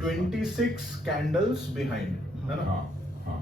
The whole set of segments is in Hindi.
26 कैंडल्स बिहाइंड है ना? हाँ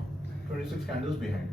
26 कैंडल्स बिहाइंड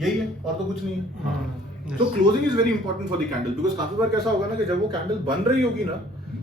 यही है और तो कुछ नहीं है। हाँ तो closing is very important for the candle because काफी बार कैसा होगा ना कि जब वो कैंडल बन रही होगी ना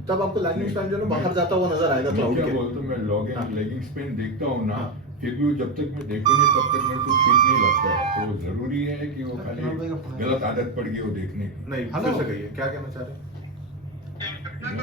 तब आपको लैगिंग स्पैन जो है ना बाहर जाता हुआ नजर आएगा मैं क्लाउड क्या के। बोलता हूँ, मैं लॉगिंग लेगिंग स्पेन देखता हूँ ना, हाँ। फिर भी वो जब तक मैं देखूँ नहीं तब तक मेरे को ठीक नहीं लगता है। तो जरूरी है कि वो खाली गलत आदत पड़ गई वो देखने की। नहीं फिर से कहिए क्या कहना चाह रहे हैं?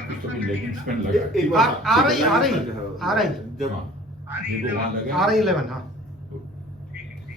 कुछ तो लेगिंग स्पेन लगा एक बार आ रही जब हाँ, देखो वहाँ लगा आ रही 11 हाँ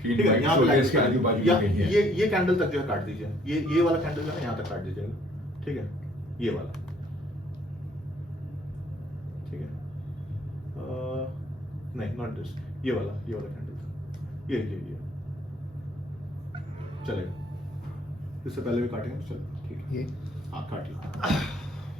ठीक है यहाँ पे इसके लाइट आजू बाजू या में कहीं है। ये कैंडल तक जो है काट दीजिए, ये वाला कैंडल जो है यहाँ तक काट दीजिएगा, ठीक है ये वाला, ठीक है नहीं नॉट दिस, ये वाला कैंडल ये चलेगा, इससे पहले भी काटेंगे तो चलो ठीक है ये हाँ काट लो।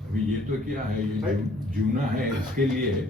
अभी ये तो क्या है, ये Right. जूना है इसके लिए है।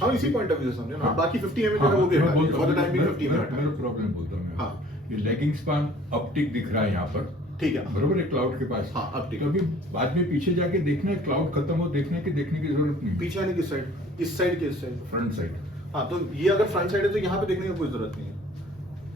हाँ इसी पॉइंट ऑफ व्यू से समझे ना, हाँ। बाकी 50 mm जो है वो भी हटा दीजिए, for the time being 50 mm हटा मेरा प्रॉब्लम बोलता हूँ मैं, हाँ। ये लेगिंग स्पान अपटिक दिख रहा है यहाँ पर, ठीक है बरोबर है क्लाउड के पास। हाँ, uptick। कभी बाद में पीछे जाके देखना है, क्लाउड खत्म हो देखने की जरूरत नहीं। पीछे आने किस साइड, इस साइड के इस साइड, फ्रंट साइड, हाँ तो ये अगर फ्रंट साइड है तो यहाँ पे देखने की कोई जरूरत नहीं है।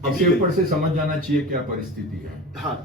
इसके अभी ऊपर से समझ जाना चाहिए क्या परिस्थिति है। हाँ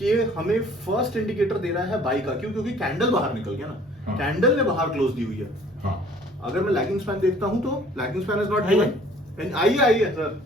ये हमें फर्स्ट इंडिकेटर दे रहा है बाई का, क्यों? क्योंकि कैंडल बाहर निकल गया ना, हाँ। कैंडल ने बाहर क्लोज दी हुई है। हाँ अगर मैं लैगिंग स्पैन देखता हूं तो lagging span is not given, आइए sir,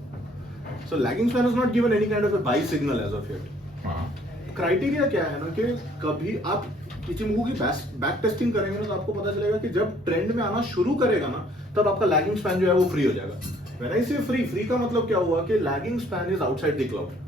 so lagging span is not given any kind of a by signal as of yet. हाँ क्राइटेरिया क्या है ना कि कभी आप इचिमोकू की बैक टेस्टिंग करेंगे ना तो आपको पता चलेगा कि जब ट्रेंड में आना शुरू करेगा ना तब आपका लैगिंग स्पैन जो है वो फ्री हो जाएगा। व्हेन आई से फ्री का मतलब क्या हुआ कि lagging span is outside the cloud.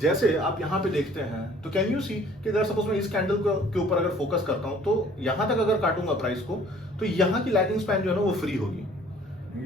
जैसे आप यहाँ पे देखते हैं तो कैन यू सी कि अगर सपोज मैं इस कैंडल के ऊपर अगर फोकस करता हूँ तो यहाँ तक अगर काटूंगा प्राइस को तो यहाँ की लैगिंग स्पैन जो है ना वो फ्री होगी।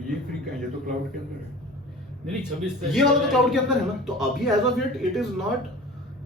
ये फ्री का है, ये तो क्लाउड के अंदर है। नहीं 26 ये वाला तो क्लाउड के अंदर है ना, तो अभी as of yet it is not,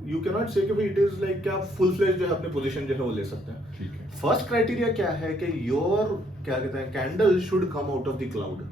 you can not say कि भाई इट इज लाइक क्या फुल फ्लेज जो है अपने पोजीशन जो है वो ले सकते हैं। ठीक है। फर्स्ट क्राइटेरिया क्या है कि योर क्या कहते हैं candle should come out of the cloud,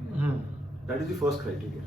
that is the first criteria.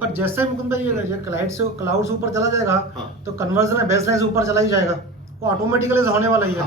पर जैसे मुकुंद भाई ये क्लाउड से ऊपर चला जाएगा हाँ। तो कन्वर्जन है बेस लाइन से ऊपर चला ही जाएगा, वो ऑटोमेटिकली होने वाला ही है।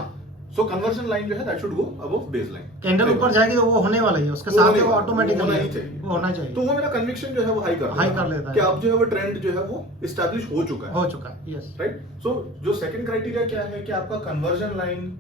सो कन्वर्जन लाइन जो है that should go above base line. Candle ऊपर जाएगी तो वो होने वाला ही है, उसके साथ वो ऑटोमेटिकली वो होना चाहिए। तो वो मेरा कन्विक्शन जो है वो हाई कर लेता है कि अब जो है वो ट्रेंड जो है वो एस्टैब्लिश हो चुका है, यस राइट। सो जो सेकंड क्राइटेरिया क्या है कि आपका कन्वर्जन लाइन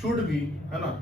शुड बी, है ना,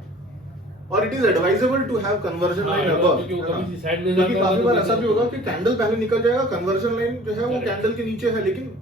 और it is advisable to have conversion line above, क्योंकि काफी बार ऐसा भी होगा कि कैंडल पहले निकल जाएगा, कन्वर्जन लाइन जो है वो कैंडल के नीचे है लेकिन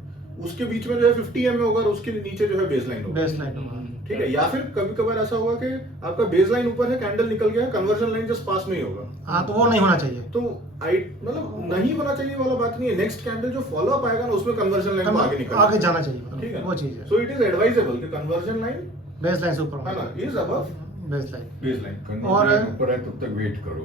उसके बीच में जो है 50 mm होगा और उसके नीचे जो है बेस लाइन होगा, ठीक है। या फिर कभी कभार ऐसा होगा कि आपका बेस लाइन ऊपर है, कैंडल निकल गया, कन्वर्जन लाइन जस्ट पास में ही होगा, हाँ तो वो नहीं होना चाहिए। तो मतलब नहीं होना चाहिए वाला बात नहीं है। नेक्स्ट कैंडल जो फॉलो अप आएगा ना उसमें कन्वर्जन लाइन आगे जाना चाहिए, ठीक है, वो चीज है। सो इट इज एडवाइजेबल कि कन्वर्जन लाइन बेस लाइन से ऊपर है ना is above base line. Base line. और ऊपर है तब तक वेट करो।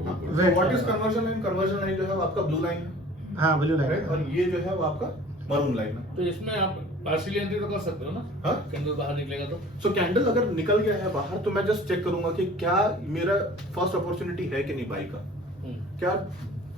What is conversion line? Conversion line जो है वो आपका ब्लू लाइन है, हाँ ब्लू राइट, लाइन, और ये जो है वो आपका मरून लाइन है। तो इसमें आप पार्शियली एंट्री तो कर सकते हो ना, हाँ? कैंडल बाहर निकलेगा तो। सो कैंडल अगर निकल गया है बाहर तो मैं जस्ट चेक करूंगा कि क्या मेरा फर्स्ट अपॉर्चुनिटी है कि नहीं बाई का, क्या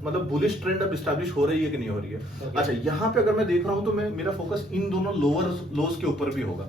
मतलब बुलिश ट्रेंड अब एस्टैब्लिश हो रही है कि नहीं हो रही है। अच्छा यहाँ पे अगर मैं देख रहा हूँ तो मेरा फोकस इन दोनों लोअर लोज के ऊपर भी होगा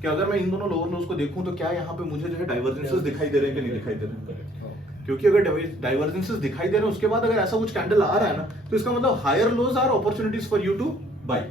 कि अगर मैं इन दोनों लोअर लोज को देखूं तो क्या यहाँ पे मुझे जो है डाइवर्जेंसेस दिखाई दे रहे हैं कि नहीं दिखाई दे रहे हैं, क्योंकि अगर डाइवर्जेंसेस दिखाई दे रहे हैं उसके बाद अगर ऐसा कुछ कैंडल आ रहा है ना तो इसका मतलब higher lows are opportunities for you to buy.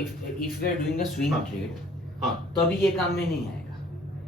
if we are doing a swing हाँ। trade, हाँ तो अभी ये काम में नहीं आएगा।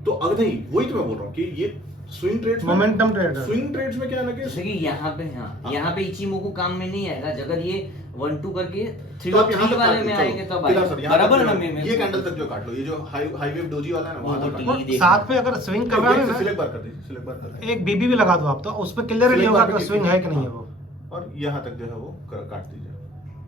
तो अगर नहीं, वही तो मैं बोल रहा हूँ कि ये स्विंग ट्रेड्स मोमेंटम ट्रेड है। स्विंग ट्रेड्स में क्या है ना कि जैसे कि यहाँ पे हाँ। यहाँ पे इचिमोकू काम में नहीं आएगा, अगर ये 1-2 करके 3 तो आप यहाँ 3 तक वाले काट लो, में चलो, आएंगे तब किधर सर, आएगा यहाँ तक बराबर जो ना है, मैं ये कैंडल तक जो काट लो, ये जो हाई वेव डोजी वाला है ना वहां वो तक तो काट लो। ठीक। साथ में अगर स्विंग कर रहा है सिलेक्ट ना, बार कर दीजिए, सिलेक्ट बार कर दीजिए, एक बीबी भी लगा दो आप, तो उस पे क्लियर नहीं होगा कि स्विंग है कि नहीं है वो, और यहाँ तक जो है वो काट दीजिए।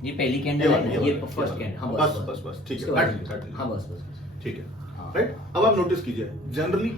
ये पहली कैंडल है ना, ये फर्स्ट कैंडल। हाँ बस बस बस ठीक है, उसके काट बाद- लीजिए, काट लीजिए। हाँ बस ठीक है, हाँ। राइट। अब आप नोटिस कीजिए, जनरली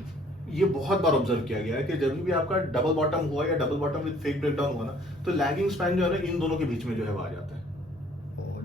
ये बहुत बार ऑब्जर्व किया गया है कि जब भी आपका डबल बॉटम हुआ या double bottom with fake breakdown हुआ ना तो लैगिंग स्पैन जो है ना इन दोनों के बीच में जो है वो आ जाता है,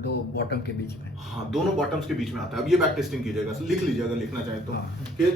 दो बॉटम के बीच में। हाँ दोनों बॉटम्स के बीच में आता है। अब ये बैक टेस्टिंग कीजिएगा, लिख लीजिए अगर लिखना चाहे तो कि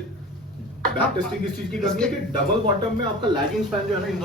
बैक टेस्टिंग किस चीज की करनी है कि डबल बॉटम में आपका लैगिंग स्पैन जो है ना इन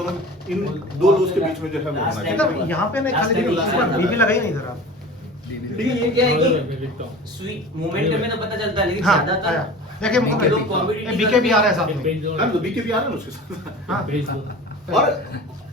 दो लोज के बीच में जो है वो होना चाहिए। यहाँ पे नहीं, खाली बीबी लगाई नहीं इधर आप, ठीक है ये क्या है कि मैं लिखता हूँ स्विंग मोमेंटम में तो पता चलता है, लेकिन हाँ ज्यादातर आया देखिए मुकुंद लोग भाई कॉम्पिटिटिव बीके भी आ रहा है साथ में पेन जो हाँ, तो बीके भी आ रहा है ना उसके साथ। हाँ पेज दो। और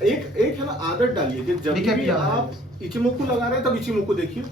एक है ना आदत डालिए कि जब BKB भी आ रहा है। आप इचिमोकू लगा रहे हैं तब इचिमोकू देखिए,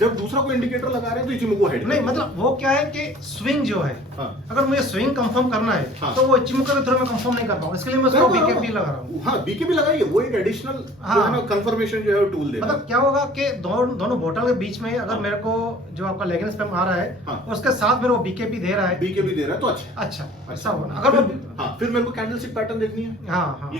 जब दूसरा कोई इंडिकेटर लगा रहे हैं तो इचिमोकू हाइड नहीं मतलब वो क्या है कि स्विंग जो है हाँ अगर मुझे स्विंग कंफर्म करना है हाँ। तो वो इचिमुका के थ्रू में कंफर्म नहीं कर पाऊँ, इसके लिए मैं उसको बीकेपी लगा रहा हूँ। हाँ बीकेबी लगाइए, वो एक एडिशनल जो हाँ। है ना कंफर्मेशन जो है वो टूल देगा। मतलब क्या होगा कि दोनों बोतल के बीच में अगर हाँ। मेरे को जो आपका लेगिंग स्पैम आ रहा है हाँ। उसके साथ मेरे को बीकेपी दे रहा है, बीकेबी दे रहा है तो अच्छा। अच्छा ऐसा होगा अगर वो हाँ फिर मेरे को कैंडलस्टिक पैटर्न देखनी है। हाँ हाँ ये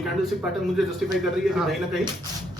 कैंडलस्टिक पैटर्न मुझे जस्टिफाई कर रही है कि हाँ। कहीं ना कहीं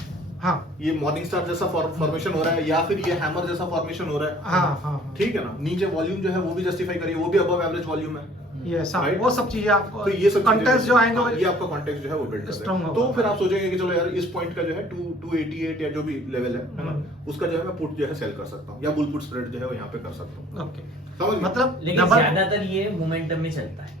हाँ ये मॉर्निंग स्टार जैसा फॉर्मेशन हो रहा है या फिर ये हैमर जैसा फॉर्मेशन हो रहा है। हाँ हाँ ठीक है ना, नीचे वॉल्यूम जो है वो भी जस्टिफाई करिए, वो भी अबव एवरेज वॉल्यूम है। ये सब Right? वो सब चीजें आपको तो ये सब कंटेंट्स जो आएंगे हाँ, वो ये आपका कॉन्टेक्स्ट जो है वो बिल्ड कर Strong देगा। होगा। तो फिर आप सोचेंगे कि चलो यार इस पॉइंट का जो है 288 या जो भी लेवल है ना, उसका जो है मैं पुट जो है सेल कर सकता हूँ या बुल पुट स्प्रेड जो है वो यहाँ पे कर सकता हूँ। ओके समझ गए? मतलब लेकिन डबल ज्यादातर ये मोमेंटम में चलता है,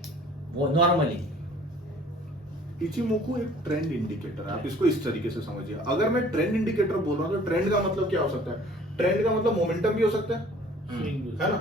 वो नॉर्मली। इचिमोकू एक ट्रेंड इंडिकेटर है, आप इसको इस तरीके से समझिए। अगर मैं ट्रेंड इंडिकेटर बोल रहा हूँ तो ट्रेंड का मतलब क्या हो सकता है? ट्रेंड का मतलब मोमेंटम भी हो सकता है ना?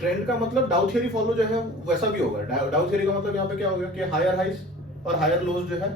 ट्रेंड का मतलब डाउ थियरी फॉलो जो है वैसा भी होगा। डाउ थियरी का मतलब यहाँ पे क्या होगा कि हायर हाइस और हायर लोज जो है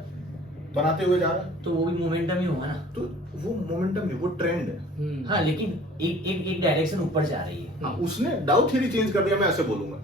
बनाते हुए जा रहा है, तो वो भी मोमेंटम ही होगा ना। तो वो मोमेंटम नहीं, वो ट्रेंड है। हाँ, लेकिन एक डायरेक्शन ऊपर जा रही है। हाँ, उसने डाउ थियरी चेंज कर दिया, मैं ऐसे बोलूंगा।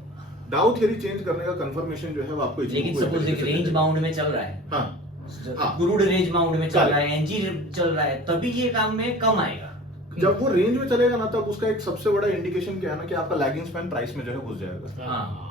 डाउ थियरी चेंज करने का कंफर्मेशन जो है वो आपको लेकिन सपोज एक रेंज बाउंड में चल रहा है, हाँ क्रूड रेंज बाउंड में चल चल। रहा है, एनजी चल रहा है, तभी ये काम में कम आएगा। जब वो रेंज में चलेगा ना तब उसका एक सबसे बड़ा इंडिकेशन क्या है ना कि आपका लैगिंग स्पैन प्राइस में जो है घुस जाएगा। हाँ,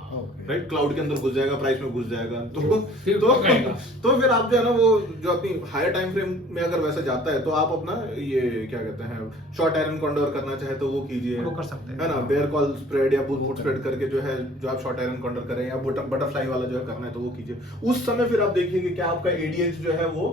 राइट, क्लाउड के अंदर घुस जाएगा, प्राइस में घुस जाएगा। तो फिर तो पकड़ेगा। तो फिर आप जो है ना वो जो अपनी हायर टाइम फ्रेम में अगर वैसा जाता है तो आप अपना ये क्या कहते हैं शॉर्ट आयरन कॉन्डोर करना चाहे तो वो कीजिए, वो कर सकते हैं। है ना। बेयर कॉल स्प्रेड या बुल स्प्रेड करके जो है जो आप शॉर्ट आयरन कॉन्डोर करें या बटरफ्लाई वाला जो है करना है तो वो कीजिए। उस समय फिर आप देखिए कि क्या आपका एडीएक्स जो है वो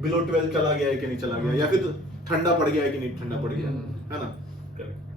बिलो 12 चला गया है कि नहीं चला गया, या फिर ठंडा पड़ गया है कि नहीं ठंडा पड़ गया, है ना।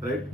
राइट,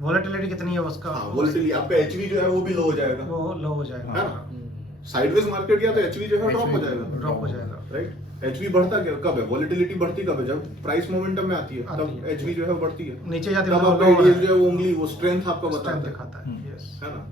वोलेटिलिटी कितनी है उसका, हाँ वोलेटिलिटी आपका एचवी जो है वो भी लो हो जाएगा, वो लो हो जाएगा, है ना। साइडवेज मार्केट गया तो एचवी जो है ड्रॉप हो जाएगा, ड्रॉप हो जाएगा। राइट। एचवी बढ़ता क्या कब है? वोलेटिलिटी बढ़ती कब है? जब प्राइस मोमेंटम में आती है आती तब है। एचवी जो है वो बढ़ती है, नीचे जाती तब है आपका एडीएक्स जो है वो उंगली वो स्ट्रेंथ आपको स्ट्रेंथ बताता दिखाता है, यस। है ना।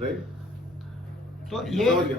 राइट, तो समझ ये गया।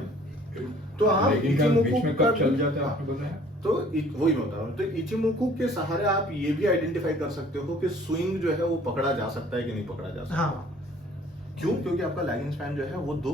तो आप लेकिन का बीच इचिमोकू में का कब चल जाता है आपने बताया? तो वही मैं बता रहा हूँ। तो इचिमोकू के सहारे आप ये भी आइडेंटिफाई कर सकते हो कि स्विंग जो है वो पकड़ा जा सकता है कि नहीं पकड़ा जा सकता। हाँ क्यों? क्योंकि आपका लैगिंग स्पैन जो है वो दो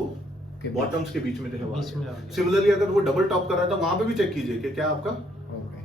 के बीच। बॉटम्स के बीच में जो है वो बीच में आ गया। सिमिलरली अगर वो डबल टॉप कर रहा था वहां पे भी चेक कीजिए कि क्या आपका ओके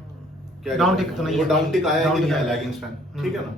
क्या Down कहते tick हैं, तो नहीं वो है। डाउन टिक आया है Down कि नहीं tick आया आया। लैगिंग स्पैन, ठीक है ना।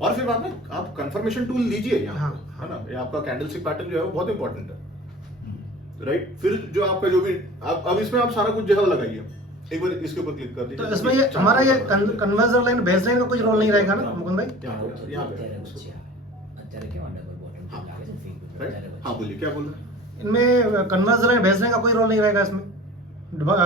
और फिर बाद में आप कंफर्मेशन टूल लीजिए यहाँ हाँ, पे, है ना। ये आपका कैंडलस्टिक पैटर्न जो है वो बहुत इंपॉर्टेंट है। राइट, फिर जो आपका जो भी अब इसमें आप सारा कुछ जो है वो लगाइए। एक बार इसके ऊपर क्लिक कर दीजिए। तो इसमें ये हमारा ये कन्वर्जर लाइन बेस लाइन का कुछ रोल नहीं रहेगा ना मुकुंद भाई? यहाँ पे राइट, हाँ बोलिए क्या बोल रहे हैं। इनमें कन्वर्जन लाइन बेस लाइन का कोई रोल नहीं रहेगा इसमें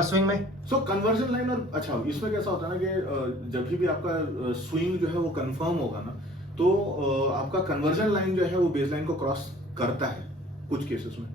स्विंग में? सो कन्वर्जन लाइन और अच्छा इसमें कैसा होता है ना कि जब भी आपका स्विंग जो है वो कंफर्म होगा ना तो आपका कन्वर्जन लाइन जो है वो बेस लाइन को क्रॉस करता है कुछ केसेस में।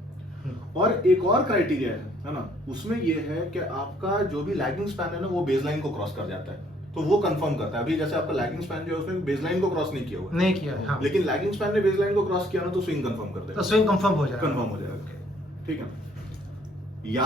और एक और क्राइटेरिया है ना, उसमें ये है कि आपका जो भी लैगिंग स्पैन है ना वो बेस लाइन को क्रॉस कर जाता है तो वो कंफर्म करता है। अभी जैसे आपका लैगिंग स्पैन जो है उसने बेस लाइन को क्रॉस नहीं किया हुआ है, नहीं किया है, हाँ। लेकिन लैगिंग स्पैन ने बेस लाइन को क्रॉस किया ना तो स्विंग कंफर्म कर तो देगा, स्विंग कंफर्म हो जाएगा, कंफर्म हो जाएगा, ठीक है ना। या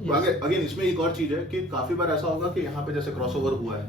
Yes. अगेन इसमें एक और चीज है कि काफी बार ऐसा होगा कि यहाँ पे जैसे क्रॉसओवर हुआ है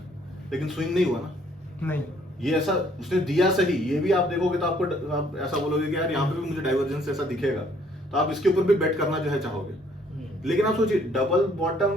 लेकिन स्विंग नहीं हुआ ना, नहीं ये ऐसा उसने दिया सही, ये भी आप देखोगे तो आपको आप ऐसा बोलोगे कि यार यहाँ पे भी मुझे डाइवर्जेंस ऐसा दिखेगा तो आप इसके ऊपर भी बेट करना जो है चाहोगे। लेकिन आप सोचिए double bottom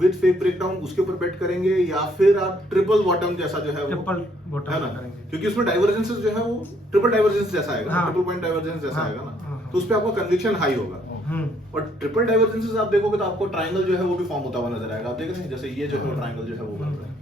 with fake breakdown उसके ऊपर बेट करेंगे या फिर आप ट्रिपल बॉटम जैसा जो है वो ट्रिपल बॉटम है ना, करेंगे। क्योंकि उसमें डाइवर्जेंसेस जो है वो ट्रिपल डाइवर्जेंस जैसा आएगा, हाँ। ट्रिपल पॉइंट डाइवर्जेंस जैसा हाँ, आएगा ना, हाँ। तो उस पे आपका कन्विक्शन हाई होगा। और ट्रिपल डाइवर्जेंसेस आप देखोगे तो आपको ट्रायंगल जो है वो भी फॉर्म होता हुआ नजर आएगा। आप देख रहे हैं जैसे ये जो है ट्रायंगल जो है वो बन रहा है,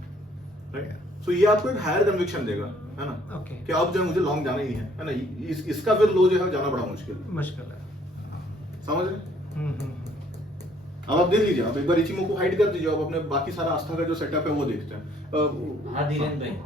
राइट। सो ये आपको एक हायर कन्विक्शन देगा, है ना, ओके, कि अब जो है मुझे लॉन्ग जाना ही है ना। इसका फिर लो जो है जाना बड़ा मुश्किल मुश्किल है। समझ रहे। अब आप देख लीजिए, आप एक बार इचिमोकू हाइड कर दीजिए, अब अपने बाकी सारा आस्था का जो सेटअप है वो देखते हैं। हाँ धीरेन्द्र भाई,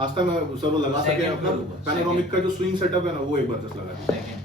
आस्था में सर वो लगा सके Second अपना floor ऊपर, पैनोरामिक second. का जो स्विंग सेटअप है ना वो एक बार जस्ट लगा दीजिए। सेकंड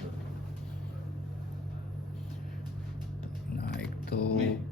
ना एक तो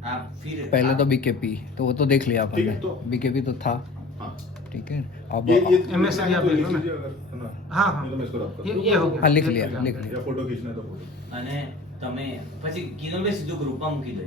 आप फिर पहले तो बीकेपी तो वो तो देख लिया ठीक है, अपन तो- ने, बीकेपी तो था, हाँ ठीक है। अब ये MSID आप तो देख लिख लो ना। लीजिए अगर, है ना? हाँ हाँ नहीं तो मैं इसको रब कर दूं। ये हो गया हाँ, लिख लिया लिख लिया। या फोटो खींचना है तो फोटो। અને તમે પછી કિરણભાઈ સીધું ગ્રુપમાં મૂકી દે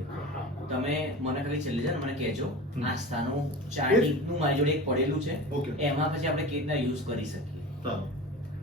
તમે મને ખાલી છેલ્લે છે ને મને કહેજો આ સ્થાનો ચાર્ટિંગનું મારી જોડે એક પડેલું છે Okay. એમાં પછી આપણે કેવી રીતના યુઝ કરી શકીએ हाँ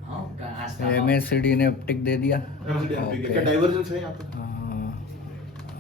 હા આ સ્થાનો MSCD ने टिक दे दिया। MCD क्या डाइवर्जेंस है यहाँ पे?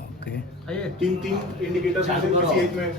ओके ये तीन इंडिकेटर्स में से चालू करो। किसी एक में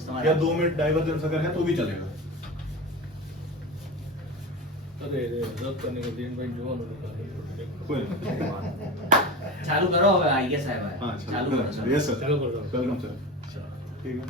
તમારા- या दो में डाइवर्जेंस अगर है तो भी चलेगा। अरे रद्द करने के दिन भाई जो कोई नहीं। ચાલુ કરો હવે આઈ ગેસ આવ્યા हाँ ચાલુ કરો ચાલુ. यस सर चालू कर दो। वेलकम सर ठीक है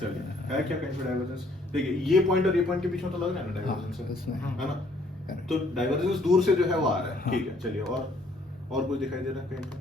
चलिए है क्या कहीं पे डाइवर्जेंस? देखिए ये पॉइंट और ये पॉइंट के बीच में तो लग रहा है ना हाँ डाइवर्जेंस उसमें है ना? correct। तो डाइवर्जेंस दूर से जो है वो आ रहा है हाँ। ठीक है चलिए और कुछ दिखाई दे रहा है कहीं पे?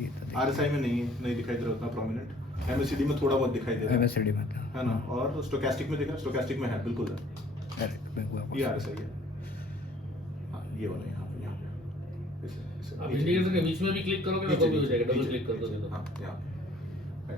ये तो आरएसआई में नहीं दिखाई दे रहा उतना प्रोमिनेंट। एमएससीडी में थोड़ा बहुत दिखाई दे रहा है MSCD में था। है ना? और स्टोकेस्टिक में दिख रहा है? स्टोकेस्टिक में है बिल्कुल है। करेक्ट मैं हुआ ये आरएसआई है। हाँ ये वाला यहाँ पे इसे अब नीचे- इंडिकेटर के बीच में भी क्लिक करोगे ना तो भी हो जाएगा, डबल नीचे- क्लिक कर दोगे तो। हाँ यहाँ पे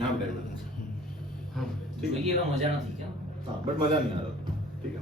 यहाँ पे डाइवर्जेंस ठीक है જોઈએ એવા મજા નથી કેમ हाँ बट मजा नहीं आ रहा ठीक है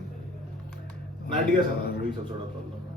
नाइट गैस है ना वही सबसे बड़ा प्रॉब्लम है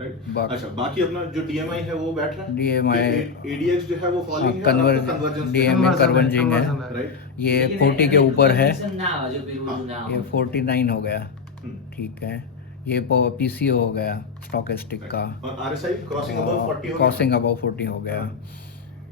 राइट अच्छा बाकी अपना जो DMI है वो बैठ रहा है DMI ADX जो है वो फॉलिंग है कन्वर्जन DMI कन्वर्जिंग है राइट ये 40 के ऊपर है ના આવે જો પેલું બધું ના ये આવે 49 हो गया ठीक है ये PCO हो गया स्टॉकेस्टिक का और RSI crossing above 40 crossing above 40 हो गया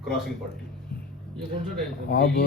क्रॉसिंग 40 ये कौन सा टाइम अब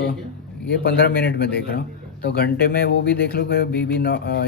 ये 15 मिनट में देख रहा हूँ तो घंटे में वो भी देख लो कि बीबी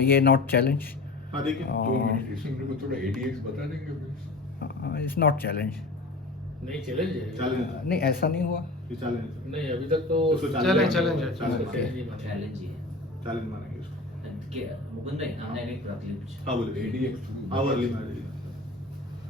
ये नॉट चैलेंज हाँ देखिए 2 मिनट इसमें मेरे को थोड़ा ADX बता देंगे प्लीज? इट्स नॉट चैलेंज नहीं चैलेंज है चैलेंज नहीं ऐसा नहीं हुआ ये चैलेंज नहीं अभी तक तो उसको चैलेंज है, चैलेंज चैलेंज ही माना। ચેલેન્જ છે चैलेंज मानेंगे इसको કે મુકુંદભાઈ અમને કંઈક તકલીફ છે हाँ बोलिए ADX आवरली में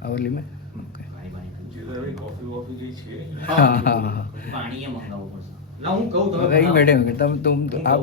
अवली में ओके પાણી પાણી कॉफी वॉफी गई छे हाँ हाँ हाँ પાણીએ મંગાવવું પડશે ना हूँ कहूँ तो वही बैठे होंगे तब तुम आप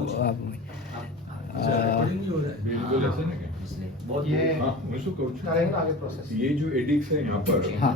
बिल्कुल ऐसे ना क्या? એટલે बहुत ये हाँ मैं શું કહું છું करेंगे ना आगे प्रोसेस ये जो ADX है यहाँ पर हाँ।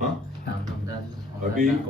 हाँ નામ નમતા अभी ADX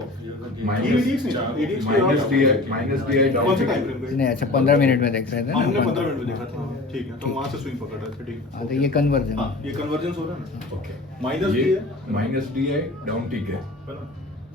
नहीं, ADX की और- माइनस DI कौन डाउन से टाइम फ्रेम पे नहीं अच्छा 15 मिनट में देख रहे थे हमने ना 15 मिनट में देखा था ठीक है तो वहां से स्विंग पकड़ रहे थे ठीक हाँ, तो ये कन्वर्जन हाँ ये कन्वर्जेंस हो रहा है ना ओके माइनस ये डी है माइनस DI डाउन टिक है है ना?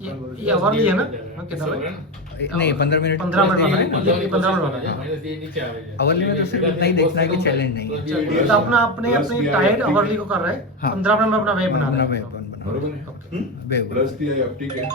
ये अवरली है ना हाँ, कितना सब है है? ना? नहीं 15 मिनट 15 मिनट वाला है ये ये 15 मिनट वाला है माइनस ये नीचे आ रहे हैं। अवली में तो सिर्फ इतना ही देखना है कि चैलेंज नहीं है। तो अपना अपने Plus अपनी भी टाइट आया, अवरली ठीक को कर रहा है हाँ। 15 मिनट में अपना वेब बना रहा अपना है वेब बना बरोबर है वेब प्लस DI अब ठीक है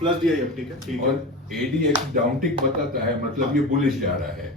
प्लस डी आई एफ ठीक है ठीक है और ADX डाउन टिक बताता है मतलब ये बुलिश जा रहा है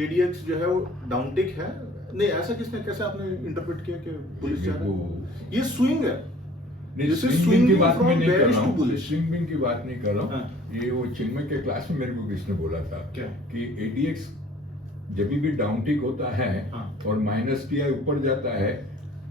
ADX जो है वो डाउन टिक है नहीं ऐसा किसने कैसे आपने इंटरप्रेट किया कि पुलिस जा रहा है ये स्विंग है This is स्विंगिंग की swinging बात from मैं नहीं कर bearish रहा to हूँ bullish. स्विंगिंग की बात नहीं कर रहा हाँ। हूँ ये वो चिन्मय के क्लास में मेरे को किसने बोला था क्या? कि ADX जब भी डाउन टिक होता है हाँ। और माइनस DI ऊपर जाता है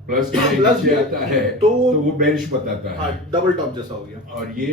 प्लस DI Plus नीचे DI आता है तो वो बेरिश बताता हाँ है डबल टॉप जैसा हो गया और ये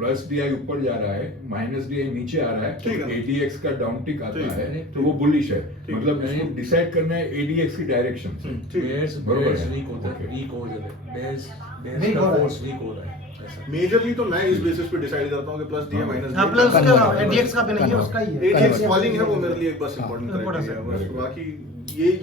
प्लस DI ऊपर जा रहा है माइनस DI नीचे आ रहा है ठीक है। ADX का डाउन टिक आता ठीक है है। तो वो बुलिश है ठीक है। मतलब इसको डिसाइड करना है ADX की डायरेक्शन से ठीक है बरोबर है वीक होता है Okay. वीक हो जाता है बेस Weak बेस हो का रहा है। फोर्स वीक हो रहा है ऐसा मेजरली तो मैं इस बेसिस पे डिसाइड करता हूँ कि प्लस डी है माइनस हाँ प्लस उसके Convert. ADX का भी नहीं है उसका ही है ADX Convert. फॉलिंग है वो मेरे लिए एक बस हाँ, इंपॉर्टेंट important क्राइटेरिया है है। बस बाकी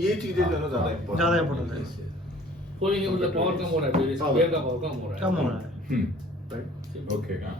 ये चीजें जो है ना ज्यादा इंपॉर्टेंट ज्यादा इम्पोर्टेंट है कोई नहीं मतलब पावर कम हो रहा है फिर Power. स्क्वायर का पावर कम हो रहा है। कम हो रहा है राइट ओके हाँ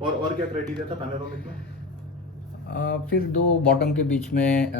और क्या क्राइटेरिया था पैनोरामिक में फिर दो बॉटम के बीच में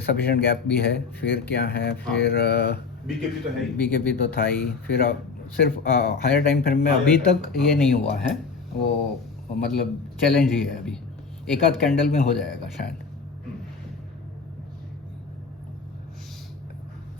सफिशिएंट गैप भी है फिर क्या है फिर बीकेपी तो है ही बीकेपी तो था ही फिर सिर्फ हायर टाइम फ्रेम में Higher अभी time, तक ये नहीं हुआ है वो मतलब चैलेंज ही है अभी एक आध कैंडल में हो जाएगा शायद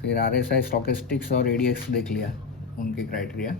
फिर RSI स्टॉकेस्टिक्स और ADX देख लिया उनके criteria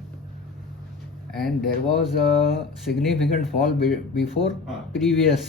and there was a significant fall before हाँ। प्रीवियस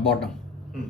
बॉटम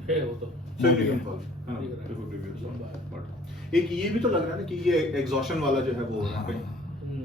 है वो तो सिग्निफिकेंट फॉल दिख रहा है। एक ये भी तो लग रहा है ना कि ये एग्जॉशन वाला जो है वो है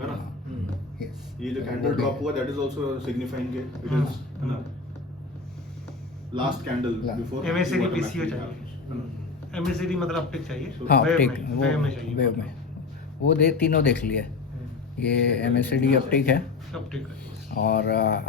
ना यस ये जो कैंडल ड्रॉप हुआ that is also signifying it is है ना last candle La- before MACD PCO चाहिए MACD मतलब अपटिक चाहिए हाँ वेव ठीक में, वो वेव में चाहिए वेव में वो तीनों देख लिए ये MACD अपटिक है अब ठीक है और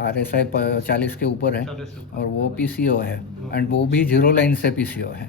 RSI 40 के ऊपर है 40 से ऊपर। और वो PCO है एंड वो भी 0 लाइन से PCO है,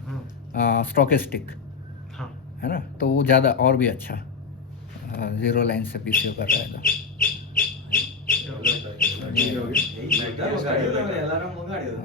स्टॉकेस्टिक हाँ है ना, तो वो ज़्यादा और भी अच्छा 0 लाइन से PCO कर रहा है अलार्म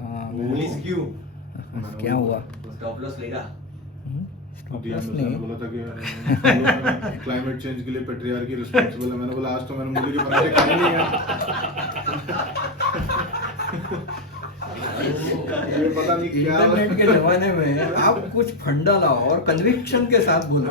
हाँ। पुलिस क्यों तो क्या हुआ? स्टॉप लॉस लेगा स्टॉप दिया लॉस मैंने नहीं, बोला था कि क्लाइमेट चेंज के लिए पेट्रियार्की रिस्पांसिबल है। मैंने बोला आज तो मैंने मूली के पराठे खाए नहीं है। ये पता नहीं क्या इंटरनेट के जमाने में आप कुछ फंडा लाओ और कन्विक्शन के साथ बोलो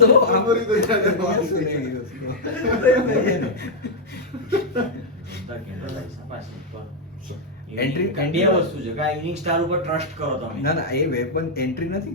तो हमारी दुनिया में बात सुनेगी उसको। Entry- બે વસ્તુ છે કે ઇનિંગ સ્ટાર ઉપર ટ્રસ્ટ કરો તમે ના ના એ વેપન એન્ટ્રી નથી,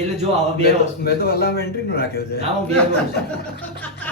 એટલે જો આવા બે વસ્તુ મેં તો અલાર્મ એન્ટ્રી નો રાખ્યો છે. આમાં બે વસ્તુ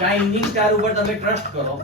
કા ઇનિંગ સ્ટાર ઉપર તમે ટ્રસ્ટ કરો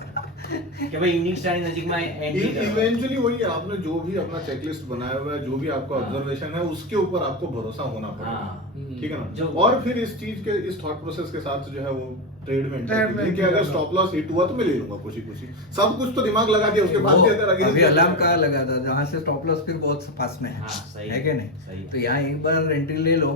કે ભાઈ ઇનિંગ સ્ટારની નજીકમાં એન્ટ્રી કરો इवेंचुअली वही है, आपने जो भी अपना चेकलिस्ट बनाया हुआ है, जो भी आपका हाँ। ऑब्जर्वेशन है, उसके ऊपर आपको भरोसा होना पड़ेगा। हाँ। ठीक है ना? जो- और फिर इस चीज के इस थॉट प्रोसेस के साथ जो है वो ट्रेड में enter Trade में कीजिए कि enter अगर करना। स्टॉप लॉस हिट हुआ तो मैं ले लूंगा खुशी खुशी। सब कुछ तो दिमाग लगा दिया, उसके बाद वो भी अगर against- अभी अलार्म कहाँ लगा था जहाँ से स्टॉप लॉस फिर बहुत पास में हाँ, सही है कि सही। नहीं? तो यहाँ एक बार एंट्री ले लो,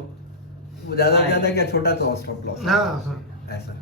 वो ज्यादा हाँ, ज्यादा क्या छोटा तो स्टॉप लॉस हाँ हाँ ऐसा.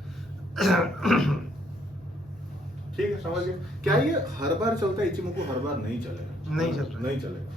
ठीक है, समझ गए। क्या ये हर बार चलता है इचिमोकू? हर बार नहीं चलेगा, नहीं चल रहा। नहीं चलेगा।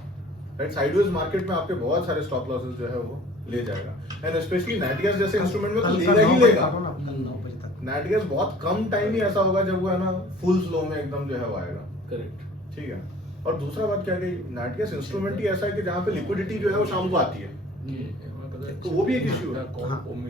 राइट, साइडवेज मार्केट में आपके बहुत सारे स्टॉप लॉसेस जो है वो ले जाएगा, एंड स्पेशली नेटगैस जैसे इंस्ट्रूमेंट में तो कल लेगा ही 9 बजे लेगा। करो ना, कल 9 बजे तक। नेटगैस बहुत कम टाइम ही ऐसा होगा जब वो है ना फुल स्लो में एकदम जो है वो आएगा। करेक्ट ठीक है। और दूसरा बात क्या है कि नेटगैस इंस्ट्रूमेंट ही ऐसा है कि जहाँ पे लिक्विडिटी जो है वो शाम को आती है, तो वो भी एक इश्यू है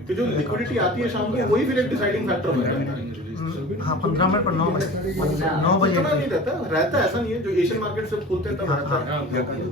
कि जो लिक्विडिटी आती है शाम को, वही फिर एक डिसाइडिंग फैक्टर बन जाता है। हाँ 15 मिनट पर 9 बजे 9 बजे इतना नहीं रहता, रहता ऐसा नहीं है, जो एशियन मार्केट से खुलते हैं तब रहता है।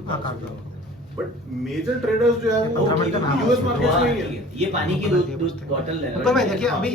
हाँ काट दो। बट मेजर ट्रेडर्स जो है वो 15 मिनट का यूएस मार्केट में ही है। ये पानी की दूध बोतल ले लो ऊपर में देखिए अभी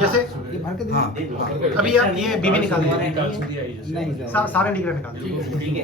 जैसे हाँ दे दो। अभी आप ये बीबी निकाल दीजिए, सारे इंडिकेटर निकाल दीजिए। ठीक है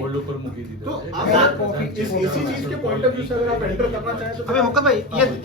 तो आप इस इसी चीज के पॉइंट ऑफ व्यू से अगर आप एंटर करना चाहें तो अभी मुक्का भाई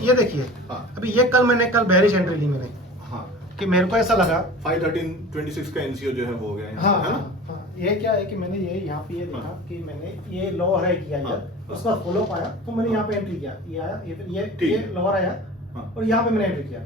ये देखिए, हाँ। अभी ये कल बेरिश एंट्री ली मैंने हाँ, कि मेरे को ऐसा लगा 513.26 का एनसीओ जो है वो हो गया यहाँ, हाँ है ना? हाँ ये क्या है कि मैंने ये यहाँ पे ये देखा हाँ। कि मैंने ये लोअर हाई किया हाँ। इधर, उसका फॉलो आया तो मैंने यहाँ पे एंट्री किया, ये आया ये फिर ठीक ये है। लोअर आया हाँ। और यहाँ पे मैंने एंट्री किया,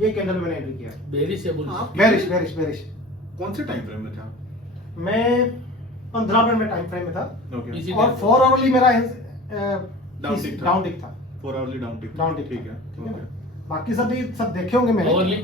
ये कैंडल में मैंने एंट्री किया। बेरिश से बुल आप बेरिश कौन से टाइम फ्रेम में थे आप? मैं 15 मिनट में टाइम फ्रेम में था ओके, इसी और 4 आवरली मेरा Down tick था। डाउन टिक था, 4 आवरली डाउन टिक, डाउन टिक ठीक है, ठीक है ओके। ना? बाकी सब देखे होंगे मैंने, आवरली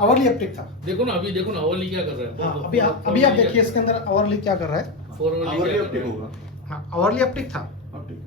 आवरली अपटिक था। देखो ना, अभी देखो ना आवरली क्या कर रहा है। हाँ अभी आप देखिए इसके अंदर आवरली क्या कर रहा है। आवरली अपटिक होगा, हाँ आवरली अपटिक था, अपटिक है।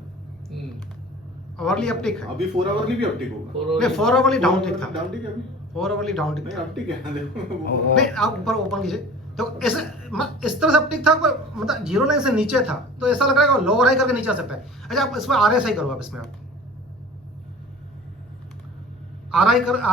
आवरली अपटिक है। अभी 4 आवरली भी अपटिक होगा। नहीं 4 आवरली डाउन टिक था, डाउन टिक है अभी? 4 आवरली डाउन टिक नहीं था। अपटिक है देखो। नहीं आप ऊपर ओपन कीजिए तो ऐसे इस तरह से अपटिक था, मतलब 0 लाइन से नीचे था तो ऐसा लग रहा है लोअर हाई करके नीचे आ सकता है। अच्छा आप इसमें RSI करो, आप इसमें आप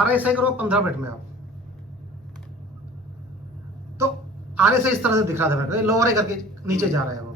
RSI करो 15 मिनट में आप, तो RSI इस तरह से दिख रहा था मेरे को, लोअर हाई करके नीचे जा रहा है वो।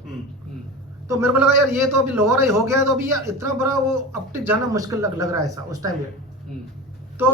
तो मेरे को लगा यार ये तो अभी लोअर हाई हो गया है, तो अभी यार इतना बड़ा वो अपटिक जाना मुश्किल लग रहा है ऐसा उस टाइम में। तो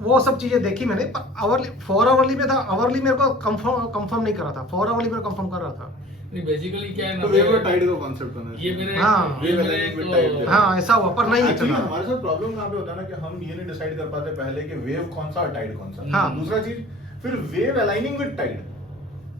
वो सब चीजें देखी मैंने, पर आवरली 4 आवरली में था, आवरली मेरे को कंफर्म नहीं कर रहा था, 4 आवरली में कंफर्म कर रहा था। नहीं बेसिकली क्या है ना, तो वेव और टाइड का कांसेप्ट बना है। ये मेरे हाँ। ये मेरे Wave alignment type तो है। हाँ ऐसा हुआ पर नहीं Actually, चला। हमारे साथ प्रॉब्लम कहाँ पे होता है ना कि हम ये नहीं डिसाइड कर पाते पहले कि वेव कौन सा और टाइड कौन सा। हाँ। दूसरा चीज फिर वेव अलाइनिंग विद टाइड,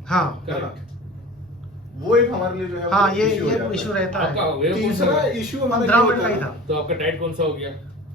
हाँ है ना? वो एक हमारे लिए जो है हाँ वो ये issue हो जाता है। इशू रहता आपका है। वेव कौन सा तीसरा है? इशू हमारा 15 ये मिनट होता का ही है था। तो आपका टाइट कौन सा हो गया?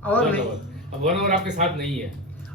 आवरली 1 नहीं। आवर। अब 1 आवर आपके साथ नहीं है।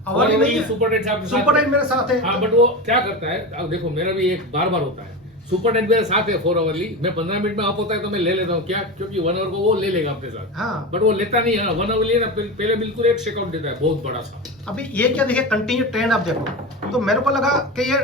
आवरली नहीं है। सुपर टाइट आपके साथ सुपर है। टाइट मेरे साथ है। हाँ बट वो क्या करता है, अब देखो मेरा भी एक बार होता है, सुपर टाइट मेरे साथ है 4 आवरली, मैं 15 मिनट में आप होता है तो मैं ले लेता हूँ, क्या क्योंकि 1 आवर को वो ले लेगा अपने साथ। हाँ बट वो लेता नहीं है ना, 1 आवरली है ना, पहले बिल्कुल एक शेकआउट देता है बहुत बड़ा सा। अभी ये क्या देखिए कंटिन्यू ट्रेंड आप देखो, तो मेरे को लगा कि ये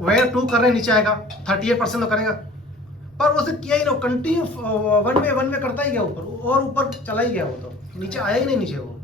वेयर 2 कर रहे नीचे आएगा 38% तो करेगा, पर वो सिर्फ किया ही नहीं, कंटिन्यू वन वे करता ही गया ऊपर, और ऊपर चला ही गया वो, तो नीचे आया ही नहीं नीचे वो।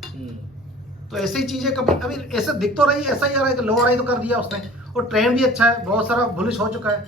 तो ऐसी ही चीजें कभी अभी ऐसे दिख तो रही, ऐसा ही आ रहा है कि लोअर हाई तो कर दिया उसने, और ट्रेंड भी अच्छा है, बहुत सारा बुलिश हो चुका है,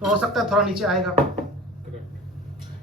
तो हो सकता है थोड़ा नीचे आएगा।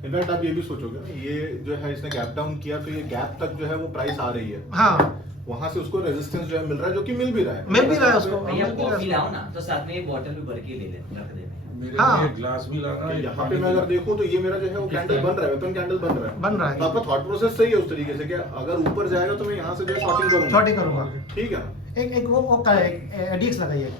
इनफैक्ट आप ये भी सोचोगे ना, ये जो है इसने गैप डाउन किया तो ये गैप तक जो है वो प्राइस आ रही है, हाँ वहां से उसको रेजिस्टेंस जो है मिल रहा है, जो कि मिल भी रहा है, मिल भी रहा है उसको। भैया मिल भी रहा कॉफी है। लाओ ना तो साथ में ये बॉटल भी भर के ले ले रख दे। मेरे हाँ। लिए ग्लास भी लाना है। यहाँ पे मैं अगर देखूं तो ये मेरा जो है वो कैंडल बन रहा है, वेपन कैंडल बन रहा है। बन रहा है। तो आपका थॉट प्रोसेस सही है उस तरीके से कि अगर ऊपर जाएगा तो मैं यहाँ से जो है शॉर्टिंग करूंगा, शॉर्टिंग करूंगा। ठीक है ना। एक वो एडिक्स लगाइए एक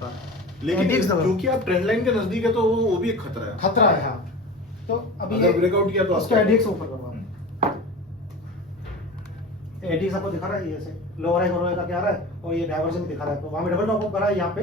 बार, लेकिन एडिक्स दबाओ। क्योंकि आप ट्रेंड लाइन के नजदीक है तो वो भी एक खतरा है। खतरा है, हाँ। तो अभी अगर ब्रेकआउट किया तो उसका आपका- एडिक्स ऊपर करवा, एडिक्स आपको दिखा रहा है, ये ऐसे लोअर हाई का क्या आ रहा है, और ये डाइवर्जन दिखा रहा है, तो वहां पे डबल टॉप अप करा है, यहाँ पे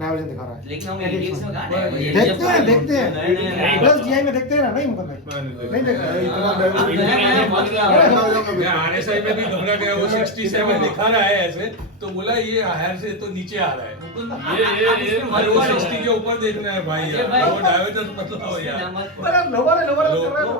डाइवर्जन दिखा रहा है। लेकिन हम Edix इंडेक्स में कहां है? देखते हैं नहीं, नहीं, बस जीआई में देखते हैं ना, नहीं मुकर भाई, नहीं देखते हैं। इतना आप डाइवर्जन- नया आरएसआई में भी घबरा गया, वो 67 दिखा रहा है ऐसे, तो बोला ये हायर से तो नीचे आ रहा है। अरे वो 60 के ऊपर देखना है भाई यार, वो डायवर्जन मतलब हो यार। अरे लोअर कर रहा है वो।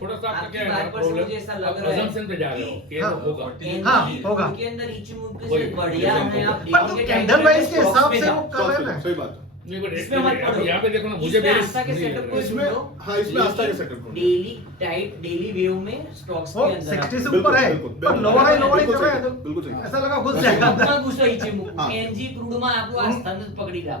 थोड़ा सा आपका क्या आपकी है बात पर प्रॉब्लम, मुझे ऐसा लग आप रहा है assumption पे जा रहे हो कि हाँ। ऐसा होगा। हाँ, होगा। उनके अंदर इचिमुक वही। से बढ़िया है आप पर तो कैंडल वाइज के हिसाब से वो कर रहे हैं ना। सही बात है। नहीं बट इसमें मत पढ़ो। यहाँ पे देखो ना, मुझे इसमें मेरे आस्था के सेटअप को इसमें- ढूंढो। हाँ, इसमें आस्था के setup को ढूंढो। डेली टाइप डेली वेव में स्टॉक्स वो के अंदर 60 से बिल्कुल, ऊपर है, बिल्कुल, पर लोअर हाई बिल्कुल कर रहा है, सही, तो बिल्कुल सही। ऐसा लगा घुस जाएगा अंदर। मत घुसो इचिमुक हाँ। एनजी क्रूड में आपको आस्थान पकड़ी रहा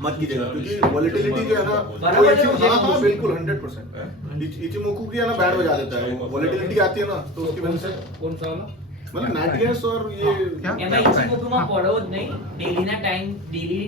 मत कीजिएगा क्योंकि वॉलेटिलिटी जो है ना बराबर वो है, इची- मुझे हाँ हाँ भी- बिल्कुल 100%। इचिमोकू की है ना बैड बजा देता है, वॉलेटिलिटी आती है ना तो उसकी वजह से कौन सा वाला? मतलब नेटगेस और ये क्या? એમાં ઇચિમોકુમાં પડો જ નહીં ડેલીના ટાઈમ ડેલી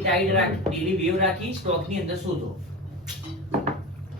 ટાઈડ રાખ ડેલી વેવ રાખી સ્ટોકની અંદર શોધો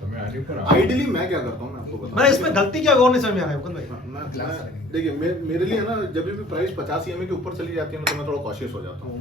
हमें आने पर आइडियली मैं क्या करता हूँ मैं आपको बताऊँ। मैं इसमें गलती क्या और नहीं समझ में आ रहा है मुकुंद भाई। देखिए मेरे लिए ना जब भी प्राइस 50 EMA के ऊपर चली जाती है ना तो मैं थोड़ा कॉशियस हो जाता हूँ।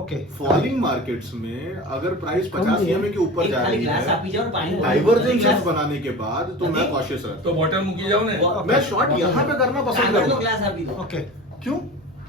ओके, फॉलिंग मार्केट्स में अगर प्राइस 50 EMA के ऊपर એક जा ખાલી रही ગ્લાસ है આપી જાઓ ને પાણી ભરો. डाइवर्जेंसेस ગ્લાસ- बनाने के बाद तो मैं कॉशियस रहता तो बॉटल मुकी जाओ ने हूँ। मैं शॉर्ट यहाँ पे करना पसंद કાગળનો करूँगा। ગ્લાસ આપી દો ओके। क्यों?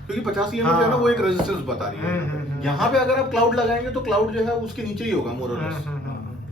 क्योंकि 50 EMA जो है ना वो एक रेजिस्टेंस बता रही है। यहाँ पे अगर आप क्लाउड लगाएंगे तो क्लाउड जो है उसके नीचे ही होगा मोर और लेस।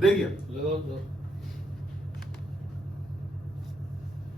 देखिए लगाओ तो।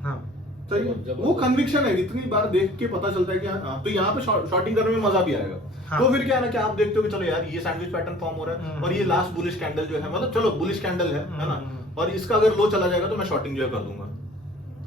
हाँ, सही है। वो कन्विक्शन है, इतनी बार देख के पता चलता है कि हाँ तो यहाँ पे शॉर्टिंग करने में मजा भी आएगा। हाँ। तो फिर क्या है ना कि आप देखते हो कि चलो यार ये सैंडविच पैटर्न फॉर्म हो रहा है और ये लास्ट बुलिश कैंडल जो है मतलब चलो बुलिश कैंडल है ना, और इसका अगर लो चला जाएगा तो मैं शॉर्टिंग जो है कर दूंगा,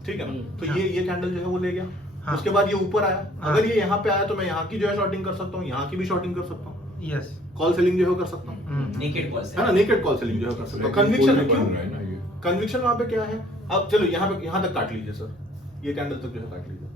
ठीक है ना। तो ये कैंडल जो है वो ले गया, हाँ। उसके बाद ये ऊपर आया, हाँ। अगर ये यहाँ पे आया तो मैं यहाँ की जो है शॉर्टिंग कर सकता हूँ, यहाँ की भी शॉर्टिंग कर सकता हूँ, यस। कॉल सेलिंग जो है वो कर सकता हूँ, नेकेड कॉल से है ना, नेकेड कॉल सेलिंग जो है कर सकता हूँ। कन्विक्शन है, क्यों? बन रहा है ना ये। कन्विक्शन वहां पे क्या है, अब चलो यहाँ तक काट लीजिए सर, ये कैंडल तक जो है काट लीजिए।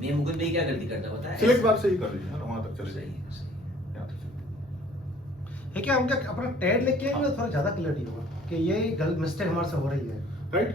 मैं मुकुंद भाई क्या गलती करता पता है सिलेक्ट बार से ही कर लीजिए, है ना, वहां तक चले सही जाइए, है, सही है। यहाँ तक चलिए। ये क्या हम क्या अपना टैग लेके आएंगे तो थोड़ा ज्यादा क्लियरिटी होगा कि ये गलत मिस्टेक हमारे से हो रही है। राइट,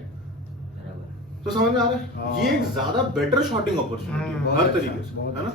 बराबर तो समझ में आ रहा है, हाँ। ये एक ज्यादा बेटर शॉर्टिंग अपॉर्चुनिटी है बहुत हर अच्छा, तरीके से, बहुत है ना।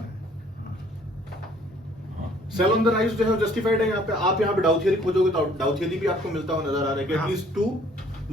हाँ। सेल ऑन द राइज जो है जस्टिफाइड है। यहाँ पे आप यहाँ पे डाउ थियरी खोजोगे तो डाउ थियरी भी आपको मिलता हुआ नजर आ रहा है कि हाँ। At least 2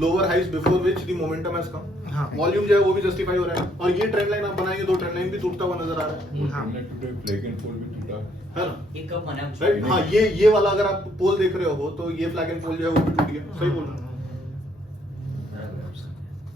lower highs before which the momentum has come. हाँ। वॉल्यूम जो है वो भी जस्टिफाई हो रहा है, और ये ट्रेंड लाइन आप बनाएंगे तो ट्रेंड लाइन भी टूटता हुआ नजर आ रहा है, हाँ। तुमने टुडे फ्लैग एंड फोल भी टूटा। है ना। एक कप मना राइट, हाँ ये वाला अगर आप पोल देख रहे हो तो ये फ्लैग एंड पोल जो है वो भी टूट गया। सही बोल रहा हूँ,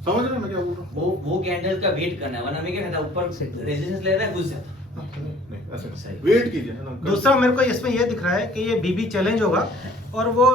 समझ रहे हो मैं क्या बोल रहा हूँ? वो कैंडल का वेट करना है वरना मैं क्या कहता ऊपर रेजिस्टेंस ले रहा है घुस जाता नहीं ऐसे सही। नहीं, वेट कीजिए, है ना। दूसरा मेरे को इसमें ये दिख रहा है कि ये बीबी चैलेंज होगा और वो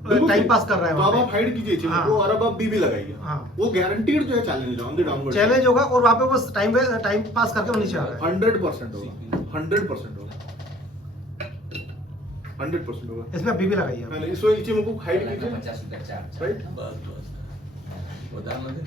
बिल्कुल टाइम सही। पास कर रहा है तो अब वहाँ आप हाइड कीजिए चीजों हाँ। को और अब आप बीबी लगाइए, हाँ। वो गारंटीड जो है challenge on the pay downward challenge होगा और वहाँ पे वो टाइम पास करके वो नीचे आ रहा है। 100% होगा, 100% होगा, 100% होगा। इसमें बीबी लगाइए आप। है ना, इसमें इचिमो को हाइड कीजिए, 50 रुपया चार्ज राइट। बता ना दे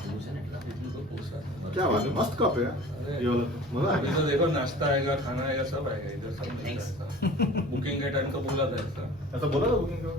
એવું છે ને એટલા इतने तो पोसा क्या बात है, मस्त कप है यार, ये वाला तो मजा आ अभी गया। तो देखो नाश्ता आएगा खाना आएगा सब आएगा इधर सब Thanks. मिलता है बुकिंग के टाइम तो बोला था ऐसा ऐसा बोला था बुकिंग का,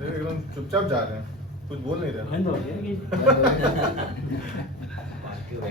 ये एकदम चुपचाप जा रहे हैं, कुछ बोल नहीं रहे।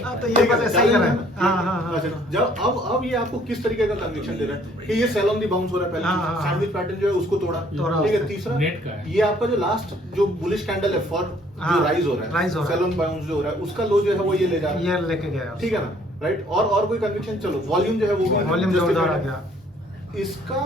हाँ, तो ये बात सही है। हाँ हाँ हाँ अच्छा, जब अब ये आपको किस तरीके का कन्विक्शन दे रहा है कि ये सेल ऑन दी बाउंस हो रहा है, पहले हाँ, हाँ, सैंडविच पैटर्न जो है उसको तोड़ा, तोड़ा ठीक है। उसने। तीसरा नेट का है। ये आपका जो लास्ट जो बुलिश कैंडल है फॉर हाँ, जो राइज हो रहा rise हो है, रहा है। सेल ऑन बाउंस जो हो रहा है उसका लो जो है वो ये ले जा रहा है, ये लेके गया ठीक है ना, राइट। और कोई कन्विक्शन, चलो वॉल्यूम जो है वो भी वॉल्यूम जोरदार आ justified गया। है। इसका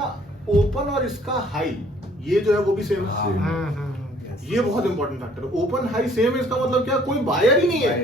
ओपन और इसका हाई ये जो है वो भी सेम है, ये बहुत इंपॉर्टेंट फैक्टर है। ओपन हाई सेम है, इसका मतलब क्या, कोई बायर ही नहीं है,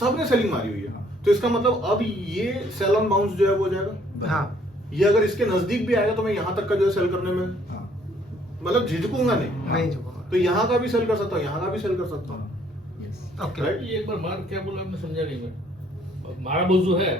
सबने सेलिंग मारी हुई है, तो इसका मतलब अब ये सेल ऑन बाउंस जो है वो हो जाएगा। हाँ ये अगर इसके नजदीक भी आएगा तो मैं यहाँ तक का जो है सेल करने में मतलब झिझकूंगा नहीं। नहीं झुकूंगा। तो यहाँ का भी सेल कर सकता हूँ, यहाँ का भी सेल कर सकता हूँ। ओके। Right? ये एक बार मार क्या बोला आपने, समझा नहीं मैं। मारा बोझू है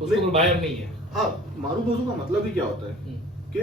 उसके ऊपर बायर नहीं है। हाँ, मारू बोझू का मतलब ही क्या होता है हम्म। कि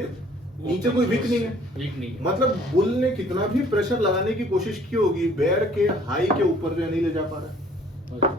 नीचे कोई वीक नहीं है। वीक नहीं है। मतलब बुल ने कितना भी प्रेशर लगाने की कोशिश की होगी, बेयर के हाई के ऊपर जो है नहीं ले जा पा रहा है।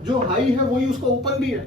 जो हाई है वही उसका ओपन भी है।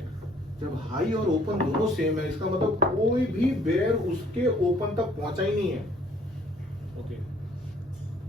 जब हाई और ओपन दोनों सेम है, इसका मतलब कोई भी बेयर उसके ओपन तक पहुंचा ही नहीं है। ओके।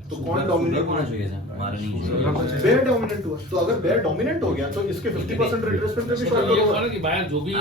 तो कौन डोमिनेट होना चाहिए था, मारा नहीं सुधरना चाहिए। बेयर डोमिनेंट हुआ। तो अगर बेयर डोमिनेंट हो गया तो इसके 50% रिट्रेसमेंट पे भी शॉर्ट तो ये होगा। हुआ ना कि बायर जो भी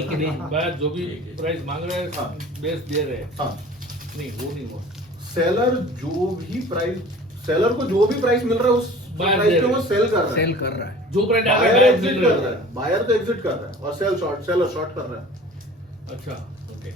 एक में। बायर जो भी प्राइस मांग रहा हाँ। है बेस दे रहे हैं। हाँ, नहीं वो नहीं हुआ। सेलर जो भी प्राइस, सेलर को जो भी प्राइस मिल रहा है उस Buyer प्राइस दे पे रहे वो हैं। सेल कर रहा है। सेल कर रहा है। जो प्राइस बायर बायर एग्जिट मिल कर रहा रहा है। है, बायर तो एग्जिट कर रहा है और सेलर शॉर्ट कर रहा है। अच्छा ओके।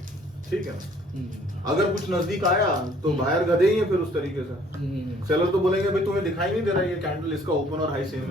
ठीक है। हम्म। अगर कुछ नजदीक आया तो बायर गधे ही है फिर उस तरीके से। हम्म। सेलर तो बोलेंगे भाई तुम्हें दिखाई नहीं दे रहा है ये कैंडल, इसका ओपन और हाई सेम है।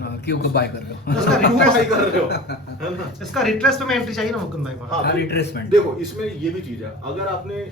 हाँ, क्यों को बाय कर रहे हो? इसका क्यों हाई रिट्रेस, कर रहे हो, है ना? इसका रिट्रेस पे मैं एंट्री चाहिए ना मुकुंद भाई को। हाँ, हाँ, retracement। देखो इसमें ये भी चीज है, अगर आपने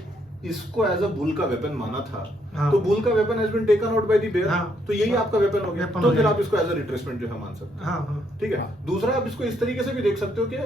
इसको एज अ बुल का वेपन माना था हाँ। तो बुल का weapon has been taken out by the bear, हाँ। तो यही आपका वेपन हो गया। वेपन तो हो फिर गया। आप इसको एज अ रिट्रेसमेंट जो है मान सकते हैं। हाँ हाँ। ठीक है। दूसरा आप इसको इस तरीके से भी देख सकते हो कि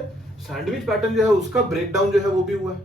सैंडविच पैटर्न जो है उसका ब्रेकडाउन जो है वो भी हुआ है।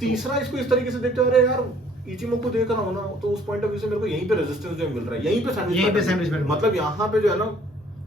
तीसरा इसको इस तरीके से देखते हो, अरे यार इचिमोकू देख रहा हूं ना, तो उस पॉइंट ऑफ व्यू से मेरे को यहीं पे रेजिस्टेंस जो है मिल रहा है, यहीं पे यहीं पे sandwich pattern। मतलब यहाँ पे जो है ना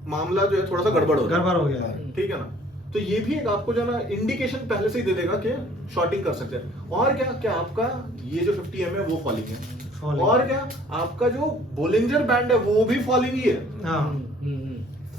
मामला जो है थोड़ा सा गड़बड़ हो रहा है। गड़बड़ हो गया है। ठीक है ना। तो ये भी एक आपको जो है ना इंडिकेशन पहले से ही दे देगा कि शॉर्टिंग कर सकते हैं। और क्या क्या आपका ये जो 50M है वो फॉलिंग है, Falling। और क्या आपका जो बोलिंजर बैंड है वो भी फॉलिंग ही है। हाँ,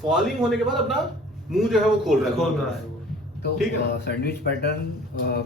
फॉलिंग होने के बाद अपना मुंह जो है वो खोल रहा है। खोल रहा है वो। तो ठीक है। सैंडविच पैटर्न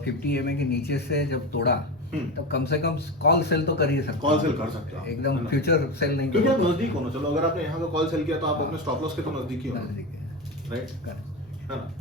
50 के नीचे से जब तोड़ा तो कम से कम कॉल सेल तो कर ही सकते कॉल सेल कर सकते हो आप, एकदम है ना? फ्यूचर सेल नहीं क्योंकि आप करोगे। नजदीक हो ना। चलो अगर आपने यहाँ का कॉल सेल किया तो आप अपने स्टॉप लॉस के तो नजदीक ही हो, नजदीक है। Right, Correct। है ना?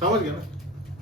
समझ गया ना।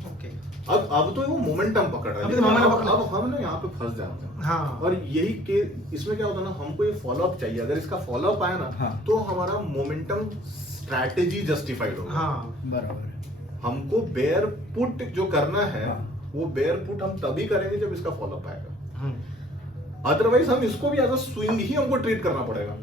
ओके। अब तो वो मोमेंटम पकड़ रहा है, अभी तो लेकिन momentum अब पकड़ रहा है। हम ना यहाँ पे फंस जाते हैं। हाँ। और यही के इसमें क्या होता है ना, हमको ये फॉलोअप चाहिए। अगर इसका फॉलोअप आया ना हाँ। तो हमारा मोमेंटम स्ट्रैटेजी जस्टिफाइड होगा। हाँ। बराबर है। हमको बेयर पुट जो करना है हाँ। वो बेयर पुट हम तभी करेंगे जब इसका फॉलोअप आएगा। हम्म। अदरवाइज हम इसको भी एज अ स्विंग ही हमको ट्रीट करना पड़ेगा।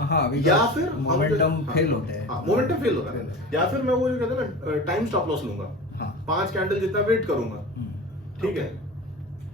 हाँ, या फिर मोमेंटम फेल होते हैं। मोमेंटम फेल होता है। या फिर मैं वो जो कहते हैं ना टाइम स्टॉप लॉस लूंगा, हाँ। 5 कैंडल जितना वेट करूंगा। हम्म। ठीक है।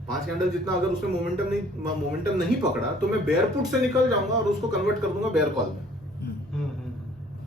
5 कैंडल जितना अगर उसने मोमेंटम नहीं पकड़ा तो मैं बेयर पुट से निकल जाऊंगा और उसको कन्वर्ट कर दूंगा बेयर कॉल में।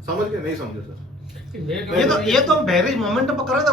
समझ गए? नहीं समझे सर? ये तो हम बेरिश मोमेंटम पर कर रहे थे,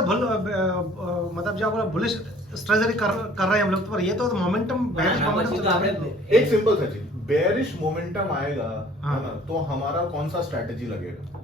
मतलब जो आप बुलिश स्ट्रेटजी कर रहे हैं हम लोग, पर ये तो मोमेंटम बेरिश मोमेंटम। एक सिंपल सा चीज, बेयरिश मोमेंटम आएगा, हाँ। है ना, तो हमारा कौन सा स्ट्रैटेजी लगेगा?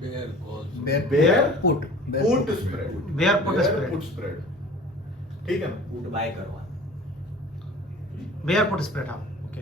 Bear put put spread. Bear put spread. Put spread. ठीक है ना। पुट बाय करवा। Bear put spread. हाँ, ओके।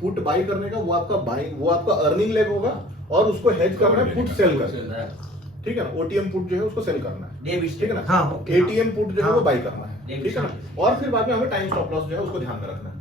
पुट बाई करने का वो आपका अर्निंग लेग होगा और उसको हेज करना है पुट सेल करना। ठीक है ना। ओटीएम पुट जो है उसको सेल करना है। डेबिट ठीक है ना। हाँ, ओके। एटीएम पुट जो है वो हाँ। बाई करना है। ठीक है ना। और फिर बाद में हमें टाइम स्टॉप लॉस जो है उसको ध्यान में रखना है।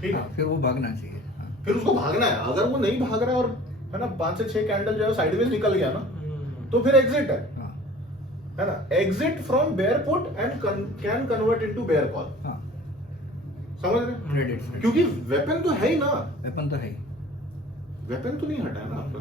ठीक है। फिर वो भागना चाहिए। हाँ। फिर उसको भागना है। अगर वो नहीं भाग रहा है और है ना 5 से 6 कैंडल जो है साइडवेज निकल गया ना तो फिर एग्जिट हाँ। है ना। Exit from bear put and can convert into bear call. हाँ। समझ रहे? क्रेडिट क्योंकि वेपन तो है ही ना, वेपन तो है ही। वेपन तो नहीं हटा है ना आपका।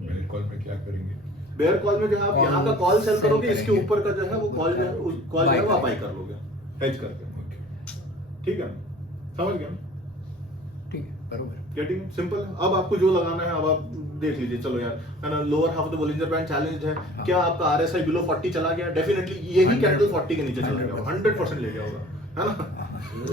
मेरे कॉल में क्या करेंगे? बेयर कॉल में जो है आप Call यहाँ का कॉल सेल sell करोगे, इसके करेंगे। ऊपर का जो है वो कॉल जो है उस कॉल जो है वो आप Buy बाई कर लोगे हेज करके। ओके। ठीक है। समझ गया? ठीक है, बरोबर। गेटिंग सिंपल है। अब आपको जो लगाना है अब आप देख लीजिए। चलो यार, है ना, lower half of the Bollinger band challenge है। क्या आपका आरएसआई बिलो 40 चला गया? डेफिनेटली यही 100 कैंडल 40 के नीचे चला गया, 100% 100% ले गया होगा, है ना।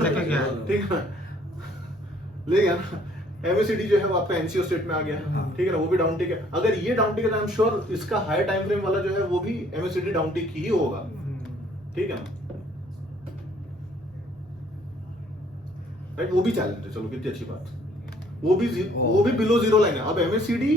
लेके गया। ठीक है, ले गया ना। एमएसीडी जो है वो आपका एनसीओ स्टेट में आ गया। हाँ। ठीक है ना। वो भी डाउन टिक है। अगर ये डाउन टिक है तो आई एम श्योर इसका हाई टाइम फ्रेम वाला जो है वो भी एमएसीडी डाउन टिक ही होगा। ठीक है ना। राइट, वो भी चैलेंज है। चलो कितनी अच्छी बात। वो भी बिलो जीरो लाइन है। अब एमएसीडी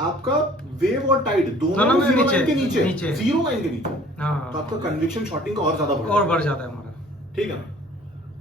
आपका वेव और टाइड दोनों दोनों में जीरो नीचे, लाइन के नीचे, नीचे। जीरो लाइन के नीचे। हाँ। तो आपका कन्विक्शन शॉर्टिंग का और ज्यादा बढ़ और जाएगा। बढ़ जाता है हमारा। ठीक है ना।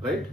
Right,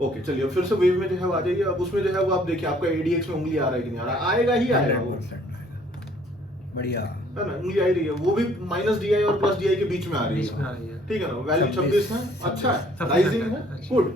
okay. चलिए अब फिर से वेव में जो है वो आ जाइए। अब उसमें जो है वो आप देखिए आपका एडीएक्स में उंगली आ रहा है कि नहीं आ रहा है? आएगा ही आएगा वो। 100% आएगा। बढ़िया। है ना, उंगली आ रही है, वो भी माइनस DI और प्लस DI के बीच में आ रही बीच में आ है, रही है। ठीक है ना, वैल्यू 26 है, अच्छा है, 26 राइजिंग है, है, अच्छा। गुड,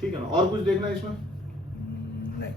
ठीक है ना। और कुछ देखना है इसमें? नहीं,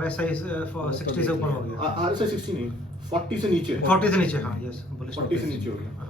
RSI 60 से ऊपर हो गया, RSI 60 नहीं, 40 से नीचे, 40 से नीचे, हाँ यस, 40 से नीचे हो गया, हाँ।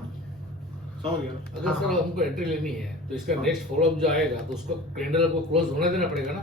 समझ गया? अगर हाँ, सर हाँ। हमको एंट्री लेनी है तो इसका हाँ। नेक्स्ट फॉलोअप जो आएगा तो उसको कैंडल को क्लोज होने देना पड़ेगा ना।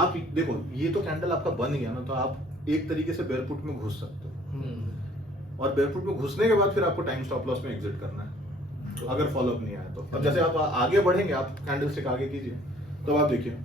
आप देखो, ये तो कैंडल आपका बन गया ना, तो आप एक तरीके से बेयरपुट में घुस सकते हो, और बेयरपुट में घुसने के बाद फिर आपको टाइम स्टॉप लॉस में एग्जिट करना है, अगर फॉलोअप नहीं आया तो। अब जैसे आप आगे बढ़ेंगे, आप कैंडल स्टिक आगे कीजिए, तो आप देखिए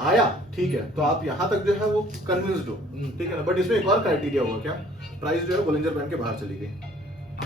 आया, ठीक है, तो आप यहाँ तक जो है वो कन्विंस्ड हो, ठीक है ना। बट इसमें एक और क्राइटेरिया हुआ, क्या? प्राइस जो है बोलिंजर बैंड के बाहर चली गई,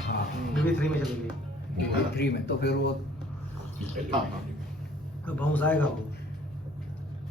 हाँ BB3 में चली गई, BB3 में, तो फिर वो हाँ हाँ, तो बाउंस आएगा वो।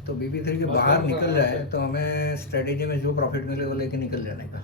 तो BB3 के बाहर निकल जाए तो हमें स्ट्रेटेजी में जो प्रॉफिट मिले वो लेके निकल जाने का,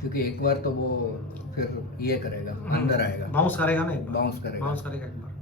क्योंकि एक बार तो वो फिर ये करेगा, अंदर आएगा, बाउंस करेगा ना एक बार, बाउंस करेगा। बाउंस करेगा एक बार,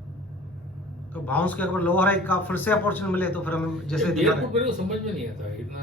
तो बाउंस के अगर लोअर हाई का फिर से अपॉर्चुनिटी मिले तो फिर हमें जैसे दिखा रहे एयरपोर्ट मेरे को समझ में नहीं आता इतना,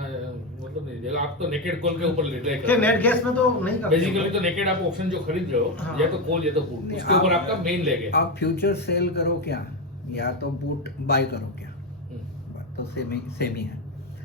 मतलब नहीं जगह आप तो नेकेड कॉल के ऊपर ले कि नेट गैस में तो नहीं करते बेसिकली तो नेकेड आप ऑप्शन जो खरीद रहे हो, हाँ। या तो कॉल या तो पुट, नहीं, उसके ऊपर आप- आपका मेन लेग है। आप फ्यूचर सेल करो क्या, या तो पुट बाय करो क्या, हम्म। बात तो सेम ही है।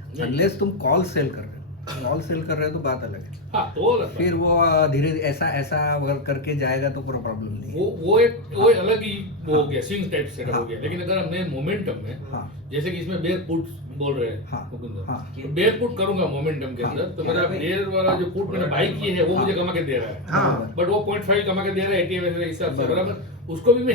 नहीं। अनलेस तुम कॉल सेल कर रहे हो, कॉल सेल कर रहे हो तो बात अलग है, हाँ तो अलग बात। फिर वो धीरे ऐसा ऐसा अगर करके जाएगा तो कोई प्रॉब्लम नहीं है। वो एक अलग ही वो हो गया, स्विंग टाइप सेटअप हो हाँ। गया। लेकिन अगर हमने मोमेंटम में, हाँ जैसे कि इसमें बेयर पुट बोल रहे हैं हाँ मुकुंद, हाँ तो बेयर पुट करूंगा मोमेंटम के हाँ। अंदर, तो मेरा बेयर वाला जो पुट मैंने बाई की है वो मुझे कमा के दे रहा है, हाँ बट वो 0.5 कमा के दे रहा है ATM के हिसाब से, बराबर, उसको भी मैं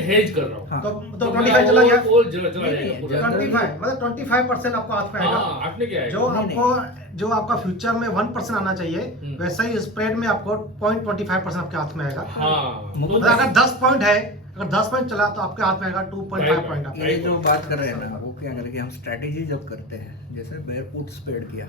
हेज कर रहा हूँ। हाँ। तो 25 चला गया, वो चला नहीं, जाएगा पूरा। 25 मतलब 25% आपको हाथ में आएगा, हाँ, आपने क्या है जो नहीं, आपको जो आपका फ्यूचर में 1% आना चाहिए, वैसा ही स्प्रेड में आपको 0.25% आपके हाथ में आएगा। हाँ मतलब अगर 10 पॉइंट है, अगर 10 पॉइंट चला तो आपके हाथ में आएगा 2.5 पॉइंट आपका। ये जो बात कर रहे हैं ना, वो क्या करें कि हम स्ट्रेटेजी जब करते हैं, जैसे बेयर पुट स्प्रेड किया,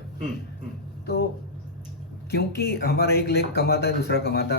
तो क्योंकि हमारा एक लेग कमाता है, दूसरा कमाता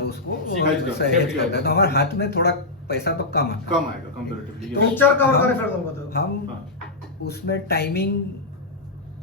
उसको hedge करता है। hedge करता है, तो हमारे हाथ में थोड़ा पैसा तो कम आता कम आएगा कंपैरेटिवली। फ्यूचर कवर करें फिर तुमको तो है। हम हाँ। उसमें टाइमिंग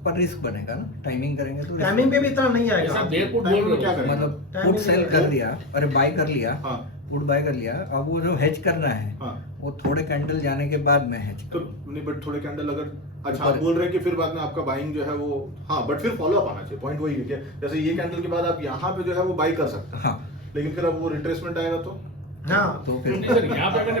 पर रिस्क बनेगा ना, टाइमिंग करेंगे तो risk टाइमिंग पे भी इतना नहीं ऐसा आएगा। बेयर पुट Timing बोल में क्या रहे हो, करें? मतलब Timing पुट सेल में- कर दिया, अरे बाय कर लिया, हाँ पुट बाय कर लिया, अब वो जो हेज करना है हाँ, वो थोड़े कैंडल जाने के बाद में हेज तो करो। नहीं, बट थोड़े कैंडल अगर, अच्छा आप बोल रहे हैं कि फिर बाद में आपका बाइंग जो है वो, हाँ, बट फिर फॉलो अप आना चाहिए, पॉइंट वही है कि जैसे ये कैंडल के बाद आप यहाँ पे जो है वो बाई कर सकते हैं, हाँ लेकिन फिर अब वो रिट्रेसमेंट आएगा तो हाँ तो नहीं फिर सर, यहाँ पे मैंने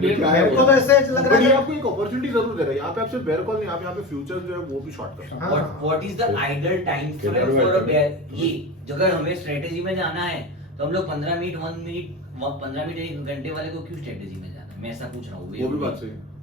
बेयर क्या मेरे को तो ऐसे लग बट रहा ये है आपको एक अपॉर्चुनिटी जरूर दे रहा है, यहाँ पे आप सिर्फ बेयर कॉल नहीं, आप यहाँ पे फ्यूचर्स जो है वो भी शॉर्ट कर सकते हैं। हाँ। What is the ideal time frame for a bear? ये जो अगर हमें स्ट्रेटेजी में जाना है तो हम लोग 15 मिनट 1 मिनट 15 मिनट 1 घंटे वाले को क्यों स्ट्रेटेजी में जाना है? मैं ऐसा पूछ रहा हूँ। वो भी बात सही है।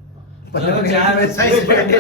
पंद्रह मिनट चार में सही strategy।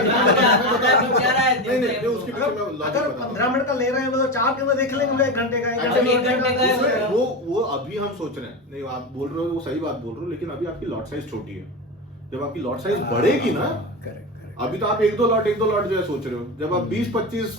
नहीं नहीं, उसके पीछे मैं लॉजिक अगर बता 15 मिनट का ले रहे हैं तो 4 के अंदर देख लेंगे, 1 घंटे का, 1 अच्छा, घंटे एक घंटे का है। उसमें वो अभी हम सोच रहे हैं, नहीं आप बोल रहे हो वो सही बात बोल रहे हो, लेकिन अभी आपकी लॉट साइज छोटी है। जब आपकी लॉट साइज बढ़ेगी ना, करेक्ट अभी तो आप एक दो लॉट जो है सोच रहे हो, जब आप 20-25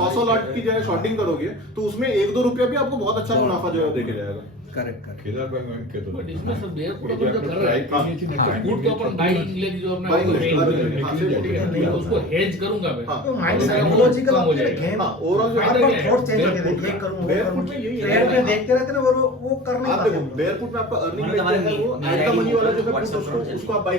100 लॉट की जो है शॉर्टिंग करोगे तो उसमें 1-2 रुपया भी आपको बहुत अच्छा मुनाफा जो है देखे जाएगा। करेक्ट करेक्ट केदार भाई मैं कहता हूँ बट इसमें सर बेयर पुट एक अपन बार जो तो कर try रहा है, करनी चाहिए ना, हाँ, पुट तो अपन बाइंग लेग जो अपना Buying leg, main हाँ, है, हाँ, ठीक है, ठीक है। उसको हेज करूंगा मैं। हाँ, तो माइंड तो साइकोलॉजिकल कम हो होती है जाएगा। गेम। हाँ, ओवरऑल जो फायदा बार क्या है? थॉट चेंज बेयर करते पुट रहते हैं, ये करूं, वो बेयर करूं। पुट में यही है। ट्रेड में देखते रहते हैं ना, वो कर नहीं आप पाते देखो हम लोग। बेयर पुट में आपका अर्निंग मतलब रेट जो है वो हमारा एट द मनी वाला जो है पुट WhatsApp उसको पर उसको आप बाई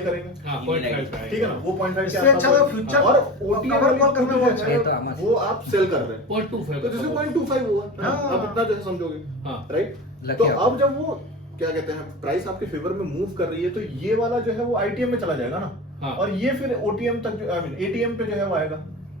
करेंगे, हाँ, 0.5 ठीक है ना, वो 0.5 इससे अच्छा तो फ्यूचर और कवर OTM कॉल वाली करना जो बहुत है, ये तो आम वो आप सेल कर रहे हैं, 0.25 तो जैसे 0.25 हुआ है ना, हाँ। आप इतना जो है समझोगे, हाँ। राइट। लकी तो आप। अब जब वो क्या कहते हैं प्राइस आपके फेवर में मूव कर रही है, तो ये वाला जो है वो ITM में चला जाएगा ना, हाँ। और ये फिर OTM तक जो आई मीन ATM पे जो है वो आएगा।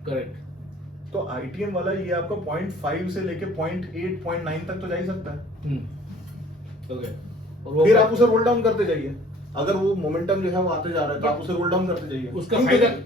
करेक्ट। तो ITM वाला ये आपका 0.5 से लेके 0.8 0.9 तक तो जा ही सकता है, ओके। और वो फिर आप उसे रोल डाउन करते जाइए। अगर वो मोमेंटम जो है वो आते जा रहा है तो आप उसे रोल डाउन करते जाइए।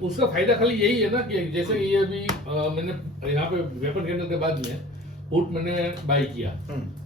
उसका फायदा खाली यही है ना कि जैसे कि ये अभी मैंने यहाँ पे वेपन कैंडल के बाद में पुट मैंने बाई किया,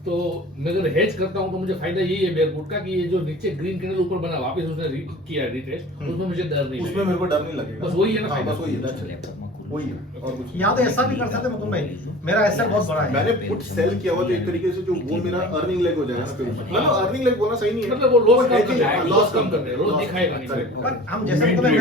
तो मैं अगर हेज करता हूँ तो मुझे फायदा यही है बेयर पुट का कि ये जो नीचे ग्रीन कैंडल ऊपर बना वापस उसने किया रिटेस्ट, उसमें मुझे डर नहीं उसमें लगेगा। मेरे को डर नहीं लगेगा। बस वही है ना हाँ, फायदा। बस वही है, that's it। वही है और कुछ यहाँ तो ऐसा भी कर सकते हैं मुकुंद भाई, मेरा एसएल बहुत बड़ा है। मैंने पुट सेल किया हुआ तो एक तरीके से जो वो मेरा अर्निंग लेग हो जाएगा ना, फिर मतलब अर्निंग लेग बोलना सही नहीं है, मतलब वो loss कम कर hedging, रहे हैं, loss loss कम कर रहे हैं, loss loss दिखाएगा नहीं। correct, पर correct। हम जैसे Main मतलब trade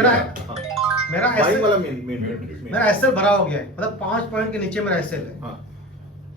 मेरा बाइंग एसएल वाला मेन मेरा एसएल भरा हो गया है, मतलब 5 पॉइंट के नीचे मेरा एसएल है। हाँ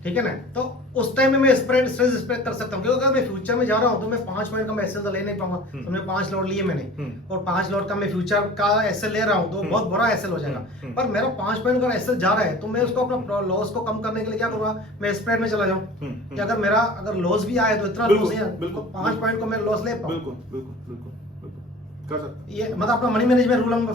ठीक है ना, तो उस टाइम में मैं स्प्रेड स्ट्रेस स्प्रेड कर सकता हूँ, क्योंकि अगर मैं फ्यूचर में जा रहा हूँ तो मैं 5 पॉइंट का मैं एसएल तो ले नहीं पाऊंगा। तो मैं 5 लॉट लिए मैंने, और 5 लॉट का मैं फ्यूचर का एसएल ले रहा हूँ तो बहुत बड़ा एसएल हो जाएगा। पर मेरा 5 पॉइंट का एसएल जा रहा है तो मैं उसको अपना लॉस को कम करने के लिए क्या करूंगा, मैं स्प्रेड में चला जाऊँ कि अगर मेरा लॉस भी आए तो इतना लॉस नहीं है, बिल्कुल, 5 पॉइंट को मैं लॉस ले पाऊँ। बिल्कुल बिल्कुल बिल्कुल बिल्कुल कर सकते ये मतलब अपना मनी मैनेजमेंट रूल हम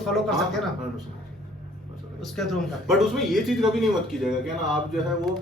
फॉलो कर सकते हैं ना, 100%। उसके थ्रू हम करते हैं। बट उसमें ये चीज कभी नहीं मत कीजिएगा क्या ना, आप जो है वो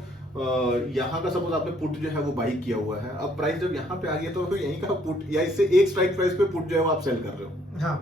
यहाँ का सपोज आपने पुट जो है वो बाई किया हुआ है, अब प्राइस जब यहाँ पे आ गया तो यहीं का पुट या इससे एक स्ट्राइक प्राइस पे पुट जो है वो आप सेल कर रहे हो, हाँ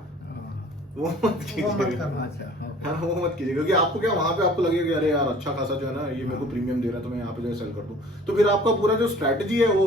वो मत कीजिएगा। अच्छा हाँ वो मत कीजिएगा, क्योंकि आपको क्या वहां पे आपको लगेगा कि अरे यार अच्छा खासा जो है ना ये मेरे को प्रीमियम दे रहा है तो मैं यहाँ पे जो है सेल कर दूं, तो फिर आपका पूरा जो स्ट्रेटजी है वो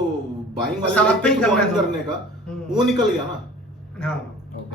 बाइंग वाले साथ पे ही लेग करना है को तो। करने का वो निकल गया ना। हाँ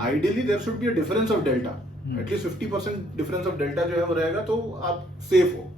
ideally there should be a difference of delta, at least 50% difference of delta जो है वो रहेगा तो आप सेफ हो।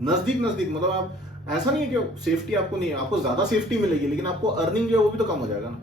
नजदीक नजदीक मतलब आप ऐसा नहीं है कि सेफ्टी आपको नहीं है, आपको ज्यादा सेफ्टी मिलेगी लेकिन आपको अर्निंग जो है वो भी तो कम हो जाएगा ना।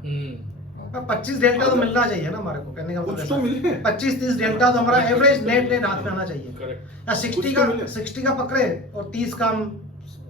25 डेल्टा तो मिलना चाहिए ना हमारे को, कहने का कुछ मतलब तो मिले। 25-30 डेल्टा तो हमारा एवरेज नेट हाथ में आना चाहिए। करेक्ट। या 60 कुछ का तो मिले। 60 का पकड़े और 30 का हम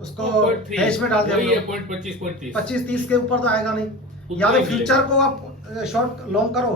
उसको पॉइंट हैश में डाल वही है, दें, पॉइंट 25 पॉइंट 30। 25-30 के ऊपर तो आएगा नहीं। उतना या तो ही फ्यूचर को आप शॉर्ट लॉन्ग करो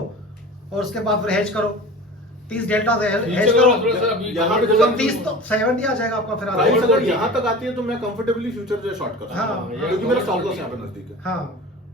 और उसके बाद फिर हेज करो, 30 डेल्टा से हेज फ्यूचर करो, वाला थोड़ा सा अभी यहाँ पे कवर तो करना 30 तो 70 आ जाएगा आपका फिर प्राइस आगे। अगर यहाँ तक आती है तो मैं कंफर्टेबली फ्यूचर जो है शॉर्ट कर सकता हाँ, हूँ, ये क्योंकि मेरा cover स्टॉप लॉस करना यहाँ पे नजदीक है। हाँ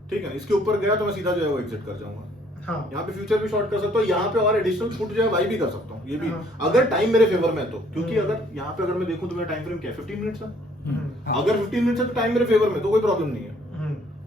ठीक है, इसके ऊपर गया तो मैं सीधा जो है वो एग्जिट कर जाऊंगा। हाँ यहाँ पे फ्यूचर भी शॉर्ट कर सकता हूँ, यहाँ पे और एडिशनल फुट जो है बाई भी कर सकता हूँ, ये भी हाँ। अगर टाइम मेरे फेवर में है तो, क्योंकि अगर यहाँ पे अगर मैं देखूँ तो मेरा टाइम फ्रेम क्या है 15 मिनट्स है। अगर 15 मिनट्स है तो टाइम मेरे फेवर में तो कोई प्रॉब्लम नहीं है।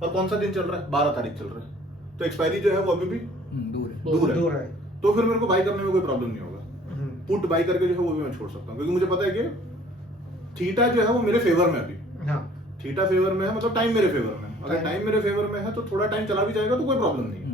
और कौन सा दिन चल रहा है, 12 तारीख चल रहा है, तो एक्सपायरी जो है वो अभी भी दूर है। दूर दूर है, है। तो फिर मेरे को बाई करने में कोई प्रॉब्लम नहीं होगा। पुट बाई करके जो है वो भी मैं छोड़ सकता हूँ, क्योंकि मुझे पता है कि थीटा जो है वो मेरे फेवर में अभी, हाँ थीटा फेवर में है मतलब टाइम मेरे फेवर में है। अगर Time- टाइम मेरे फेवर में है तो थोड़ा टाइम चला भी जाएगा तो कोई प्रॉब्लम नहीं है,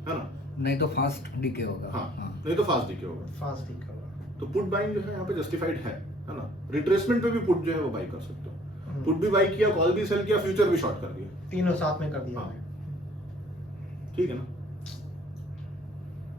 है ना। नहीं तो फास्ट डिके होगा। हाँ नहीं तो फास्ट डिके होगा। फास्ट ठीक होगा। तो पुट बाइंग जो है यहाँ पे जस्टिफाइड है ना। रिट्रेसमेंट पे भी पुट जो है वो बाई कर सकते हो, पुट भी बाई किया, कॉल भी सेल किया, फ्यूचर भी शॉर्ट कर दिया, तीनों साथ में कर दिया हाँ। हमने। ठीक है ना।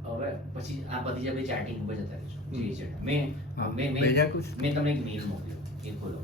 હવે પછી આ બધી જગ્યાએ ચાર્ટિંગ ઉપર જતા રહીશું હમ. જે છે મેં हाँ, मैं भेजा कुछ? मैं તમને एक मेल मोकल्यो ये खोलो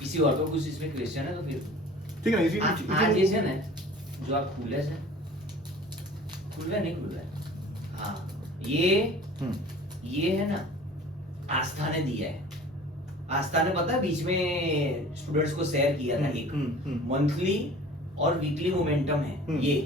किसी और को कुछ इसमें क्वेश्चन है तो फिर ठीक है ना, इजी આ જે છે ને जो आप खुले છે खुल रहा है नहीं खुल रहा है हाँ ये है ना आस्था ने दिया है। आस्था ने पता है बीच में स्टूडेंट्स को शेयर किया था एक मंथली और वीकली मोमेंटम है ये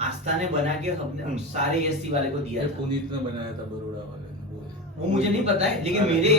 आस्था ने बना के हमने सारे एससी वाले को दिया ये था। पुनीत ने बनाया था बरोड़ा वाले ने, वो है। वो मुझे नहीं पता है लेकिन मेरे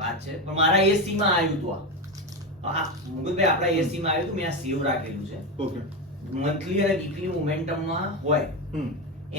વાત છે પણ મારા એસસી માં આવ્યું તો આ મુકુંદભાઈ આપડા એસસી માં આવ્યું તો મેં આ સેવ રાખેલું છે ओके મંથલી અને વીકલી મોમેન્ટમ માં હોય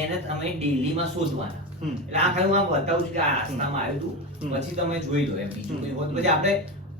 એને તમે ડેઈલી માં શોધવાના એટલે આ ખાલી હું આ બતાવું છું કે આ આસ્થામાં આવ્યું હતું પછી તમે જોઈ લો એમ બીજું કોઈ હોત પછી આપણે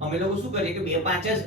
અમે લોકો શું કરીએ કે 2-5 જ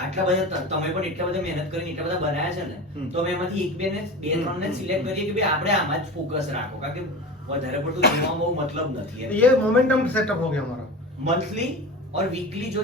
આટલા બધા તમે પણ એટલા બધા મહેનત કરીને એટલા બધા બનાયા છે ને તો અમે એમાંથી એક બે ને બે ત્રણ ને સિલેક્ટ કરીએ કે ભાઈ આપણે આમાં જ ફોકસ રાખો કારણ કે વધારે પડતું જોવામાં બહુ મતલબ નથી तो ये मोमेंटम सेटअप हो गया हमारा, मंथली और वीकली जो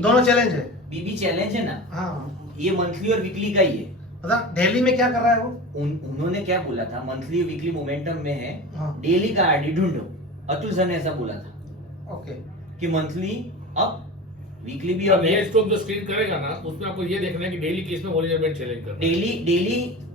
दोनों चैलेंज है। बीबी चैलेंज है ना हाँ ये मंथली और वीकली का ही है। पता डेली में क्या कर रहा है वो, उन्होंने क्या बोला था मंथली वीकली मोमेंटम में है हाँ। डेली का आरडी ढूंढो। अतुल सर ने ऐसा बोला था ओके कि मंथली अब वीकली भी अब अब ये स्टॉक जो स्क्रीन करेगा ना उसमें आपको ये देखना है कि डेली किस में बॉलिंजर बैंड चैलेंज करना है।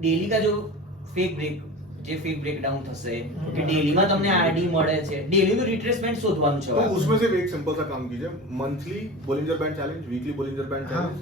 डेली का जो फेक ब्रेक જે ફેક બ્રેકડાઉન થશે કે ડેલીમાં તમને આરડી મળે છે ડેલીનું રિટ્રેસમેન્ટ શોધવાનું છે तो હવે। उसमें से एक सिंपल सा काम कीजिए, monthly Bollinger band challenge, weekly Bollinger band हाँ। चैलेंज,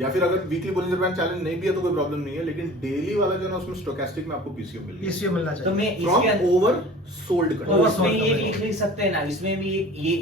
या फिर अगर वीकली बोलिंजर बैंड चैलेंज नहीं भी है तो कोई प्रॉब्लम नहीं है, लेकिन डेली वाला जो है ना उसमें स्टोकेस्टिक में आपको पीसीओ मिल गया पीसीओ मिलना तो चाहिए। मैं फ्रॉम इसके ओवर सोल्ड तो कंडीशन। इसमें Oversold ये का लिख सकते हैं ना इसमें भी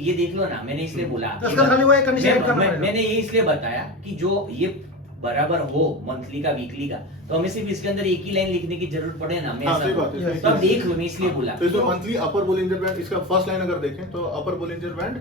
ये देख लो ना मैंने इसलिए बोला तो इसका खाली वो एक condition add करना पड़ेगा। मैंने ये इसलिए बताया कि जो ये बराबर हो मंथली का वीकली का तो हमें सिर्फ इसके अंदर एक ही लाइन लिखने की जरूरत पड़े ना मैं हाँ, ऐसा सही बात है, बोलूं। सही तो अब बात है। देख लो मैं इसलिए बोला तो इसमें मंथली अपर बोलिंजर बैंड, इसका फर्स्ट लाइन अगर देखें तो अपर बोलिंजर बैंड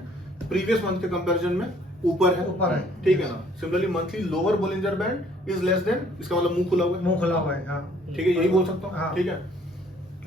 प्रीवियस मंथ के कंपैरिजन में ऊपर है, ऊपर है। ठीक है ना। Similarly monthly lower Bollinger band is less than, इसका मतलब मुंह खुला हुआ है, मुंह खुला हुआ है, हाँ ठीक है, यही बोल सकता हूँ, हाँ। ठीक है।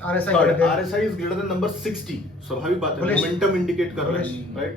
RSI थर्ड ग्रेड है। RSI is greater than number 60, स्वाभाविक बात है, Bullish. मोमेंटम इंडिकेट कर रहा है, Bullish. Right.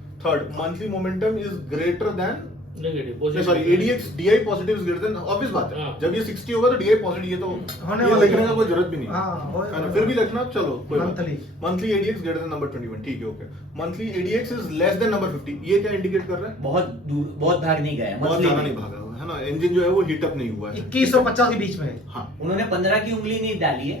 Third monthly momentum is greater then negative sorry ADX DI positive is greater then, obvious बात है, हाँ। जब ये 60 होगा तो DI पॉजिटिव, ये तो होने ये वाला लिखने है। का कोई जरूरत भी नहीं हाँ, वो- है ना, फिर भी लिखना, चलो कोई बात Monthly। नहीं। Monthly ADX greater than number 21, ठीक है, okay. Monthly ADX is less than number 50, ये क्या इंडिकेट कर रहा है? बहुत दूर, बहुत भाग नहीं गया बहुत monthly ज्यादा में। नहीं भागा हुआ है ना, इंजन जो है वो हीट अप नहीं हुआ है। 21 और 50 के बीच में है। हाँ, उन्होंने 15 की उंगली नहीं डाली है,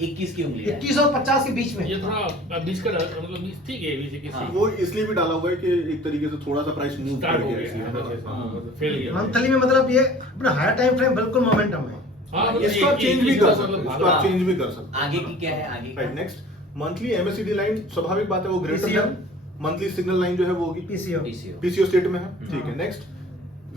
21 की उंगली डाली। 21 और 50 के बीच में ये थोड़ा 20 का मतलब 20 ठीक है, 20 हाँ। वो इसलिए भी डाला हुआ है कि एक तरीके से थोड़ा सा प्राइस मूव कर स्टार्ट हो गया गया इसलिए, है ना? हाँ, फेल गया। मंथली में मतलब ये अपना हायर टाइम फ्रेम बिल्कुल मोमेंटम है। हाँ, इसको आप चेंज भी कर सकते हो, इसको आप चेंज भी कर सकते हो। आगे की क्या है, आगे right, next monthly MACD line, स्वाभाविक बात है वो greater PCO। Than monthly signal line जो है वो होगी PCO। PCO। PCO स्टेट में है, ठीक है। Next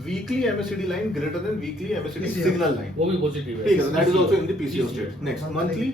weekly MACD line greater then weekly MACD PCO। Signal line, वो भी पॉजिटिव है। ठीक है, that is also in the PCO PCO। State. Next Monthly। Monthly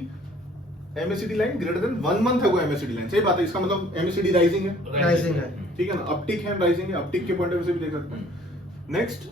MACD line greater than 1 month है वो MACD लाइन, सही बात है, इसका मतलब MACD राइजिंग है, राइजिंग है। ठीक है ना, अपटिक है, राइजिंग है, अपटिक के पॉइंट ऑफ व्यू से भी देख सकते हैं। नेक्स्ट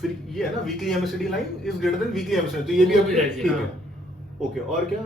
फिर ये है ना weekly MACD line is greater then weekly MACD, तो ये भी वो अब भी rising ठीक है। है, ओके। और क्या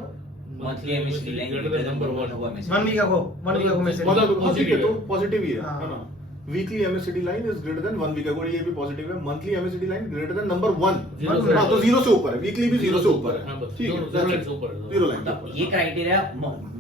monthly MACD line greater than number 1। 1 week को 1 वीक को मैसेज। मतलब हाँ, ठीक है, तो है। पॉजिटिव ही है हाँ। है ना। Weekly MACD line is greater than 1 week ago, ये भी पॉजिटिव है। Monthly MACD line greater than number 1, Zero से हाँ, तो ऊपर। 0 से ऊपर है, वीकली भी 0 से ऊपर हाँ, है, बस, ठीक है, zero that's line it। से ऊपर है। Zero line से मतलब ऊपर। ये क्राइटेरिया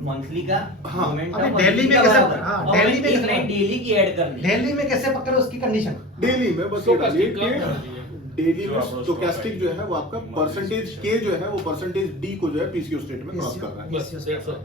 मंथली का हाँ। momentum अभी और दिल्ली weekly में का कैसे- बराबर। हाँ, और दिल्ली में एक कैसे- लाइन डेली की ऐड करनी है। दिल्ली में कैसे पकड़े उसकी कंडीशन। डेली में बस ये Stochastic डालिए कम कि होना चाहिए। डेली जो में आपको स्टोकेस्टिक जो है वो आपका परसेंटेज के जो है वो परसेंटेज डी को जो है PCO स्टेट में क्रॉस कर रहा है बस that's all,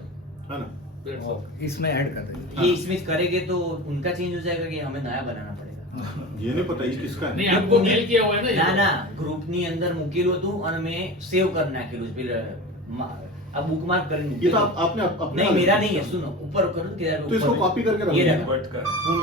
है ना। that's all। इसमें ऐड कर देंगे। ये इसमें करेंगे तो उनका चेंज हो जाएगा कि हमें नया बनाना पड़ेगा। ये नहीं पता ये किसका नहीं, है। आपको मेल किया हुआ है ना ये ના तो। ના ગ્રુપની અંદર મૂકેલું હતું અને મેં સેવ કરી નાખેલું છે આ બુકમાર્ક કરીને ये तो મૂકેલું। आपने अपने नहीं मेरा नहीं है, सुनो ऊपर करो तो इसको कॉपी करके रख ये लीजिए। रखा बट का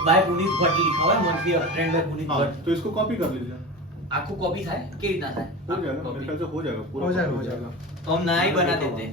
बाय पुनीत भट्ट लिखा हुआ है, मंथली ट्रेंड बाय पुनीत हाँ, भट्ट। तो इसको कॉपी कर लीजिए, आपको कॉपी था के इतना था हो जाएगा, मेरे ख्याल से हो जाएगा, पूरा हो जाएगा, copy हो जाएगा। तो हम नया ही बना देते हैं।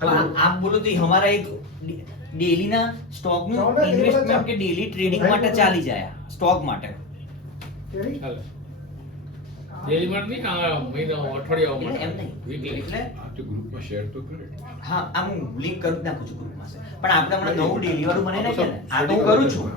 तो आप बोलो तो हमारा एक डेली ना स्टॉक નું ચાલો ને, ઇન્વેસ્ટમેન્ટ કે ડેલી ટ્રેડિંગ માટે ચાલી જાય સ્ટોક માટે હાલે. daily માટે નહીં, આ મહિના અઠવાડિયાઓ એટલે એમ માટે. નહીં Weekly. એટલે આ તો ગ્રુપમાં શેર તો કરે. હા આ હું લિંક કરું જ નાખું છું ગ્રુપમાં પણ આપણે હમણાં નવું ડેલી વાળું બનાવી નાખીએ ને આ તો હું કરું છું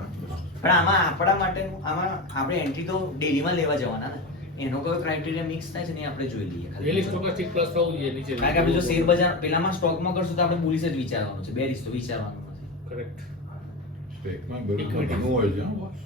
પણ આમાં આપણા માટે આમાં આપણે એન્ટ્રી તો ડેલીમાં લેવા જવાના ને એનો કોઈ ક્રાઇટેરિયા મિક્સ થાય છે ને એ આપણે જોઈ લઈએ ખાલી. Daily stochastic plus થવું જોઈએ નીચે. કારણ કે આપણે જો શેર બજાર પેલામાં સ્ટોકમાં કરશું તો આપણે બોલીસ જ વિચારવાનું છે બેરીસ તો વિચારવાનું નથી Correct. સ્ટેકમાં બધું Equity. ઘણું હોય છે, હા, boss.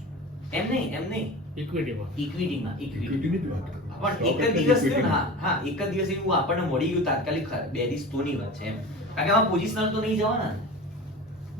એમ નહીં Equity માં. ઇક્વિટીમાં Equity ની જ વાત કરું. પણ Stock એક જ એટલે દિવસ equity થયો ને, માં. હા એક જ દિવસ એવું આપણને મળી ગયું તાત્કાલિક બેરીસ તોની વાત છે એમ કારણ કે આમાં પોઝિશનલ તો નહીં જવાના ને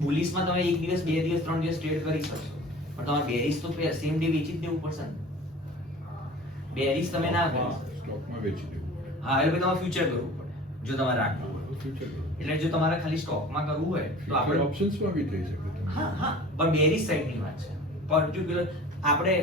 બુલિશમાં તમે એક દિવસ બે દિવસ ત્રણ દિવસ ટ્રેડ કરી શકશો પણ તમારે બેરીસ તો સેમ ડે વેચી જ દેવું પડશે ને બેરીસ તમે ના કરી શકો. સ્ટોકમાં વેચી દેવું પડે. હા એટલે તમારે ફ્યુચર કરવું પડે જો તમારે રાખવું હોય Future કરવું. એટલે જો તમારે ખાલી સ્ટોકમાં કરવું હોય તો Future આપણે optionsમાં બી થઈ શકે તમારે. હા હા પણ બેરીસ સાઈડની વાત છે પર્ટિક્યુલર આપણે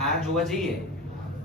આ જોવા જઈએ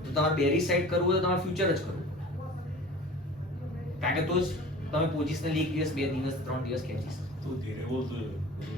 તો તમારે બેરીસ સાઈડ કરવું હોય તો તમારે ફ્યુચર જ કરવું પડે કારણ કે તો જ તમે પોઝિશનલી એક દિવસ બે દિવસ ત્રણ દિવસ ખેંચી શકો તું ધીરે બોલ તું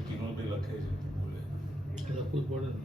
કિરણ ભાઈ લખે છે બોલે લખવું જ પડે ને.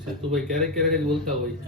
સેતુભાઈ ક્યારેક ક્યારેક જ બોલતા હોય.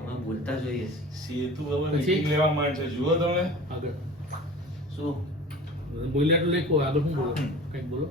અમે બોલતા જોઈએ છીએ. સેતુ હવે પછી? meeting લેવા માંડ છે જુઓ તમે આગળ શું બોલ્યા તો લખો, આગળ શું બોલો? કંઈક બોલો.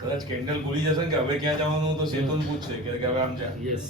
કદાચ કેન્ડલ ભૂલી જશે ને કે હવે ક્યાં જવાનું તો સેતુ જ પૂછશે કે હવે આમ જા Yes.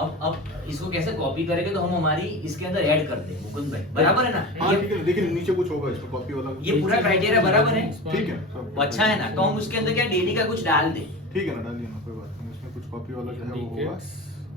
अब इसको कैसे कॉपी करेंगे तो हम हमारी इसके अंदर ऐड कर दें मुकुंद भाई बराबर है ना हाँ ये ठीक है, लेकिन नीचे कुछ होगा इसका कॉपी वाला, ये पूरा क्राइटेरिया बराबर है ठीक है सब अच्छा है ना तो हम उसके अंदर क्या डेली का कुछ डाल दें ठीक है ना, डालिए ना, कोई बात नहीं, इसमें कुछ कॉपी वाला जो है वो होगा।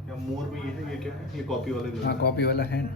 या मोर में ये है, ये क्या है, ये कॉपी वाला जो हाँ है। कॉपी वाला है ना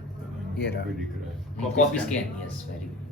ये रहा। कोई दिख रहा है. Copy copy scan. Scan yes very good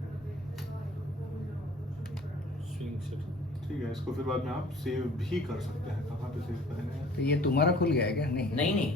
Swing set. ठीक है, इसको फिर बाद में आप सेव भी कर सकते हैं, कहाँ पे सेव करेंगे? तो ये तुम्हारा खुल गया है क्या? नहीं नहीं नहीं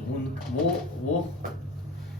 वो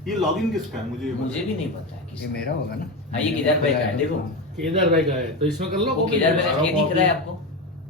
ये लॉगिन किसका है मुझे ये मुझे भी नहीं पता है ये किसी मेरा होगा ना। हाँ ये केदार भाई का है देखो केदार भाई का है तो इसमें कर लो. वो केदार भाई का सारा के दिख रहा है copy. आपको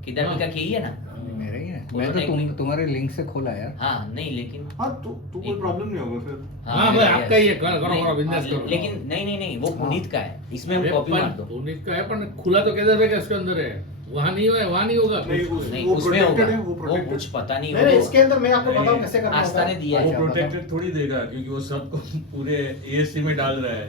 केदार भाई का के ही है ना ये मेरा ही है। वो मैं तो तो नहीं- तुम्हारे लिंक से खोला यार। हाँ नहीं लेकिन हाँ तो कोई प्रॉब्लम नहीं होगा फिर। हाँ भाई yes. आपका ही है, करो नहीं, करो बिजनेस करो. लेकिन नहीं वो पुनीत का है इसमें हम कॉपी मार दो पुनीत का है पर खुला तो केदार भाई का इसके अंदर है. वहाँ नहीं है, वहाँ नहीं होगा. नहीं, नहीं वो उसमें protected होगा है, वो वो protected। कुछ पता नहीं नहीं नहीं, वो इसके अंदर मैं आपको बताऊं कैसे करना आस्था ने दिया वो है अच्छा, प्रोटेक्टेड थोड़ी देगा क्योंकि वो सबको पूरे एएससी में डाल रहा है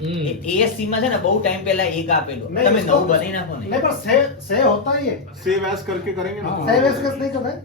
हम्म. એએસસી માં છે ને બહુ ટાઈમ પહેલા એક આપેલું नहीं, તમે इसको- નવું બનાવી નાખો ને नहीं पर से होता है ये सेव एज करके करेंगे ना हाँ, तो सेव एज कैसे नहीं करता है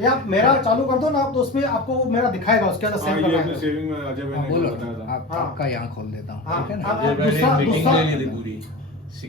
ये आप मेरा चालू कर दो ना, तो उसमें आपको वो मेरा दिखाएगा, उसके अंदर सेव ये करना अपने है। सेविंग में अजय भाई ने बोलो बताया था। हाँ। आपका यहाँ खोल देता हूँ, हाँ, ठीक है ना? आप अजय भाई ने दूसरा मीटिंग दूसरा ले ली थी पूरी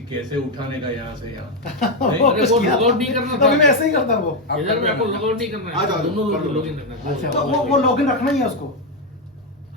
कैसे उठाने का यहाँ से यहाँ। वो अरे कुछ वो किया लॉगआउट नहीं करना तो अभी था। मैं ऐसे ही करता हूँ वो। इधर में आपको लॉगआउट नहीं करना आ है, जाओ, दोनों कर लो। लॉगिन रखना है। अच्छा, तो वो लॉगिन रखना ही है उसको,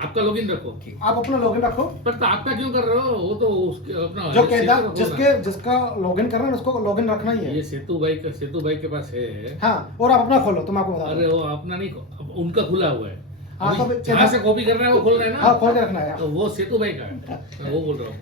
आपका लॉगिन रखो। आप अपना लॉगिन रखो। पर तो आपका क्यों कर रहे हो? वो तो उसके अपना जो सेतु केदार का जिसके खोलना जिसका लॉगिन करना है उसको लॉगिन रखना ही है। है। ये सेतु भाई के पास है। हाँ, और आप अपना खोलो, तो मैं आपको बता अरे वो अपना नहीं, अब उनका खुला हुआ है। हाँ, अभी तो जहाँ से कॉपी करना है वो खोलना है ना। हाँ, खोल के रखना है। तो वो सेतु भाई का है, मैं वो बोल रहा हूँ।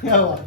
क्या हुआ?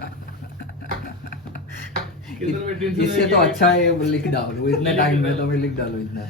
किधर में टेंशन इससे है तो कि- अच्छा है वो लिख डालो, इतने टाइम में तो मैं लिख डालो इतना।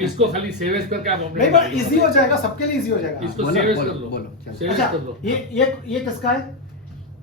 इसको खाली सेव एज करके आप अपने नहीं, पर इजी हो जाएगा, सबके लिए इजी हो जाएगा। इसको बोलो, सेव एज बोलो, कर लो, बोलो, चलो। सेव एज अच्छा, कर लो। ये किसका है?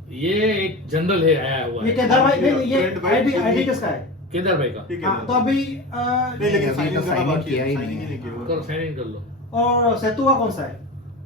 ये एक जनरल है, आया हुआ ये है केदार भाई, नहीं, ये फ्रेंड भाई आईडी से आईडी भी- किसका है? केदार भाई का। ठीक है हाँ, तो अभी नहीं, लेकिन अभी साइन तो करना sign in बाकी किया है, ही sign नहीं in है। नहीं किया। करो, साइन इन कर लो। और सेतु का कौन सा है?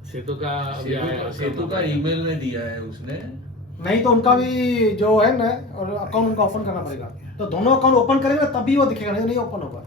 सेतु का अभी आया, सेतु का ईमेल में दिया है उसने। नहीं तो उनका भी जो है ना, और अकाउंट उनका ओपन करना पड़ेगा। तो दोनों अकाउंट ओपन करेंगे तभी वो दिखेगा, नहीं ओपन होगा।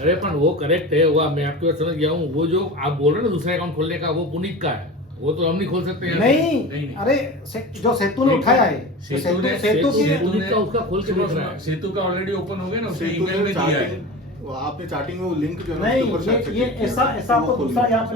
अरे पर वो करेक्ट है, वो मैं आपकी बात समझ गया हूँ। वो जो आप बोल रहे हो ना दूसरा अकाउंट खोलने का, वो पुनीत का है, वो तो हम नहीं खोल सकते हैं। नहीं, अरे जो सेतु ने उठाया है, तो सेतु ने सेतु की पुनीत का उसका खोल के सुनो, देख रहा है। सेतु का ऑलरेडी ओपन हो गया ना, उसने सेतु ईमेल ने में दिया है। चार्टिंग, वो आपने चार्टिंग में वो लिंक जो है ना, नहीं, उसके ऊपर शायद से ये click किया ऐसा है, ऐसा वो आपको खोल दूसरा लिया।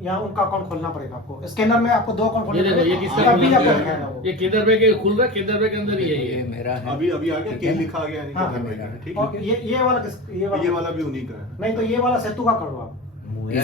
यहाँ उनका अकाउंट खोलना पड़ेगा आपको। स्कैनर में आपको 2 अकाउंट खोलने ये देखो, ये पड़ेगा, किसका अभी खुला आपको है? दिखाएगा वो। ये केदार भाई के खुल रहा है, केदार भाई के अंदर ही है ये ये। मेरा है। अभी अभी आ गया, ठीक के है। लिखा आ गया, यानी हाँ, केदार भाई का है, ठीक और है। ये वाला किस, ये वाला भी उन्हीं का है। नहीं तो ये वाला सेतु का कर दो आप।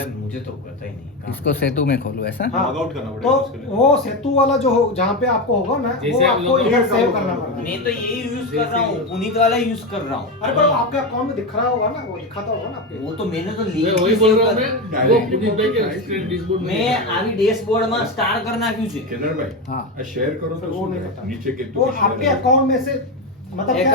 मुझे तो पता ही नहीं। इसको सेतु में खोलो ऐसा। हाँ, लॉग आउट करना पड़ेगा तो उसके लिए। वो सेतु वाला जो हो, जहाँ पे आपको होगा ना, वो जैसे आप आपको लोग इधर log सेव out करना करो। पड़ेगा। मैं तो यही यूज कर रहा हूँ, पुनीत वाला यूज कर रहा हूँ। अरे पर आपके अकाउंट में दिख रहा होगा ना, वो दिखाता होगा ना आपके। वो तो मैंने तो मैं लिंक वही बोल रहा हूँ मैं, वो Directly पुनीत भाई के copy स्क्रीन डिस्प्ले में। मैं આવી ડેશબોર્ડમાં સ્ટાર કરી નાખ્યું છે। केदार भाई हाँ। शेयर करो तो वो नहीं उसमें पता। नीचे के वो आपके अकाउंट में से, मतलब क्या-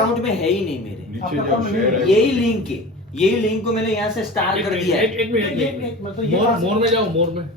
अकाउंट में है ही नहीं मेरे। नीचे आपका जब account शेयर नहीं है यही लिंक है, यही लिंक को मैंने यहाँ से स्टार कर दिया है। एक मिनट, एक मिनट, तो ये मोर बात- मोर में जाओ, मोर में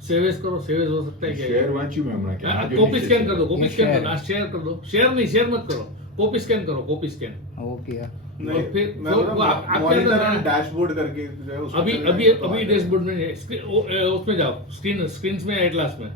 सेवेज करो, सेवेज हो सकता है क्या शेयर वांच्યું મેં હમણાં કે આ જો कॉपी નીચે स्कैन છે। कर दो, कॉपी ये स्कैन share। कर दो, शेयर कर दो, शेयर नहीं, शेयर मत करो, कॉपी स्कैन करो, कॉपी स्कैन। वो किया। नहीं, फिर मैं वो- बोला, वो आपके मॉनिटर अंदर एंड है। डैशबोर्ड करके जो है, उसमें अभी चले अभी जाएंगे तो अभी आ जाएगा। डैशबोर्ड में उसमें जाओ, स्क्रीन में एटलास में,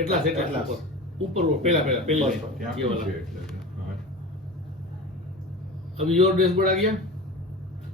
एटलास Atlas। ऊपर वो पहला पहले बस, ત્યાં ये પણ वाला। છે એટલે હા। अभी योर डैशबोर्ड आ गया,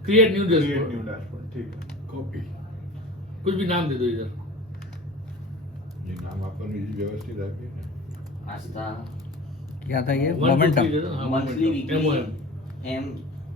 create new Create dashboard, new dashboard, ठीक है। કોપી कुछ भी नाम दे दो इधर। જે નામ આપવાનું એ વ્યવસ્થિત આપીએ ને। आस्था क्या था ये? 1, 2, 3 मोमेंटम। दे दो, हाँ, monthly momentum, weekly MOM। M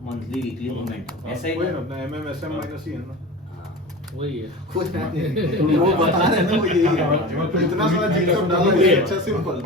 monthly weekly moment ऐसा ही वही ना? ना, अपना MMSM माइनस ही है ना। हाँ। वही है। कुछ नहीं, वो बता रहे हैं ना, वो यही है। इतना सारा चीज सब डाला है, अच्छा सिंपल।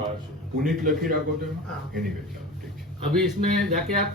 પુનિત લખી રાખો તમે हाँ। એની વેચાણ ઠીક છે। अभी इसमें जाके आप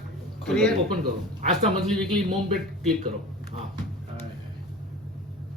Create- ओपन करो, आस्था मंथली वीकली मोम पे क्लिक करो। हाँ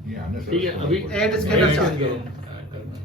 એ આને ठीक है, સરસ अभी બનાવો। Add scanner Add ચાલુ करो।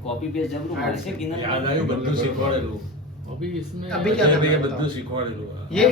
कॉपी पेस्ट जबरू મળશે કે ના? યાદ આવ્યું બધું શીખવાડેલું अभी इसमें अभी क्या અજય करना ભાઈએ है બધું बताओ? શીખવાડેલું ये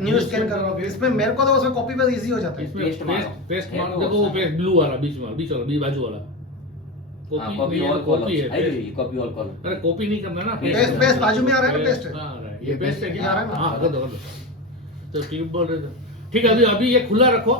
न्यू स्कैन कर लो। इसमें मेरे को तो उसमें कॉपी पेस्ट इजी हो जाता है। इसमें पेस्ट मारो। पेस्ट मारो, एक देखो वो option। पेस्ट ब्लू वाला बीच वाला बी बाजू वाला हाँ, कॉपी नहीं है, ऑल कॉलम कॉपी है आई पेस्ट। गई कॉपी ऑल कॉलम। अरे कॉपी नहीं करना ना, पेस्ट बाजू में आ रहा है ना, पेस्ट। हाँ, आ रहा है। ये ये पेस्ट है पेस्ट क्या? आ रहा है ना? हाँ, कर दो कर दो। तो क्लिपबोर्ड है तो। ठीक है, अभी ये खुला रखो,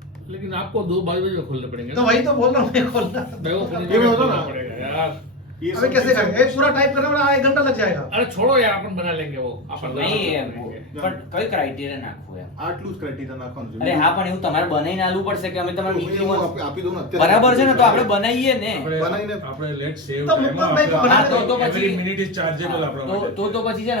लेकिन आपको 2 बाजू में खोलने पड़ेंगे तो वही तो बोल रहा हूँ मैं, खोलना। भाई वो खुलने ये मैं बता खोलना रहा हूँ। पड़ेगा यार। ये अबे सब कैसे चीजें- करेंगे? पूरा टाइप करने में 1 घंटा लग जाएगा। अरे छोड़ो यार, अपन बना लेंगे वो, अपन નહીં बना એમ लेंगे। બટ કઈ ક્રાઇટેરિયા નાખવું એમ? આટલું જ ક્રાઇટેરિયા નાખવાનું છે. અરે હા પણ એવું તમારે બનાવીને આલવું પડશે કે અમે તમારે તો વીકલી હું આપી દઉં ને અત્યારે. બરાબર છે ને, તો આપણે બનાવીએ ને. બનાવીને- આપણે લેટ સેવ તો મુકુંદભાઈ તો હા, બનાવી તો એવરી પછી મિનિટ ઇઝ ચાર્જેબલ આપણા માટે તો પછી છે ને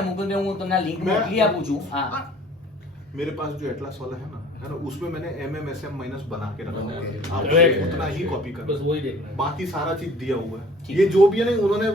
મુકુંદભાઈ હું તમને લિંક मैं- મોકલી આપું છું. હા मेरे पास जो एटलास वाला है ना, उसमें मैंने MMSM माइनस बना के रखा हुआ है। आप Correct। उतना ही कॉपी बस करना, वही देखना है। बाकी सारा चीज दिया हुआ है। ठीक। ये जो भी है ना, उन्होंने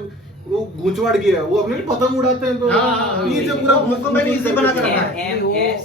वो गूंचवाड़ किया है, वो अपने नहीं पतंग उड़ाते हैं तो हाँ, नीचे वही। पूरा वो मैंने easy बना के रखा है। M S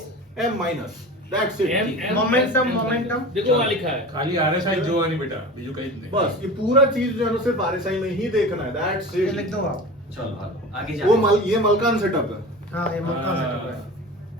M minus, that's M- it. M- Momentum, M- momentum। देखो वहाँ लिखा है। ખાલી RSI જોવાની બેટા બીજું કંઈ જ નહીં बस ये पूरा चीज जो है ना, सिर्फ RSI में ही देखना है, दैट्स ये लिख इट। दो आप। ચલો હાલો આગે वो જાઓ. ये मलकान सेटअप है। हाँ, ये मुल्का सेटअप है।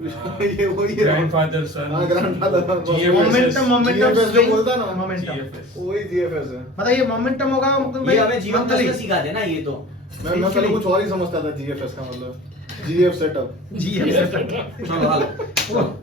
ये वही है। ગ્રાન્ડફાધર સન हाँ, grandfather, बस GFS, मोमेंटम मोमेंटम GFS जो बोलता है ना, मोमेंटम। GFS वही GFS है। मतलब ये मोमेंटम होगा मुकुंद ये भाई हमें जीवन monthly। में सिखाते ना ये तो. मैं पहले कुछ और ही समझता था GFS का मतलब, GF सेटअप। GF setup. ચલો હાલો.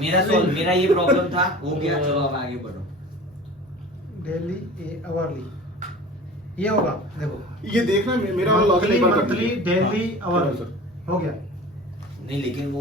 मेरा ये प्रॉब्लम था, हो गया, चलो अब आगे बढ़ो। डेली आवरली ये होगा, देखो ये देखना मेरा वाला लॉजिक मंथली एक बार कर मंथली दीजिए। डेली हाँ, आवरली सर। हो गया। નહીં લેકિન वो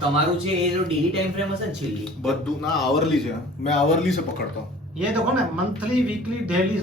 તમારું છે એ જો ડેલી ટાઈમ ફ્રેમ હશે ને છેલ્લી बद्दू ना आवरली से, मैं आवरली से पकड़ता हूँ। ये देखो ना, मंथली वीकली डेली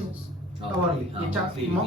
आवरली,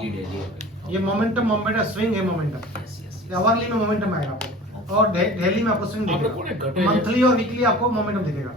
ये ये मोमेंटम स्विंग है मोमेंटम, યસ યસ आवरली में मोमेंटम आएगा आपको, और डेली में आपको स्विंग आपने कौन है दिखेगा, घटे हैं? मंथली और वीकली आपको मोमेंटम दिखेगा।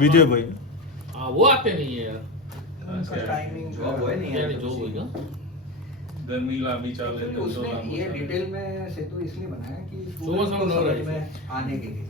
विजय भाई हाँ वो आते नहीं है यार, टाइमिंग જોબ હોય ને यार યાર जो होगा गर्मी लांबी चाले तो जो उसमें लांबो ये चाले। डिटेल में सेतु इसलिए बनाया कि सुबह शाम को नौ समझ रही में आने के लिए।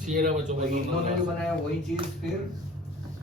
सिएरा में तो इन्होंने जो बनाया वही चीज फिर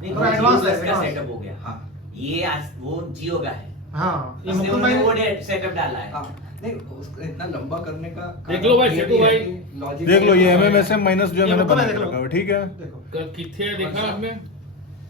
नहीं थोड़ा वो advance Jio है, का advance। सेटअप हो गया। हाँ ये आज वो जियो का है, हाँ ये इसने मुकुंद उन्होंने वो भाई सेटअप डाला है। हाँ नहीं उसको इतना लंबा करने का देख लो भाई, ये सेतु भी है भाई। कि logic देख लो, ये है। MMSM माइनस जो है ये मैंने मुकुंद बना भाई के देख लो। रखा है, ठीक है। देखो किथे देखा आपने,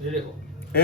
ये देखो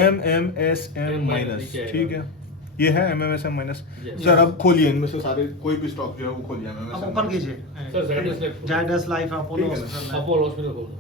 MMSM माइनस, नीचे आएगा। ठीक है, ये है MMSM माइनस। Yes. सर अब खोलिए इनमें से सारे, कोई भी स्टॉक जो है वो खोलिए अब MMSM ओपन कीजिए sir Zydus life, Zydus life Apollo ठीक है। अपोलो हॉस्पिटल खोल दो।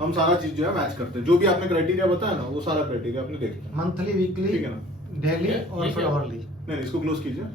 हम सारा चीज जो है मैच करते हैं, जो भी आपने क्राइटेरिया बताया ना वो सारा क्राइटेरिया आपने देख लिया। मंथली वीकली ठीक है ना, डेली ये और फिर क्या? आवरली नहीं इसको क्लोज कीजिए,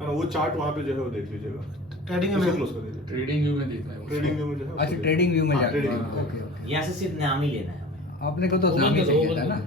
हाँ, वो चार्ट वहाँ पे जो है वो देख लीजिएगा, ट्रेडिंग इसको में क्लोज कर दीजिए। ट्रेडिंग व्यू में देखना है उसको। ट्रेडिंग व्यू में जो है अच्छा उसको ट्रेडिंग व्यू में हाँ, जाके trading view में। ओके ओके यहाँ से सिर्फ नाम ही लेना है हमें। आपने को तो वो नाम ही बंद चाहिए करो, था वो ना।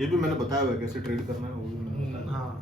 ये भी मैंने बताया हुआ है कैसे ट्रेड करना है, वो भी मैंने बताया। हाँ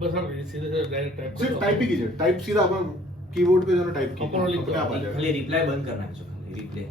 बस आप सीधे से डायरेक्ट टाइप सिर्फ टाइप ही कीजिए, टाइप सीधा अपन कीबोर्ड पे जो है टाइप अपन लिख कीजिए, दो। अपने आप आ जाएगा। ખાલી રિપ્લાય બંધ કરી નાખજો, ખાલી રિપ્લે।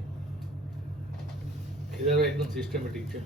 इधर एकदम सिस्टमेटिक है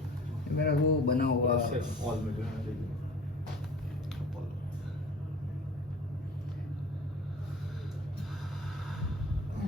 मेरा वो बना हुआ प्रोसेस। ऑल में जो है देखिए।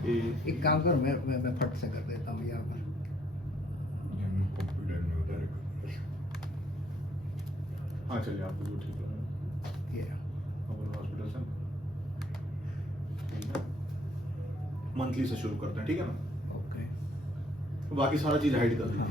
ये एक काम कर मैं फट से कर देता हूँ यहाँ पर कंप्यूटर में उधर हाँ चलिए आपको जो ठीक है ये अपन हॉस्पिटल से ठीक है, मंथली से शुरू करते हैं, ठीक है ना। ओके तो बाकी सारा चीज हाइड कर दीजिए,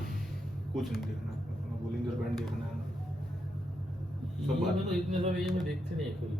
कुछ नहीं देखना, अपना बोलिंजर बैंड देखना है। सब ये बात। में तो इतने सारे ये में देखते नहीं है कोई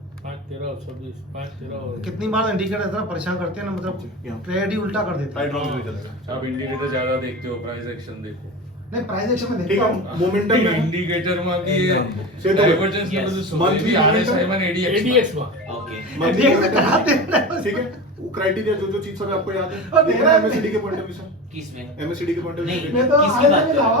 5 13 26 5 13 और कितनी बार इंडिकेटर इतना परेशान करते हैं ना, यहाँ। मतलब ट्रेड ही उल्टा कर देते राइट हैं। रॉन्ग नहीं चलेगा। आप इंडिकेटर ज्यादा देखते हो, प्राइस एक्शन देखो। नहीं प्राइस एक्शन में ठीक देखता है, हूँ। मोमेंटम में इंडिकेटर में भी ये से तो डाइवर्जेंस में Yes. બધું શું Monthly भी RSI momentum, में एडीएक्स में ઓકે मंथली देख से कराते हैं। ठीक है, वो क्राइटेरिया जो चीज सब आपको याद है, और देखना मेरा- एमएससीडी के पॉइंट ऑफ व्यू से, કિસमें एमएससीडी के पॉइंट ऑफ व्यू नहीं, से मैं तो किसकी बात कर रहे हो?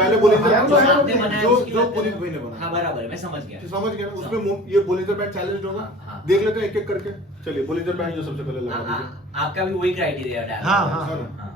पहले बोले थे, जो आपने बनाया जो उसकी जो बात कर पुलिस रहे हो? भाई ने बनाया। हाँ बराबर है, मैं समझ गया। समझ गए ना, उसमें ये बोलिंजर बैंड चैलेंज होगा, हाँ। देख लेते हैं एक एक करके। चलिए बोलिंजर बैंड जो सबसे पहले लगा दीजिए, आपका भी वही क्राइटेरिया डाला। हाँ, हाँ। हाँ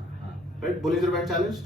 right, Bollinger band challenge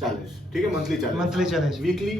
challenge, ठीक है, monthly challenge, Monthly challenge। Weekly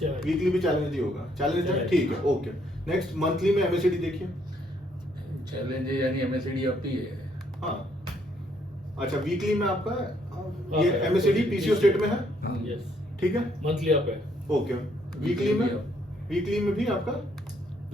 चलो वीकली भी चैलेंज ही होगा, चैलेंज है, Challenge। ठीक है, ओके। नेक्स्ट मंथली में एमएससीडी देखिए, चैलेंज है यानी MACD अप ही है। हाँ अच्छा, वीकली में आपका ये एमएससीडी पीसीओ स्टेट में है, यस ठीक है, मंथली अप है ओके। वीकली में भी आपका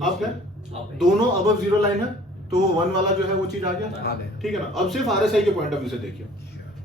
अप है, अब है। दोनों अबव जीरो लाइन है, तो वो 1 वाला जो है वो चीज आ गया, आ गया। ठीक है ना। अब सिर्फ आरएसआई के पॉइंट ऑफ व्यू से देखिए,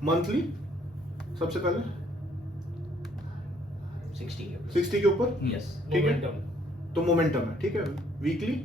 मंथली सबसे पहले 60 के ऊपर। 60 के ऊपर, यस ठीक है, मोमेंटम तो मोमेंटम है, ठीक है। वीकली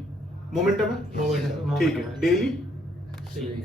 मोमेंटम है, मोमेंटम ठीक है। डेली सही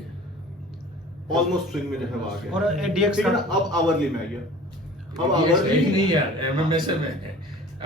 ऑलमोस्ट स्विंग में जो है वो आ गया, और एडीएक्स ठीक है ना। का अब आवरली में आ गया, अब ये सही आवरली नहीं यार, MMSM है।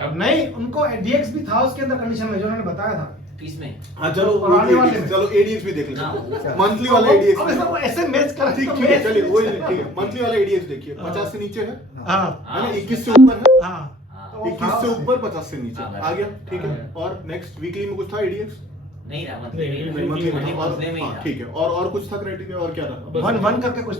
अब नहीं, उनको एडीएक्स भी था उसके अंदर कंडीशन में जो उन्होंने बताया था। किसमें? हाँ चलो, और आने वाले में। चलो एडीएक्स भी देख हाँ। लेते हैं, मंथली वाला अब एडीएक्स ऐसा वो ऐसे मैच कर ठीक ठीक है, चलिए वही ठीक है। मंथली वाला एडीएक्स देखिए, 50 से नीचे है, हाँ है ना, 21 से ऊपर है, हाँ हाँ। तो वो 21 से था ऊपर 50 से नीचे हाँ, आ गया, ठीक है। हाँ। और नेक्स्ट वीकली में कुछ था एडीएक्स, नहीं रहा, मंथली नहीं, में मंथली में मंथली था, और मंथली में ही हाँ था। ठीक है। और कुछ था क्राइटेरिया, और क्या था? वन वन करके कुछ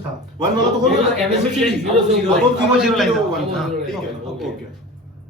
था। 1 वाला तो हो वो गया, तो MSCD zero से zero above line। above zero line था। 1 था, above zero ठीक line है, था, ओके ओके,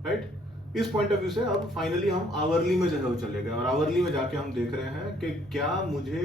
राइट। इस पॉइंट ऑफ व्यू से अब फाइनली हम आवरली में जो है वो चले गए, और आवरली में जाके हम देख रहे हैं कि क्या मुझे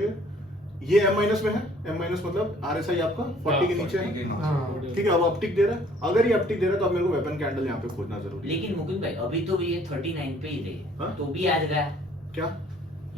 ये M- में है, M- मतलब RSI आपका 40 के नीचे है, हाँ ठीक है। अब अपटिक दे रहा है, अगर ये अपटिक दे रहा है तो अब मेरे को वेपन कैंडल यहाँ पे खोजना जरूरी है। लेकिन मुकुंद भाई अभी तो ये 39 पे ही हाँ? रहे, तो भी आज गया क्या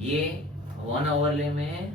ये 1 ओवरले में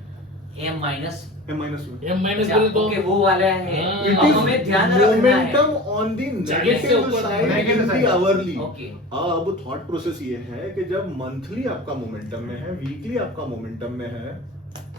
M माइनस। M- में एम माइनस बोले तो ओके वो वाला है, हाँ। It अब is हमें ध्यान रखना है। momentum on the 40 से negative ऊपर, side negative in the side। hourly। Okay अब थॉट प्रोसेस ये है कि जब मंथली आपका मोमेंटम में है, वीकली आपका मोमेंटम में है,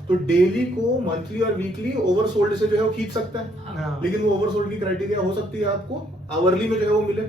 तो डेली को मंथली और वीकली ओवरसोल्ड से जो है वो खींच सकता है, हाँ। लेकिन वो ओवरसोल्ड की क्राइटेरिया हो सकती है आपको आवरली में जो है वो मिले,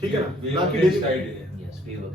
ठीक है ना, ना कि डेली। Yes, favor।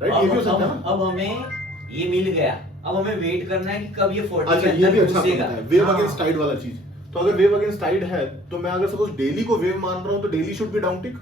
Right, ये भी हो सकता है ना? अब हमें ये मिल गया, अब हमें वेट करना है कि कब ये 40 अच्छा के ये भी अंदर अच्छा घुसेगा। पॉइंट है, वेव हाँ। अगेंस्ट टाइड वाला चीज। तो अगर वेव अगेंस्ट टाइड है तो मैं अगर सपोज डेली को वेव मान रहा हूं तो डेली शुड बी डाउन टिक।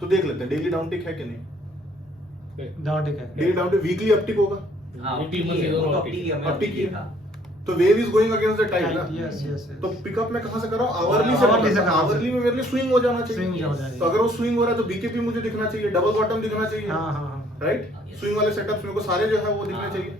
तो देख लेते हैं डेली डाउन टिक है कि नहीं। डाउन टिक है। डेली डाउन टिक, वीकली अपटिक होगा, हाँ, Weekly uptick monthly है, दोनों वो uptick uptick है, हमें अपटिक uptick ही देखा। है। तो wave is going against the tide ना। यस यस तो पिकअप मैं कहां से कर रहा हूं, आवरली से। Hourly से कर रहा हूं। आवरली में मेरे लिए स्विंग हो जाना स्विंग चाहिए। हो जाएगी। तो अगर वो स्विंग हो रहा है तो बीकेपी मुझे दिखना चाहिए, डबल बॉटम दिखना चाहिए, हाँ हाँ हाँ। राइट। स्विंग वाले सेटअप्स मेरे को सारे जो है वो दिखने हाँ। चाहिए,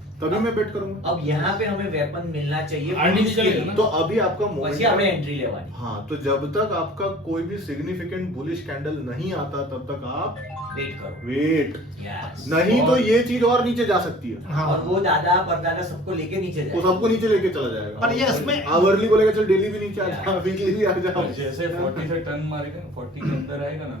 तभी मैं बेट करूंगा। अब यहाँ पे हमें वेपन मिलना चाहिए RD पुलिस के चलेगा लिए। ना? तो अभी आपका પછી આપણે मोमेंटम, एंट्री लेवानी। हाँ, तो जब तक आपका कोई भी सिग्निफिकेंट बुलिश कैंडल नहीं आता तब तक आप वेट करो। Wait, yes. नहीं तो ये चीज और नीचे जा सकती है, हाँ। और वो दादा परदादा सबको लेके नीचे वो जाए। सबको नीचे लेके चला जाएगा। पर ये इसमें आवरली बोलेगा चल डेली भी नीचे आ जा, वीकली भी आ जा। और जैसे 40 से टर्न मारेगा ना, 40 के अंदर आएगा ना,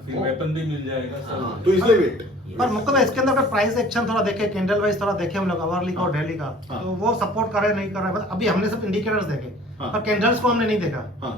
फिर वेपन भी मिल जाएगा सब। हाँ, तो इसलिए वेट। पर मुझको इसके अंदर अगर प्राइस एक्शन थोड़ा देखे, कैंडल वाइज थोड़ा देखे हम लोग आवरली का और डेली का, हाँ। तो वो सपोर्ट कर रहे नहीं कर रहे, बस अभी हमने सब इंडिकेटर्स देखे, हाँ। पर कैंडल्स को हमने नहीं देखा। हाँ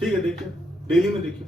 ठीक है, देखिए डेली में देखिए,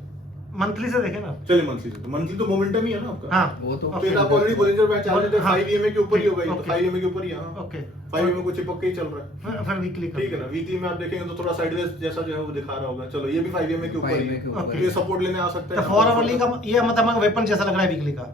मंथली से देखे ना। चलिए मंथली से। मंथली तो मोमेंटम ही है ना आपका। हाँ वो तो फिर आप ऑलरेडी बोलेंजर बैच आ रहे थे, हाँ। 5 EMA के ऊपर ही होगा ये, तो ओके। 5 EMA के ऊपर ही है। हाँ। ओके 5 EMA को चिपक के ही चल रहा है, फिर वीकली का ठीक है ना। वीकली में आप देखेंगे तो थोड़ा साइडवेज जैसा जो है वो दिखा रहा होगा। चलो ये भी 5 EMA के ऊपर ही 5 EMA के है, ऊपर। तो ये सपोर्ट लेने आ सकता तो है। 4 आवरली का ये मतलब वेपन जैसा लग रहा है वीकली का,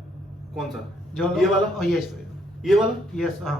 कौन सा, जो ये वाला? ये वाला, यस हाँ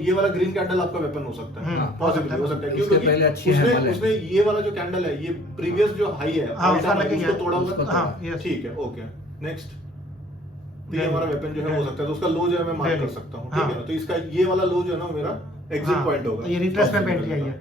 ये वाला ग्रीन कैंडल आपका वेपन हो सकता है, हम्म, पॉसिबली हो सकता है, उसके क्योंकि पहले अच्छी उसने हैमल है। उसने ये वाला जो कैंडल है, ये प्रीवियस जो हाई है, हाँ, all उसका time लगे high, क्या? उसको तोड़ा हुआ। हाँ यस ठीक है, ओके नेक्स्ट। तो ये Then- हमारा वेपन जो है हो सकता है, तो उसका लो जो है मैं मार्क Then- कर सकता हूँ, हाँ। ठीक है ना। तो इसका ये वाला लो जो है ना मेरा एग्जिट हाँ, पॉइंट होगा, तो ये retracement पे entry आई है।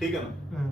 ठीक है ना,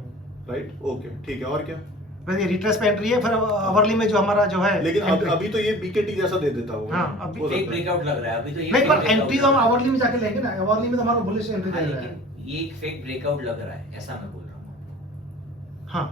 राइट, ओके ठीक है। और क्या, वैसे रिट्रेस पे एंट्री है, फिर आवरली में जो हमारा जो है लेकिन entry- अभी तो ये बीकेटी जैसा दे देता होगा। हाँ, अभी हो फेक सकता है। ब्रेकआउट लग रहा है अभी तो ये नहीं, पर fake breakout एंट्री तो हम लग रहा है। आवरली में जाके लेंगे ना, आवरली में तो हमारा बुलिश एंट्री हाँ, दे रहा है। लेकिन ये एक फेक ब्रेकआउट लग रहा है, ऐसा मैं बोल रहा हूँ। हाँ,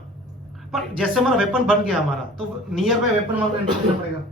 पर जैसे हमारा वेपन बन गया हमारा, तो नियर बाय वेपन हमारा एंट्री करना पड़ेगा।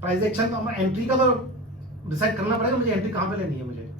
प्राइस एक्शन तो हमारा एंट्री का तो डिसाइड करना पड़ेगा, मुझे एंट्री कहाँ पे लेनी है मुझे।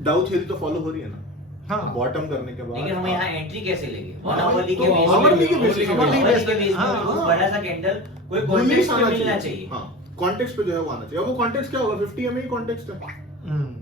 डाउ थ्योरी तो फॉलो हो रही है ना, हाँ बॉटम करने के बाद। लेकिन हम यहाँ एंट्री कैसे लेंगे? वन हाँ, आवरली तो के बेस आवरली के पे, बेस पे, आवरली आवरली के के बेस पे हाँ, वो हाँ। बड़ा सा कैंडल कोई बुलिश कॉन्टेक्स्ट आना में मिलना चाहिए। हाँ, कॉन्टेक्स्ट पे जो है वो आना चाहिए। अब वो कॉन्टेक्स्ट क्या होगा, 50 EMA ही कॉन्टेक्स्ट है। हम्म।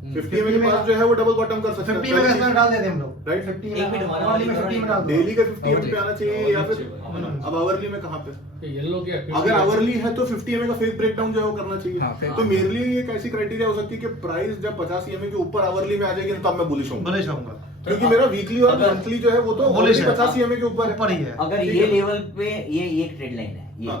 50 EMA के पास जो है वो डबल बॉटम कर सकता 50 में इसमें डाल देते हैं हम लोग, राइट। 50 एक मिनट, में हमारा आवरली में वाली 50 में डाल दो। डेली का 50 EMA पे आना चाहिए, या फिर आवरली। अब आवरली में कहाँ पे, येलो क्या अगर आवरली है तो 50 EMA का फेक ब्रेकडाउन जो है वो करना चाहिए। हाँ, fake तो मेरे लिए ये एक ऐसी क्राइटेरिया हो सकती है कि प्राइस जब 50 EMA के ऊपर आवरली में आ जाएगी तब मैं बुलिश हूँ, बुलिश होऊंगा, क्योंकि मेरा वीकली और अगर- मंथली जो है वो तो बुलिश है। 50 EMA के ऊपर ऊपर ही है। अगर ठीक ये है। लेवल पे ये एक ट्रेड लाइन है, हाँ।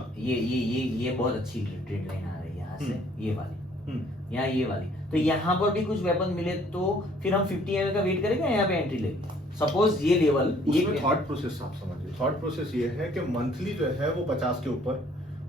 ये बहुत अच्छी ट्रेड लाइन आ रही है यहाँ से, ये वाली, हम्म। यहाँ ये वाली, तो यहाँ पर भी कुछ वेपन मिले तो फिर हम 50 एमए का वेट करेंगे, यहाँ पे एंट्री लेंगे। सपोज ये लेवल उसमें थॉट प्रोसेस आप समझिए। थॉट प्रोसेस ये है कि मंथली जो है वो 50 के ऊपर,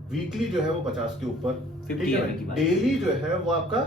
वीकली जो है वो 50 के ऊपर, 50 ठीक है EMA की ना? बात। डेली जो है वो आपका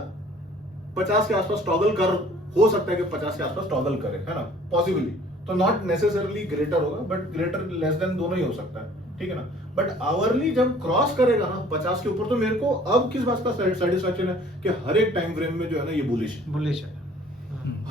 50 के आसपास टॉगल कर, हो सकता है कि 50 के आसपास टॉगल करे, है ना, पॉसिबली। तो नॉट नेसेसरली ग्रेटर होगा, बट ग्रेटर लेस देन दोनों ही हो सकता है, ठीक है ना। बट आवरली जब क्रॉस करेगा ना 50 के ऊपर, तो मेरे को अब किस बात का सेटिस्फेक्शन है कि हर एक टाइम फ्रेम में जो है ना ये बुलिश है, बुलिश है।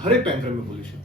हर एक टाइम फ्रेम में बुलिश है।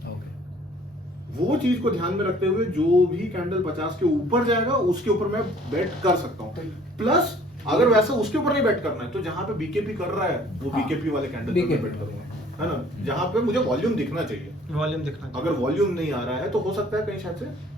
वो चीज को ध्यान में रखते हुए जो भी कैंडल 50 के ऊपर जाएगा उसके ऊपर मैं बेट कर सकता हूँ। प्लस अगर वैसे उसके ऊपर नहीं बेट करना है तो जहां पे बीकेपी कर रहा है वो हाँ। बीकेपी वाले कैंडल पे BKP बेट करूंगा, है ना, जहां पे मुझे वॉल्यूम दिखना चाहिए। वॉल्यूम दिखना चाहिए। अगर वॉल्यूम नहीं आ रहा है तो हो सकता है कहीं शायद से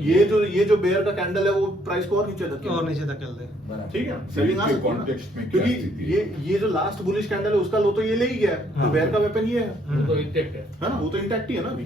ये जो बेयर का कैंडल है वो प्राइस को और नीचे और धकेले, नीचे धकेल दे। ठीक है, सेलिंग आ के सकती है ना। context में क्या क्योंकि स्थिति है? ये जो लास्ट बुलिश कैंडल है उसका लो तो ये ले ही गया है, तो हाँ। बेयर का वेपन ये है वो तो इंटेक्ट है। ना, वो तो इंटैक्ट ही है ना अभी,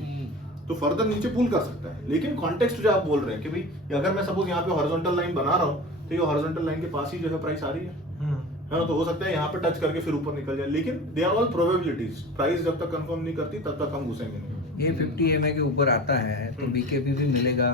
तो फर्दर नीचे पुल कर सकता है। लेकिन कॉन्टेक्स्ट जो आप बोल रहे हैं कि भाई अगर मैं सपोज यहाँ पे हॉरिजॉन्टल लाइन बना रहा हूँ तो ये हॉरिजॉन्टल लाइन के पास ही जो है प्राइस आ रही है ना, तो हो सकता है यहाँ पे टच करके फिर ऊपर निकल जाए। लेकिन they are all probabilities, price जब तक कंफर्म नहीं करती तब तक हम घुसेंगे नहीं। ये 50 EMA के ऊपर आता है तो बीकेपी भी मिलेगा,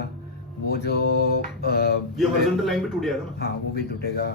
वो जो ये हॉरिजॉन्टल लाइन भी टूट जाएगा ना। हाँ वो भी टूटेगा,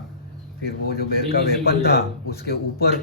फिर वो जो बेर का ABC वेपन मिल था जाएगा। उसके ऊपर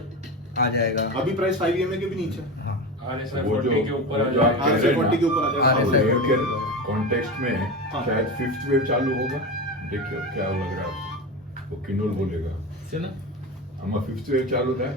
आ जाएगा। अभी प्राइस 5 EMA के भी नीचे, हाँ RSI वो 40 के ऊपर आ जो आप जाएगा। कह आज रहे से हैं 40 के ऊपर आ हाँ, जाएगा। ऐसा लेयर के कॉन्टेक्स्ट में हाँ। शायद फिफ्थ वेव चालू होगा। देखिए क्या लग रहा है आपको, वो किनोल बोलेगा છે ને આમાં ફિફ્થ વેવ ચાલુ થાય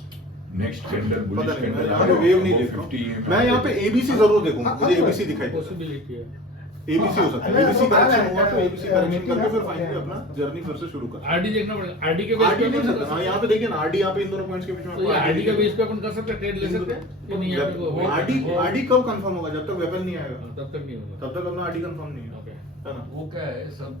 नेक्स्ट कैंडल पता बुलिश नहीं, मैं कैंडल यहाँ पे वेव नहीं देख रहा हूँ। मैं यहाँ पे एबीसी जरूर देखूंगा, मुझे एबीसी दिखाई देता है। पॉसिबिलिटी है। एबीसी हो सकता है, एबीसी करेक्शन हुआ तो एबीसी करेक्शन करके फिर फाइनली अपना जर्नी फिर से शुरू कर। आरडी देखना पड़ेगा, आरडी के बेस आरडी पे नहीं अपन सकता, कर हाँ सकते यहाँ पे देखिए ना, आरडी यहाँ पे इन दोनों पॉइंट्स के बीच में हैं। तो ये आरडी के बेस पे अपन कर सकते हैं, ट्रेड ले सकते हैं कि नहीं? यहाँ पे कोई आरडी आरडी कब कंफर्म होगा? जब तक वेपन नहीं आएगा तब तक नहीं होगा। तब तक अपना आरडी कंफर्म नहीं है, ओके। है ना? वो क्या है सब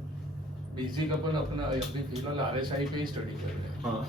बेसिक अपन अपना अभी फिलहाल आरएसआई पे ही स्टडी कर रहे हैं। हाँ,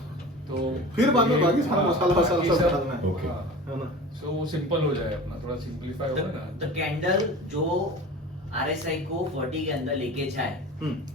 तो फिर बाद में बाकी सारा मसाला वसाला बाकी सब सब- डालना है। ओके। हाँ। है ना? सो वो सिंपल हो जाए अपना, थोड़ा सिंपलीफाई होगा ना। द कैंडल जो आरएसआई को 40 के अंदर लेके जाए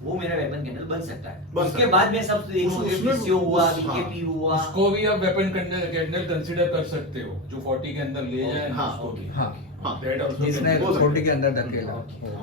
वो मेरा वेपन कैंडल बन सकता है। बन उसके सकता बाद मैं सब देखूंगा, उसमें- पीसीओ हुआ, उस- हाँ। बीकेपी हुआ। उसको भी आप वेपन कैंडल कंसीडर कर सकते हो, जो 40 के अंदर ले जाए। हाँ, उसको भी। हाँ। हाँ। That also जिसने can be- हो सकता है। 40 के अंदर धकेला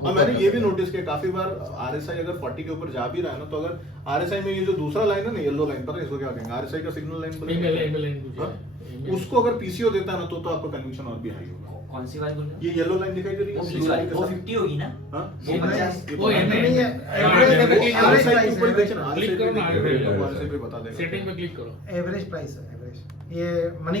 और मैंने ये भी नोटिस किया काफी बार आरएसआई अगर 40 के ऊपर जा भी रहा है ना, तो अगर आरएसआई में ये जो दूसरा लाइन है ना, येलो लाइन, पता है इसको क्या कहेंगे? आरएसआई का सिग्नल लाइन बोलेंगे। ईमेल लाइन कुछ हाँ? है। उसको अगर पीसीओ देता है ना, तो आपका कन्विक्शन और भी हाई होगा। कौन सी वाली बोल रहे ये येलो लाइन दिखाई दे रही हो? है? वो blue वाली, वो 50 होगी ना? हाँ? वो 50 वो ये नहीं है, एवरेज आरएसआई के ऊपर ही देखिए ना, क्लिक आरएसआई करो पे ना, देखिए, average आरएसआई पे बता देगा। सेटिंग पे क्लिक करो। एवरेज प्राइस है, एवरेज। ये मनी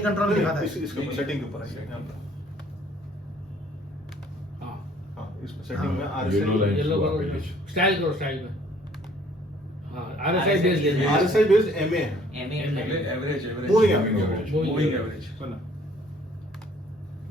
कंट्रोल में दिखाता है। इसके ऊपर सेटिंग के ऊपर आइए यहाँ पे। हाँ, हाँ, इसमें सेटिंग में येलो आरएसआई लाइन येलो को करो, आप पेश। स्टाइल करो, स्टाइल में। हाँ, आरएसआई RSI बेस्ड है। आरएसआई बेस्ड एमए है, MA average Moving average average. Moving average. है ना?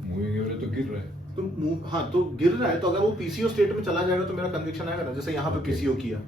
मूविंग एवरेज तो गिर रहा है। तो हाँ, तो गिर रहा है, तो अगर वो पीसीओ स्टेट में चला जाएगा तो मेरा कन्विक्शन आएगा ना, जैसे यहाँ पे पीसीओ किया,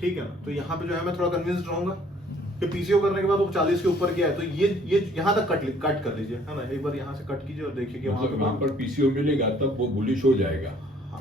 ठीक है ना? तो यहाँ पे जो है मैं थोड़ा कन्विंस्ड रहूंगा कि पीसीओ करने के बाद वो 40 के ऊपर गया है, तो ये यहाँ तक कट कर लीजिए, है ना? एक बार यहाँ से कट कीजिए और देखिए कि मतलब वहाँ पर पीसीओ मिलेगा तब वो बुलिश हो जाएगा,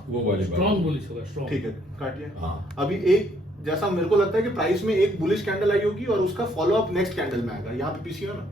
वो वाली बात। स्ट्रॉन्ग बुलिश होगा, स्ट्रॉन्ग। ठीक है, काटिए। हाँ। अभी एक जैसा मेरे को लगता है कि प्राइस में एक बुलिश कैंडल आई होगी और उसका फॉलो अप नेक्स्ट कैंडल में आएगा, यहाँ पे पीसीओ है ना,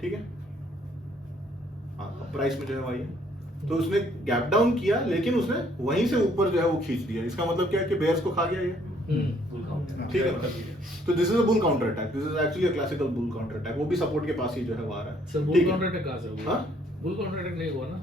ठीक है? हाँ, प्राइस में जो है वही है, तो उसने गैप डाउन किया, लेकिन उसने वहीं से ऊपर जो है वो खींच दिया। इसका मतलब क्या है कि बेयर्स को खा गया ये, ठीक है ना? तो this is a bull counter attack, this is actually a classical bull counter attack, वो भी सपोर्ट के पास ही जो है वो आ रहा है। सर, बुल ठीक है? काउंटर अटैक कहाँ से हुआ? हाँ? बुल काउंटर अटैक नहीं हुआ ना?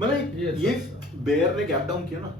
मतलब Yes, ये yes. बेयर ने गैप डाउन किया ना,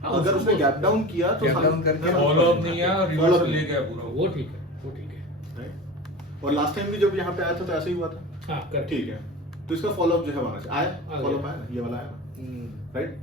हाँ, अगर उसको उसने बोल- गैप डाउन किया तो Gap सामने- down करके फॉलो अप नहीं है, Follow रिवर्स up ले नहीं। गया पूरा। वो ठीक है, वो ठीक है। Right? और लास्ट टाइम भी जब यहाँ पे आया था तो ऐसे ही हुआ था, हाँ, करेक्ट। ठीक है? तो इसका फॉलो अप जो है आना चाहिए, आया आ फॉलो अप गया। आया ना, ये वाला आया ना, राइट?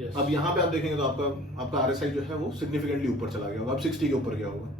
यस। अब यहाँ पे आप देखेंगे तो आपका आरएसआई जो है वो सिग्निफिकेंटली ऊपर चला गया होगा, अब 60 के ऊपर गया होगा,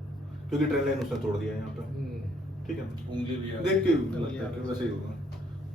क्योंकि ट्रेंड लाइन उसने तोड़ दिया है यहाँ पे, ठीक है? उंगली भी है। देख के लगता है कि वैसे ही होगा।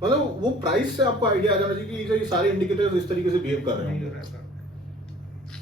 मतलब वो प्राइस से आपको आइडिया आ जाना चाहिए कि ये सारे इंडिकेटर्स इस तरीके से बिहेव कर रहे हैं,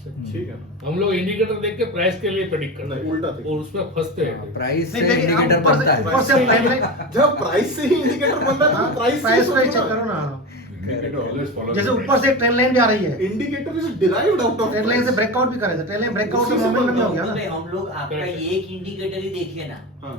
ठीक है ना? हम लोग इंडिकेटर देख के प्राइस के लिए प्रेडिक्ट करते नहीं, हैं उल्टा थे। और उसमें फंसते हैं। प्राइस से नहीं, देखिए, इंडिकेटर ऊपर से- बनता है। ऊपर से ट्रेंड लाइन, जब प्राइस से ही इंडिकेटर बनता है तो प्राइस प्राइस को चेक करो ना। Indicator always follow. जैसे ऊपर से एक ट्रेंड लाइन भी आ रही है, indicator is derived out of trend line से ब्रेकआउट भी करे थे, ट्रेंड लाइन ब्रेकआउट उसी के से मोमेंट बोल में रहा हो गया ना। नहीं, हम लोग आपका Correct. ये एक इंडिकेटर ही देखिए ना, हाँ,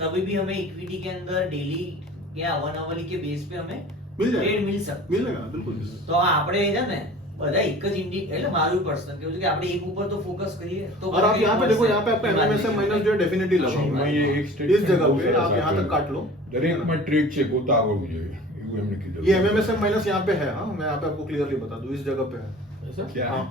तभी भी हमें इक्विटी के अंदर डेली या 1 आवरली के बेस पे हमें मिल ટ્રેડ जाएगा, મિલ શકે. मिल जाएगा, बिल्कुल मिल जाएगा। તો આપણે છે ને બધા એક જ એટલે મારું પર્સનલ કેવું છે કે આપણે એક ઉપર તો ફોકસ કરીએ તો और आप यहाँ पे देखो, यहाँ पे आपका एमएमएसएम माइनस जो है डेफिनेटली लगा हुआ मैं है। ये एक स्टेट इस जगह पे आप यहाँ तक काट लो, દરેક માં ટ્રેડ છે ગોતા આવડવું જોઈએ એવું એમને કીધું. ये एमएमएसएम माइनस यहाँ पे है, हाँ, मैं यहाँ पे आपको क्लियरली बता दूं, इस जगह पे है, ऐसा? क्या हाँ, है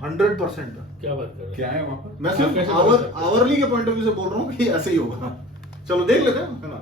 100% है। क्या बात कर रहे क्या है वहाँ पर? मैं आप कैसे सिर्फ बता सकते हो? आवरली के पॉइंट ऑफ व्यू से बोल रहा हूँ कि ऐसे ही होगा। चलो देख लेते हैं, है ना?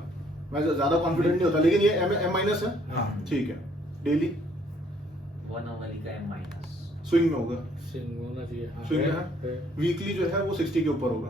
मैं ज्यादा कॉन्फिडेंट नहीं होता, लेकिन ये एम माइनस है, हाँ। ठीक है? डेली 1 आवरली का M माइनस स्विंग में होगा, हैं? स्विंग होना चाहिए। हाँ, स्विंग में है, है, है। वीकली जो है वो 60 के ऊपर होगा।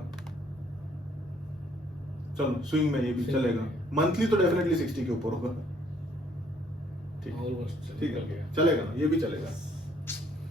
चलो स्विंग में ये भी Swing चलेगा, में। मंथली तो डेफिनेटली 60 के ऊपर होगा, ठीक है? Almost ठीक निकल है, गया। चलेगा ना, ये भी चलेगा।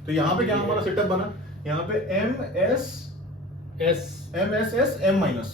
तो यहाँ पे क्या हमारा सेटअप बना, यहाँ पे S MSS M minus,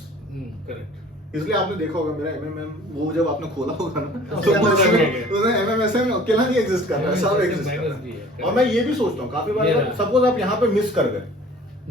correct. इसलिए आपने देखा होगा मेरा एमएमएम वो जब आपने खोला होगा ना, तो तो उसमें उसमें एमएमएसएम अकेला नहीं एग्जिस्ट कर रहा है, सब एग्जिस्ट कर माइनस रहा भी है। है। और मैं ये भी सोचता हूँ काफी ये बार, रहा। सपोज आप यहाँ पे मिस कर गए,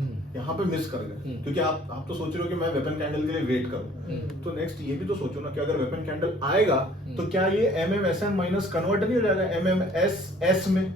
हम्म, यहाँ पे मिस कर गए, हम्म। क्योंकि आप तो सोच रहे हो कि मैं वेपन कैंडल के लिए वेट करूँ, हम्म। तो नेक्स्ट ये भी तो सोचो ना कि अगर वेपन कैंडल आएगा तो क्या ये एमएमएसएम माइनस कन्वर्ट नहीं हो जाएगा एमएमएसएस में?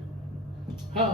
हाँ,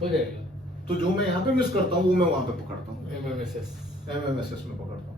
हो जाएगा। तो जो मैं यहाँ पे मिस करता हूँ वो मैं वहाँ पे पकड़ता हूँ, एमएमएसएस। एमएमएसएस में पकड़ता हूँ,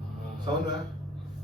हाँ। समझ में आया?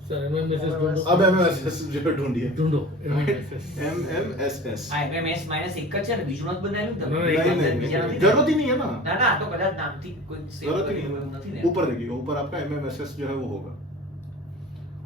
सर, एमएमएसएस ढूंढो। अब एमएमएसएस जो है ढूंढिए, ढूंढो एमएमएसएस। एमएमएसएस। આ MMS માઇનસ એક જ છે ને, બીજું નથી બનાવ્યું તમે? ના, એક नहीं બીજા नहीं, નથી ને? जरूरत ही नहीं है ना, ના ના, આ તો કદાચ નામથી કોઈ save जरूरत ही કરેલું नहीं એવું નથી है। ને? ऊपर देखिएगा, ऊपर आपका एमएमएसएस जो है वो होगा,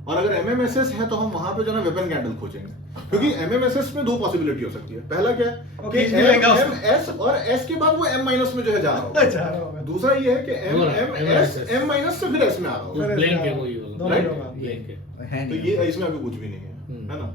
और अगर एमएमएसएस है तो हम वहां पे जो है वेपन कैंडल खोजेंगे, क्योंकि एमएमएसएस में दो पॉसिबिलिटी हो सकती है। पहला क्या है Okay, कि मिलेगा एम एस और एस के बाद वो एम माइनस में जो है जा रहा होगा। अच्छा होगा। दूसरा ये है कि एम दोनों, M M S minus M minus से फिर एस में आ रहा होगा। उस ब्लैंक है वो ये दोनों Right? होगा। ब्लैंक है। है तो नहीं। ये इसमें अभी कुछ भी नहीं है, हम्म। है ना?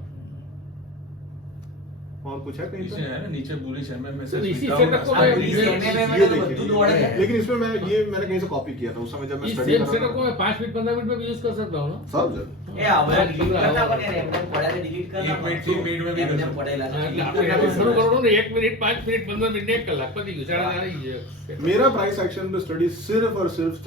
और कुछ है कहीं नीचे पे? है ना, नीचे बुलिश एमएमएस तो इसी setup को मैं- ये ये देखिए, दूध वाला है। लेकिन इसमें मैंने कहीं से कॉपी किया था उस समय जब मैं इस स्टडी सेम कर सेटअप रहा को था। मैं 5 मिनट 15 मिनट में भी यूज कर सकता हूँ ना। सब जब ए आवाज डिलीट करना पण यार एमएम पड़ा है डिलीट करना एक मिनट, 3 मिनट में भी कर एमएम सकते। पड़ेला delete આપણે करना આપણે શરૂ पण કરવાનું ને 1 મિનિટ 5 મિનિટ 15 મિનિટ 1 કલાક પતી ગયું સાડા ચાર આવી ગયો। मेरा प्राइस एक्शन में स्टडी सिर्फ और सिर्फ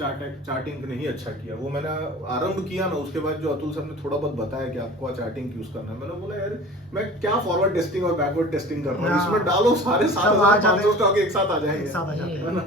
चार्टिंग ने ही अच्छा किया। वो मैंने आरंभ किया ना, उसके बाद जो अतुल सर ने थोड़ा बहुत बताया कि आपको चार्टिंग यूज करना है, मैंने बोला यार मैं क्या फॉरवर्ड टेस्टिंग और बैकवर्ड टेस्टिंग कर रहा हूँ, हाँ। इसमें डालो सारे सब आ जाते 7,500 स्टॉक एक साथ आ एक जाएंगे, साथ आ जाते है हैं। ना?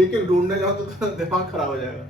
एक एक ढूंढने जाओ तो दिमाग खराब हो जाएगा।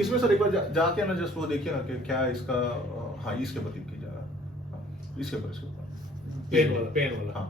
इसमें सर एक बार जाके ना जस्ट वो देखिए ना कि क्या इसका हाँ इसके ऊपर क्लिक किया जा रहा है, हाँ, इसके ऊपर पेन वाला हाँ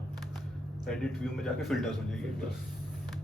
एडिट व्यू में जाके फिल्टर्स हो जाइए बस।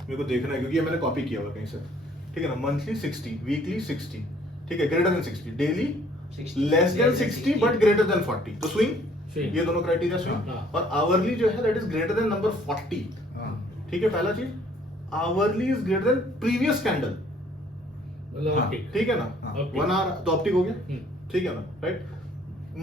मेरे को देखना है क्योंकि ये मैंने कॉपी किया हुआ कहीं से, ठीक है ना? मंथली 60, वीकली 60, ठीक है, greater than 60, daily 60, less than 60 but greater than 40, तो स्विंग, Swing. ये दोनों क्राइटेरिया स्विंग। हाँ। और आवरली जो है that is greater than number 40, हाँ। ठीक है, पहला चीज। Hourly is greater then previous candle, मतलब हाँ। ठीक ठीक है ना? हाँ। 1 आवर तो ऑप्टिक हो गया, हम्म। ठीक है ना? Right.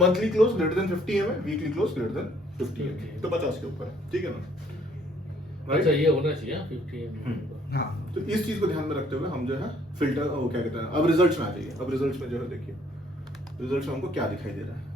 Monthly close greater than 50 MA, weekly close greater than 50 MA, तो 50 के ऊपर है, ठीक है ना? अच्छा ये होना चाहिए 50 हाँ। तो इस चीज को ध्यान में रखते हुए हम जो है फिल्टर वो क्या कहते हैं, अब रिजल्ट्स में आ जाइए। अब रिजल्ट्स में जो है देखिए रिजल्ट्स में हमको क्या दिखाई दे रहा है।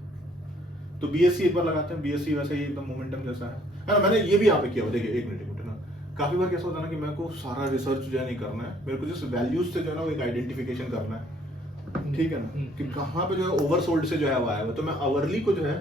तो बीएससी एक बार लगाते हैं, बीएससी वैसे ही एकदम मोमेंटम जैसा है ना? मैंने ये भी यहाँ पे किया हुआ, देखिए एक मिनट ना। काफी बार कैसा होता है ना कि मेरे को सारा रिसर्च जो है नहीं करना है, मेरे को जस्ट वैल्यूज से जो है ना वो एक आइडेंटिफिकेशन करना है, ठीक है ना? कि कहाँ पे जो है ओवरसोल्ड से जो है वो आया हुआ, तो मैं आवरली को जो है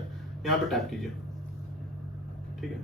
यहाँ पे टैप कीजिए, ठीक है,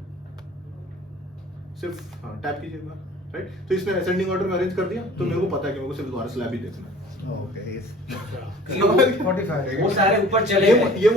सिर्फ हाँ टैप कीजिएगा, राइट? तो इसने असेंडिंग ऑर्डर में अरेंज कर दिया, तो मेरे को पता है कि मेरे को सिर्फ दोबारा स्लैब ही देखना है। Okay yes। अच्छा 45 वो सारे ऊपर चले गए ये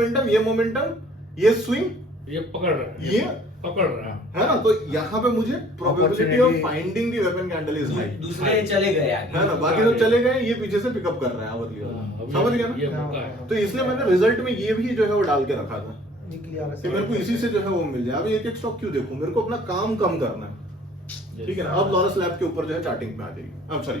मोमेंटम, ये स्विंग, ये पकड़ रहा है ये पकड़ रहा है। है ना? तो यहाँ पे मुझे probability of Opportunity- finding the weapon candle is high, दूसरे चले गए आगे है ना? बाकी सब चले गए, ये पीछे से पिकअप कर रहा है आवरली हाँ, वाला, अभी समझ गया ये ना? मौका है। तो इसलिए मैंने रिजल्ट में ये भी जो है वो डाल के रखा था निकली आ कि मेरे को इसी से जो है वो मिल जाए। अब एक एक स्टॉक क्यों देखूं, मेरे को अपना काम कम करना है, ठीक है ना? अब लॉरेंस लैब के ऊपर जो है चार्टिंग में आ जाइए, अब सॉरी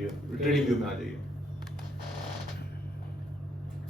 ये ट्रेडिंग व्यू में आ जाइए,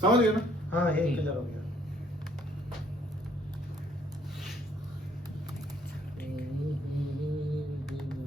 समझ गए ना? हाँ ये क्लियर हो गया।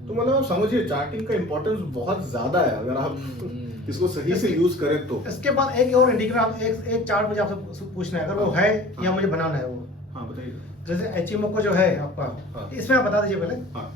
तो मतलब आप समझिए चार्टिंग का इंपॉर्टेंस बहुत ज्यादा है अगर आप इसको सही से यूज करें तो। इसके बाद एक और इंडिकेटर आप एक चार्ट मुझे आपसे पूछना है, अगर वो है या मुझे बनाना है वो, हाँ बताइए। जैसे एचएमओ को जो है आपका, हाँ। इसमें आप बता दीजिए पहले। हाँ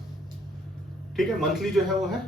ठीक है, मंथली जो है वो है,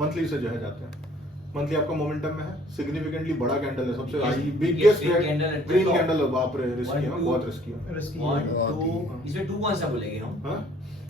मंथली से जो है जाते हैं। मंथली आपका मोमेंटम में है, सिग्निफिकेंटली बड़ा कैंडल है, सबसे high biggest big candle at the green top. Candle है, बाप रे रिस्की है, 1, 2. बहुत रिस्की है। रिस्की 1 है। 2 इसमें 2 कौन सा बोलेंगे हम हाँ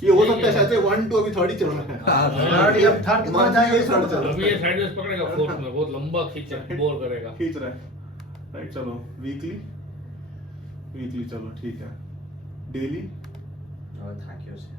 ये हो सकता है शायद से 1 2 अभी थर्ड ही चल रहा है। हाँ, थर्ड या थर्ड के बाद Monthly जाएगा ये थर्ड चल रहा अभी है, ये साइडवेज पकड़ेगा फोर्थ में, बहुत लंबा खींच बोर करेगा। खींच रहा है, राइट? चलो वीकली, वीकली चलो ठीक है, डेली, और थाकियो से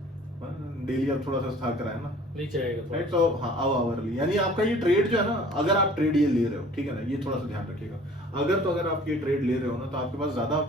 डेली अब थोड़ा सा थक रहा है ना, नीचे आएगा थोड़ा राइट? तो हाँ अब आवरली, यानी आपका ये ट्रेड जो है ना, अगर आप ट्रेड ये ले रहे हो, ठीक है ना, ये थोड़ा सा ध्यान रखिएगा। अगर आप ये ट्रेड ले रहे हो ना, तो आपके पास ज्यादा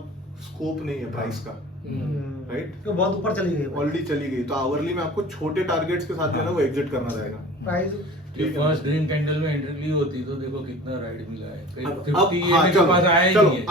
स्कोप नहीं है प्राइस का, राइट? तो बहुत ऊपर चली गई ऑलरेडी चली गई, तो आवरली में आपको छोटे टारगेट्स के साथ जो है ना वो एग्जिट करना रहेगा। प्राइस। ये फर्स्ट ग्रीन कैंडल में एंट्री ली होती तो देखो कितना राइड मिला है, कहीं अब 50 हाँ, के पास आया ही चलो नहीं है।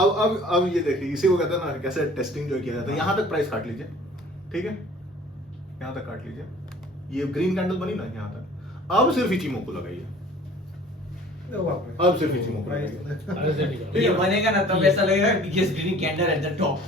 अब ये देखिए, इसी को कहते हैं ना कैसे टेस्टिंग जो किया जाता है। यहाँ तक प्राइस काट लीजिए, ठीक है, यहाँ तक काट लीजिए, ये ग्रीन कैंडल बनी ना यहाँ तक, अब सिर्फ इचिमोकू लगाइए, अब सिर्फ इचिमोकू लगाइए, ऐसे निकाल। ये बनेगा ना तब ऐसा लगेगा biggest green candle at the top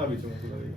अब इचिमोकू लगाइए।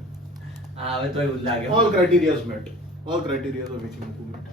हां હવે તો એવું લાગે All criterias met, all criterias of Ichimoku met।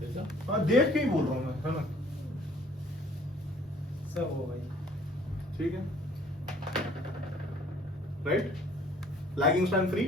ऐसा हाँ देख के ही बोल रहा हूँ मैं, है ना? सब हो भाई। ठीक है, राइट? लैगिंग स्पैन फ्री,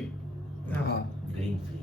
हाँ ग्रीन फ्री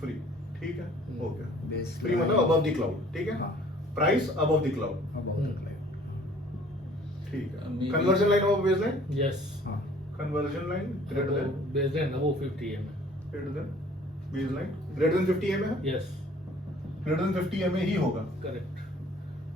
फ्री, ठीक है, ओके। बेस फ्री मतलब अबव द क्लाउड, ठीक है? हाँ प्राइस अबव द क्लाउड, ठीक है। Maybe- conversion line above base line, yes हाँ conversion line greater than base line वो 50 है base line greater than 50 M है, यस ग्रेटर देन 50 एम ही होगा। करेक्ट।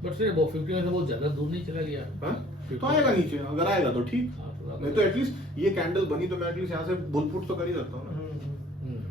बट सर वो 50 में से बहुत ज्यादा दूर नहीं चला गया। हाँ? तो आएगा नीचे, अगर आएगा तो ठीक, हाँ, थोड़ा- नहीं तो एटलीस्ट ये कैंडल बनी तो मैं एटलीस्ट यहाँ से बुल पुट तो कर ही सकता हूँ ना।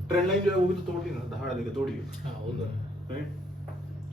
ट्रेंड लाइन जो है वो भी तो तोड़ दी ना, दहाड़ देके तोड़ी है, हाँ, वो तो है। राइट।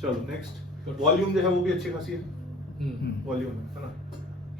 चलो नेक्स्ट, वॉल्यूम जो है वो भी अच्छी खासी है, वॉल्यूम है ना,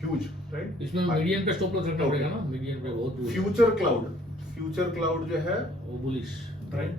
ह्यूज, राइट। इसमें मीडियन पे स्टॉप लॉस रखना पड़ेगा ना, मीडियन पे बहुत दूर। फ्यूचर क्लाउड जो है, वो बुलिश, राइट,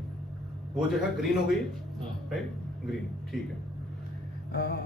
वो जो है ग्रीन हो गई, हाँ। राइट, ग्रीन, ठीक है।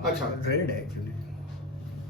अच्छा। रेड है एक्चुअली।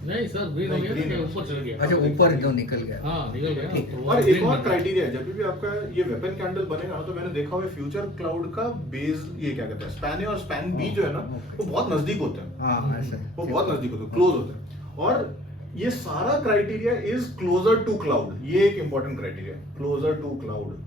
नहीं सर, ग्रीन हो नहीं, गया green तो है। ऊपर चल गया। अच्छा, ऊपर जो निकल गया। हाँ, निकल गया। ठीक। तो वो और एक green और बन गया। क्राइटेरिया है, जब भी आपका ये वेपन कैंडल बनेगा तो मैंने देखा हुआ है फ्यूचर क्लाउड का बेस, ये क्या कहते हैं, स्पैन ए और स्पैन बी जो है ना, वो बहुत नजदीक होते हैं, हाँ ऐसे वो बहुत नजदीक होते हैं, क्लोज होते हैं। और ये सारा criteria is closer to cloud, ये एक important criteria, closer to cloud.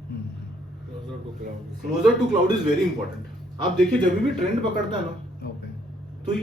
Closer to cloud. Closer to cloud is very important. आप देखिए जब भी ट्रेंड पकड़ता है ना, ओके। तो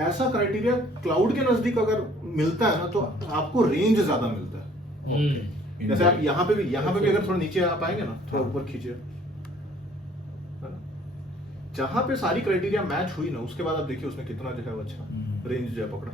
ऐसा क्राइटेरिया क्लाउड के नजदीक अगर मिलता है ना, तो आपको रेंज ज्यादा मिलता है। हम्म। जैसे आप यहाँ पे भी अगर थोड़ा नीचे आप आएंगे ना, थोड़ा ऊपर खींचिए, है ना? जहां पे सारी क्राइटेरिया मैच हुई ना, उसके बाद आप देखिए उसमें कितना जो है वो अच्छा रेंज जो है पकड़ा।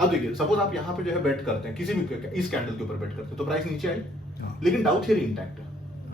अब देखिए सपोज आप यहाँ पे जो है बेट करते हैं, किसी भी इस कैंडल के ऊपर बेट करते हैं, तो प्राइस नीचे आई, हाँ। लेकिन डाउ थियरी इंटैक्ट है,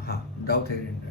हाँ, डाउ थ्योरी इंटैक्ट।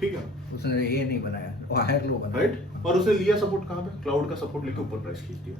ठीक है, उसने ये नहीं बनाया, वो हायर लो बनाया। राइट। और उसने लिया सपोर्ट कहाँ पे, क्लाउड का सपोर्ट लेके ऊपर प्राइस खींच दिया,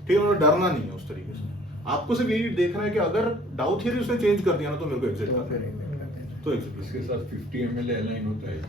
ठीक है। उन्हें डरना नहीं है उस तरीके से, आपको सिर्फ यही देखना है कि अगर डाउ थियरी उसने चेंज कर दिया ना, तो मेरे को एग्जिट तो करना फिर है, exit करते हैं। तो एग्जिट। इसके साथ 50 ml अलाइन होता है।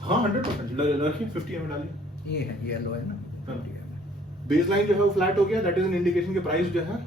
हाँ 100% रखिए, 50 में डालिए। ये है येलो है ना, हाँ। बेस लाइन जो है वो फ्लैट हो गया, दैट इज एन इंडिकेशन के प्राइस जो है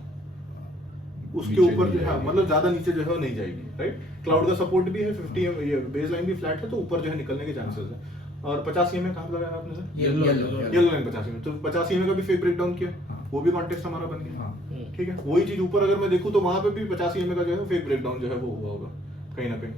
उसके नीचे ऊपर नहीं जो है, जाएगी। मतलब ज्यादा नीचे जो है वो नहीं जाएगी, राइट। क्लाउड का सपोर्ट भी है 50, ये बेस लाइन भी फ्लैट है, तो ऊपर जो है निकलने के चांसेस है। और 50 में कहाँ पे लगाया आपने सर, येलो येलो लाइन 50 में, तो 50 में का भी फेक ब्रेकडाउन किया, हाँ। वो भी कॉन्टेक्स्ट हमारा बन गया, हाँ। ठीक है। वही चीज ऊपर अगर मैं देखूं तो वहां पे भी 50 में का जो है फेक ब्रेकडाउन जो है वो हुआ होगा कहीं ना कहीं,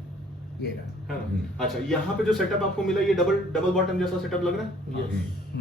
ये रहा। है ना। अच्छा, यहाँ पे जो सेटअप आपको मिला, ये डबल बॉटम जैसा सेटअप लग रहा है, Yes.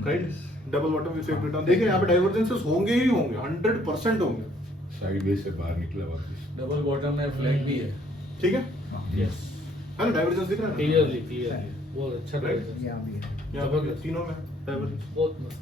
Right, double bottom with fake breakdown. देखिए यहाँ पे डाइवर्जेंसेस होंगे ही होंगे, 100% होंगे, साइडवेज से बाहर निकला वापस। डबल बॉटम में फ्लैग भी है। ठीक है, Yes. है ना, डाइवर्जेंस दिख रहा है ना? Clearly. बहुत अच्छा Right. डायरेक्शन। यहाँ भी है। यहाँ पे जबरदस्त। तीनों में डाइवर्जेंस, बहुत मस्त।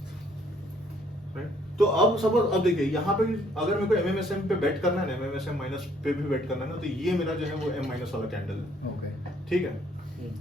राइट। तो अब सपोज, अब देखिए यहाँ पे अगर मेरे को MMSM पे बेट करना है ना, MMSM माइनस पे भी बेट करना है ना, तो ये मेरा जो है वो M माइनस वाला कैंडल है, ओके। ठीक है।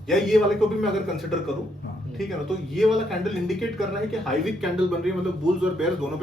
या ये वाले को भी मैं अगर कंसिडर करूं, हाँ। ठीक है ना, तो ये वाला कैंडल इंडिकेट कर रहा है कि हाई वीक कैंडल बन रही है, मतलब बुल्स और बेयर्स दोनों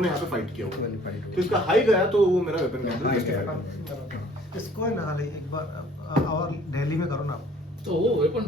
ने यहाँ पे फाइट किया हुआ है। Qualified तो इसका हाई गया तो वो मेरा वेपन कैंडल High justify गया। करता है। इसको है ना हाल ही एक बार और दिल्ली में करो ना आप। तो वो वेपन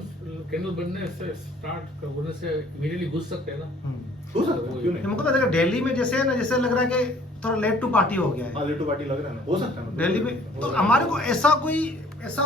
कैंडल बनने से स्टार्ट होने से इमीडिएटली घुस सकते हैं ना। हो सकता है, क्यों नहीं? हमको तो देखो दिल्ली में जैसे है ना, जैसे लग रहा है कि थोड़ा लेट टू पार्टी हो गया है लेट टू पार्टी लग रहा है ना, हो सकता है, दिल्ली में। तो हमारे को ऐसा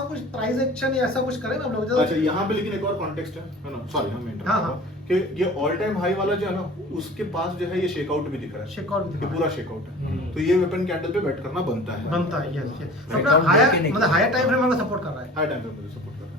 कुछ प्राइस एक्शन या ऐसा कुछ करें ना हम लोग, अच्छा यहाँ पे लेकिन एक और कॉन्टेक्स्ट है ना, सॉरी हम हाँ, हाँ। कि ये ऑल टाइम हाई वाला जो है ना, उसके पास जो है ये शेकआउट भी दिख रहा है, शेकआउट भी दिख ये रहा है। पूरा शेकआउट है, तो ये वेपन कैंडल पे बैट करना बनता है, बनता है, यस यस। Right. अपना Breakout हायर लेके मतलब हायर टाइम फ्रेम में सपोर्ट कर रहा है। हाई टाइम पे मुझे सपोर्ट कर रहा है,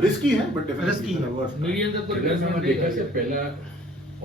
रिस्की है बट Risky है। મીડિયમ તક તો પહેલા મેં રિપ્લેસમેન્ટ દેખા છે નહીં પહેલા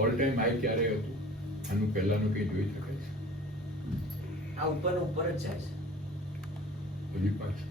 ઓલ ટાઈમ હાઈ ક્યારે હતું આનું પહેલાનું કંઈ જોઈ શકાય છે આ ઉપર જ જાય છે હજી પાછું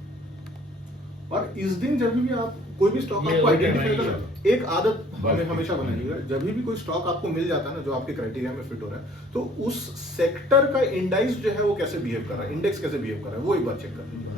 और इस दिन जब भी आप कोई भी स्टॉक ये आपको all time आइडेंटिफाई high कर, है। एक आदत हमें बस। हमेशा बनाइएगा, जब भी कोई स्टॉक आपको मिल जाता है ना जो आपके क्राइटेरिया में फिट हो रहा है, तो उस सेक्टर का इंडाइस जो है वो कैसे बिहेव कर रहा है, इंडेक्स कैसे बिहेव कर रहा है, वो एक बार चेक कर लीजिए।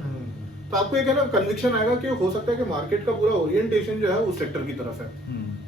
तो आपको एक है ना कन्विक्शन आएगा कि हो सकता है कि मार्केट का पूरा ओरिएंटेशन जो है उस सेक्टर की तरफ है,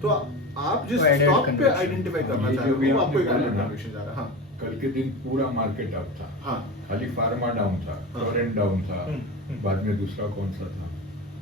तो आप जिस वो added स्टॉक पे conviction। आइडेंटिफाई करना ये चाह जो रहे भी हो वो आपको एक आपने added बोला ना। conviction जा रहा है। हाँ कल के दिन पूरा मार्केट अप था हाँ खाली फार्मा डाउन था हाँ। टोरेंट डाउन था हम्म। बाद में दूसरा कौन सा था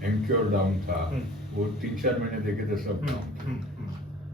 एमक्योर डाउन था हम्म। वो 3-4 महीने देखे थे सब डाउन थे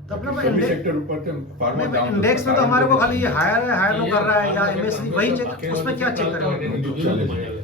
तो अपना सभी इंडेक्स सेक्टर ऊपर थे फार्मा डाउन इंडेक्स में तो हमारे को खाली ये हायर है, हायर लो कर रहा है या एमएससी वही चेक, उसमें क्या चेक करेंगे? दो तीन वही है।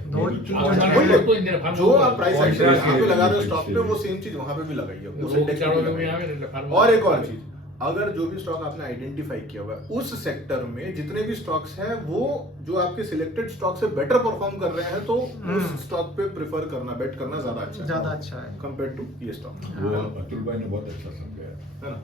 जो आप प्राइस Contrast एक्शन यहाँ पे ये लगा रहे हो है, स्टॉक पे, वो सेम चीज वहां पे भी लगाइए, उस वो इंडेक्स पे चारों भी में लगाइए। आवे ना, फार्मा- और एक और चीज, अगर जो भी स्टॉक आपने आइडेंटिफाई किया हुआ है उस सेक्टर में जितने भी स्टॉक्स हैं वो जो आपके सिलेक्टेड स्टॉक से बेटर परफॉर्म कर रहे हैं, तो उस स्टॉक पे प्रेफर करना, बेट करना ज्यादा अच्छा है, ज्यादा अच्छा है। कंपेयर टू ये स्टॉक, वो अतुल भाई ने बहुत अच्छा समझाया है ना।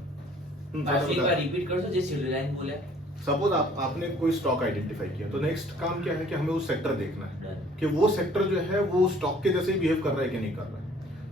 પાછું એક વાર રિપીટ કરશો જે સિલ્વરલાઇન बोला सपोज आपने कोई स्टॉक आइडेंटिफाई किया, तो नेक्स्ट काम क्या है कि हमें उस सेक्टर देखना है Done. कि वो सेक्टर जो है वो स्टॉक के जैसे ही बिहेव कर रहा है कि नहीं कर रहा है।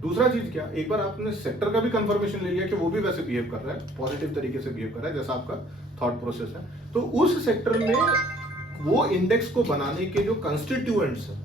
दूसरा चीज क्या, एक बार आपने सेक्टर का भी कंफर्मेशन ले लिया कि वो भी वैसे बिहेव कर रहा है, पॉजिटिव तरीके से बिहेव कर रहा है जैसा आपका थॉट प्रोसेस है। तो उस सेक्टर में वो इंडेक्स को बनाने के जो कंस्टिट्यूएंट्स हैं,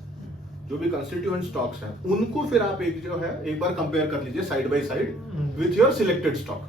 जो भी कंस्टिट्यूएंट स्टॉक्स हैं, उनको फिर आप एक बार कंपेयर कर लीजिए side by side with your selected stock,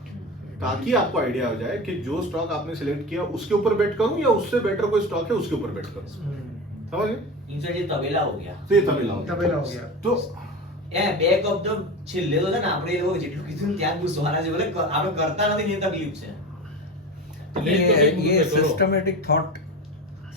ताकि आपको आइडिया हो जाए कि जो स्टॉक आपने सिलेक्ट किया उसके ऊपर बेट करूं या उससे बेटर कोई स्टॉक है उसके ऊपर बेट करूं। समझ गए? ઇન્સર્ટ એ તબેલા हो गया तो ये तमिल हो गया। तो એ બેક ઓફ ધ છેલ્લે તો છે ને આપણે એ લોકો જેટલું કીધું ને ત્યાં જ ઘૂસવાના છે, ભલે આપણે કરતા નથી ને એ તકલીફ છે। ये सिस्टमेटिक थॉट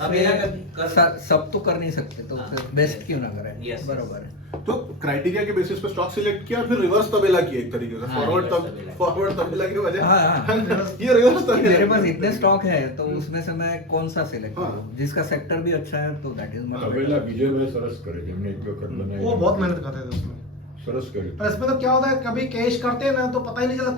તબેલા कर सब तो कर नहीं सकते, तो हाँ, फिर बेस्ट क्यों ना करें? Yes, बरोबर है। तो क्राइटेरिया के बेसिस पे स्टॉक सिलेक्ट किया, फिर रिवर्स तबेला किया एक तरीके से, हाँ, reverse तबेला। फॉरवर्ड तबेला के बजाय हाँ, हाँ। ये रिवर्स कि तबेला। मेरे पास इतने स्टॉक है तो उसमें से मैं कौन सा सिलेक्ट हाँ। करूं, जिसका सेक्टर भी अच्छा है तो दैट इज मच તબેલા વિજયભાઈ સરસ કરે, જેમને એક વખત वो બનાવી बहुत मेहनत करते थे उसमें। સરસ કર્યું। पर इसमें तो क्या होता है, कभी कैश करते हैं ना तो पता ही नहीं चलता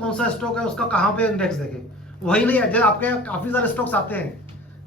कौन सा स्टॉक है, उसका कहाँ पे इंडेक्स देखे, वही नहीं है। जब आपके यहाँ काफी सारे स्टॉक्स आते हैं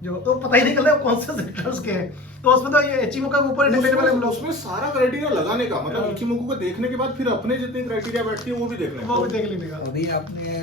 जो, तो पता ही नहीं चलता कौन से सेक्टर्स के हैं, तो उसमें तो ये इचिमोका के ऊपर डिपेंड वाले हम लोग उसमें सारा क्राइटेरिया लगाने का मतलब इचिमोकू को देखने के बाद फिर अपने जितनी क्राइटेरिया बैठती है वो भी देखने वो का। भी देख लेने का। अभी आपने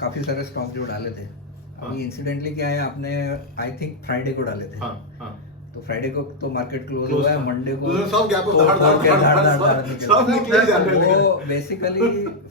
काफी सारे स्टॉक जो डाले थे, हाँ। अभी इंसिडेंटली क्या है, आपने आई थिंक फ्राइडे को डाले थे। हाँ हाँ तो फ्राइडे को तो मार्केट क्लोज Close हुआ है, था। मंडे को तो सब गैप तो धाड़ धाड़ धाड़ धाड़ धाड़ धाड़ धाड़ निकल सब निकले जा रहे थे। वो बेसिकली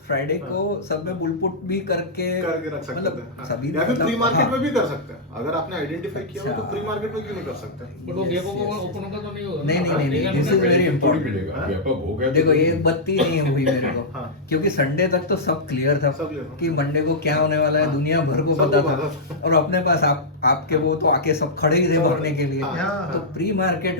फ्राइडे को सब में बुलपुट भी करके करके रख सकते मतलब हैं। सभी या फिर मतलब, प्री मार्केट हाँ। में भी कर सकते हैं, अगर आपने आइडेंटिफाई किया हो तो अच्छा। प्री मार्केट में क्यों नहीं कर सकते? बट वो Yes, गेपो को yes, ओपन होगा तो नहीं होगा। नहीं, नहीं, नहीं, this is very थोड़ी important। मिलेगा, हाँ? व्यापक हो गया तो देखो ये बत्ती नहीं हुई मेरे को, हाँ। क्योंकि संडे तक तो सब क्लियर था सब clear था। कि मंडे को क्या होने वाला है, हाँ। दुनिया भर को सबको पता पता था, और अपने पास आपके वो तो आके सब खड़े ही थे भरने के लिए, हाँ, तो प्री मार्केट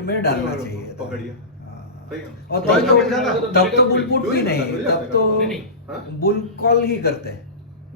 में डालना चाहिए था। पकड़िए। हाँ। सही है। और तो तब मिल जाता। तब तो बुलपुट भी नहीं, तब तो नहीं, नहीं। हाँ? बुल कॉल ही करते हैं।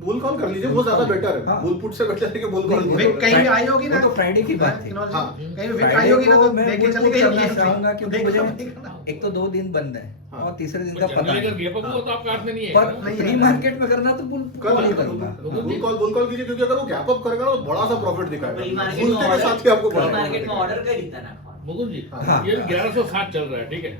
बुल कॉल कर लीजिए, वो ज्यादा बेटर है। हाँ। बुल पुट से बेटर है कि बुल कॉल। नहीं, विक कहीं भी आई होगी ना, वो तो फ्राइडे की बात थी। टेक्नोलॉजी, हाँ। कहीं भी विक फ्राइडे आई होगी ना को तो मैं देख के बुलपुट चले गए करना ये थी। चाहूंगा, क्योंकि देख मुझे के- एक तो 2 दिन बंद है हाँ। और तीसरे दिन का पता जनरली अगर नहीं, गेपो को तो आपका हाथ में नहीं है पर ना? नहीं प्री है। मार्केट में करना तो बुल कर कॉल ही लीजिए, करूंगा। बुल कॉल कीजिए, क्योंकि अगर वो गैप अप करेगा ना तो बड़ा सा प्रॉफिट दिखाएगा। પ્રી માર્કેટ बुलते के साथ ही आपको बड़ा profit માર્કેટ માં दिखाएगा। ઓર્ડર કઈ રીતના નાખવાનો? मुकुंद जी हाँ। ये 1160 चल रहा है, ठीक है,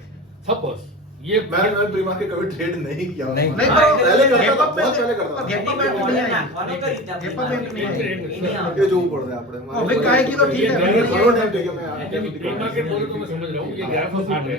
सपोज ये मैंने प्री मार्केट कभी ट्रेड नहीं किया। नहीं, नहीं, हाँ, पहले करता गेप था, अप में- बहुत पहले करता पर था। गेप अप में ઓર્ડર नहीं आई। નાખવાનો કઈ રીતના गेप પ્રી अप में માર્કેટ? नहीं आई। એ नहीं ये આવડતું। जो ऊपर है आपने वो विक आएगी तो ठीक है, ये विक बड़ो टाइम देखिए मैं प्री मार्केट बोले तो मैं समझ रहा हूँ ये 1160 है,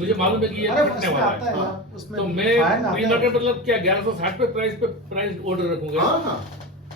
मुझे मालूम है कि ये अरे फटने उसमें वाला आता है है, ना, उसमें तो मैं फायर आता प्री है। मार्केट मतलब क्या 1160 पे प्राइस ऑर्डर रखूंगा, हाँ हाँ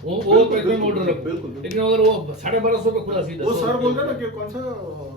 वो बिल्कुल, प्राइस में बिल्कुल, ऑर्डर बिल्कुल, रखूँ, बिल्कुल। लेकिन अगर वो 1250 पे खुला सीधा वो सर बोल रहे हैं ना कि कौन सा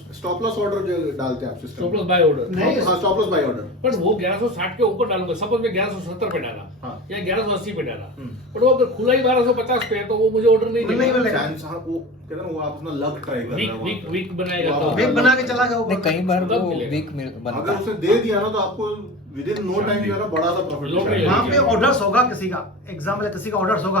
स्टॉप लॉस ऑर्डर जो डालते हैं आप system stop loss by order, नहीं, हाँ स्टॉप लॉस बाय ऑर्डर। पर वो 1160 के ऊपर डालूंगा, सपोज मैं 1170 पे डाला हाँ। या 1180 पे डाला, हम्म। पर वो अगर खुला ही 1250 पे है तो वो मुझे ऑर्डर नहीं नहीं देगा, मिलेगा। चांस हाँ वो कहते हैं ना वो आप अपना लक ट्राई कर रहे वीक हैं वहाँ वीक पे। वीक बनाएगा वो तो आप- विक बना के चला गया नहीं, ऊपर। कई बार कब वो मिलेगा? वीक बनता अगर है। उसने दे दिया ना तो आपको विद इन नो टाइम जो है ना बड़ा सा प्रॉफिट लॉटरी वहाँ पे ऑर्डर्स होगा किसी का, एग्जाम्पल किसी का ऑर्डर्स होगा,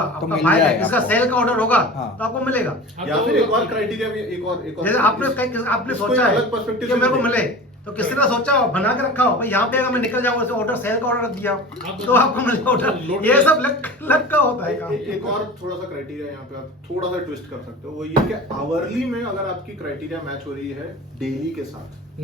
आपका मिल बाय है, जाएगा किसका आपको। सेल का ऑर्डर होगा हाँ। तो आपको मिलेगा। हाँ, या तो फिर एक और क्राइटेरिया में एक और जैसे आपने आपने इसको सोचा एक है अलग perspective कि से मेरे को देखिए। मिले, तो किसी ने सोचा हो बना के रखा हो भाई यहाँ पे अगर मैं निकल जाऊंगा, जैसे ऑर्डर सेल का ऑर्डर दिया हाँ, तो आपको मिलेगा ऑर्डर। लॉटरी- ये सब लक का होता है काम। एक और थोड़ा सा क्राइटेरिया यहाँ पे आप थोड़ा सा ट्विस्ट कर सकते हो, वो ये कि आवरली में अगर आपकी क्राइटेरिया मैच हो रही है डेली के साथ,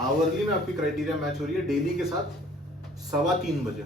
आवरली में आपकी क्राइटेरिया मैच हो रही है डेली के साथ 3:15 बजे,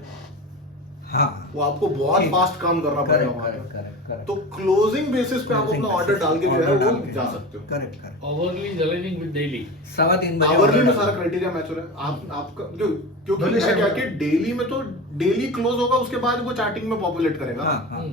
हाँ, वो आपको बहुत ठीक। फास्ट काम करना पड़ेगा करेक्ट वहाँ करेक्ट पे। करेक्ट तो क्लोजिंग बेसिस पे आप अपना ऑर्डर डाल के जो है वो जा सकते हो। Correct correct overly aligning with daily 3:15 बजे आवरली में order सारा डालो। क्राइटेरिया मैच हो रहा है आपका क्योंकि Donation है क्या होगा। कि डेली में तो डेली क्लोज होगा, उसके बाद वो चार्टिंग में पॉपुलेट करेगा हाँ, हाँ।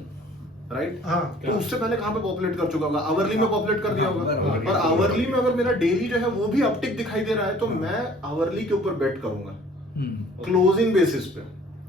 राइट। हाँ। तो उससे पहले कहाँ पे पॉपुलेट कर चुका होगा, आवरली में पॉपुलेट कर दिया हाँ, होगा। बराबर। और आवरली में अगर मेरा डेली जो है वो भी अपटिक दिखाई दे रहा है तो मैं आवरली के ऊपर बेट करूंगा हम्म, क्लोजिंग बेसिस पे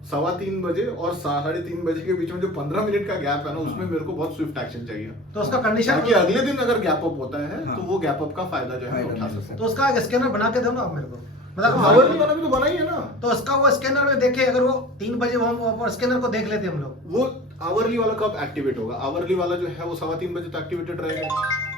3:15 बजे और 3:30 बजे के बीच में जो 15 मिनट का गैप है ना, उसमें मेरे को बहुत स्विफ्ट एक्शन चाहिए, तो उसका कंडीशन, ताकि अगले दिन अगर गैप अप होता है हाँ। तो वो गैप अप का फायदा जो है मैं फायदा उठा मिल सकता तो उसका स्कैनर बना के दो ना आप मेरे को, मतलब आवरली वाला भी तो बना ही है ना। तो उसका वो स्कैनर में देखे, अगर वो 3 बजे वो स्कैनर को देख लेते हम लोग। वो आवरली वाला कब एक्टिवेट होगा, आवरली वाला जो है वो 3:15 बजे तक एक्टिवेटेड रहेगा,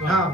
हाँ,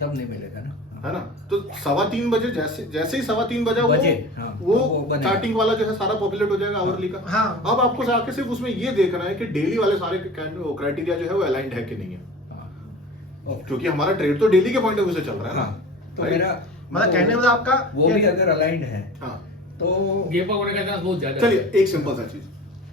तब नहीं मिलेगा ना। है ना। तो 3:15 बजे जैसे ही 3:15 बजा बजे, हाँ, वो वो बनेगा। स्टार्टिंग वाला जो है सारा पॉपुलेट हो जाएगा आवरली का। हाँ। अब आपको आके सिर्फ उसमें ये देखना है कि डेली वाले सारे क्राइटेरिया जो है वो अलाइंड है कि नहीं है, हाँ, क्योंकि हमारा ट्रेड तो डेली के पॉइंट ऑफ व्यू से चल रहा है हाँ, ना। तो Right? मेरा मतलब कहने में आपका वो भी अगर अलाइंड है हाँ तो गेप अप होने का चांस बहुत ज्यादा चलिए एक सिंपल सा चीज,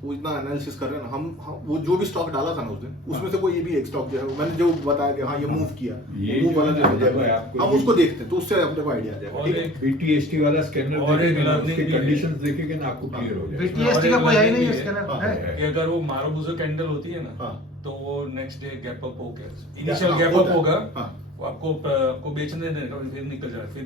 वो इतना एनालिसिस कर रहे हैं ना, हम वो जो भी स्टॉक डाला था ना उस दिन, उसमें से कोई ये भी एक स्टॉक जो है मैंने जो बताया कि हाँ ये मूव किया, ये मूव वाला जो जो है आपको हम उसको देखते हैं, तो उससे अपने को आइडिया आ जाएगा। और ठीक है, एक BTST वाला स्कैनर और एक देखेंगे ना, learning उसकी भी है। कंडीशंस देखेंगे ना आपको क्लियर हो जाएगा। BTST का कोई है ही नहीं है। स्कैनर हाँ, है। कि अगर वो मारुबुजो कैंडल होती है ना, हाँ। तो वो नेक्स्ट डे गैप अप होगा, इनिशियल हाँ, गैप होता अप है। होगा, हाँ। वो आपको बेचने देगा, फिर निकल जाएगा, फिर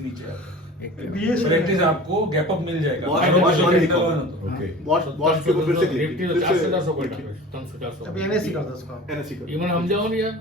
नीचे आएगा। BSE फिर एटलीस्ट आपको गैप अप मिल जाएगा। बहुत- मारुबुजो बहुत कैंडल लिखा हो हुआ ना है। तो। ओके वॉच के ऊपर फिर से क्लिक निफ्टी तो फिर 400 से पॉइंट 300 अभी NSE करता है उसका। NSE कर इवन हम जाओ नहीं यार,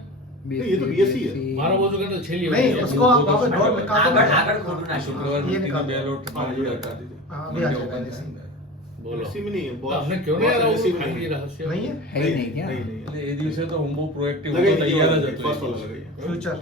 नहीं, ये तो BSE है। मारा वो जो कहते छेली नहीं, उसको आप वहाँ पे वो डॉट तो निकाल दो। આગળ ખોટું નાખ્યું। शुक्रवार ये को निकाल तीन दो। बेल आउट हाँ, हमारे ये लिए हटा कर दीजिए। हाँ, मंडे अभी आ ओपन जाएगा करना है। बोलो NSE में नहीं है, तो हमने क्यों नहीं यार NSE वो में खाली नहीं है। रहस्य नहीं है है ही नहीं क्या? नहीं, नहीं, એટલે એ દિવસે તો હું બહુ પ્રોએક્ટિવ લગાઈ હતો, દીધી તૈયાર જ વાળી, હતો first એ વાળા દિવસે. લગાઈ. फ्यूचर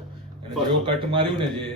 અને જો કટ માર્યું ને જે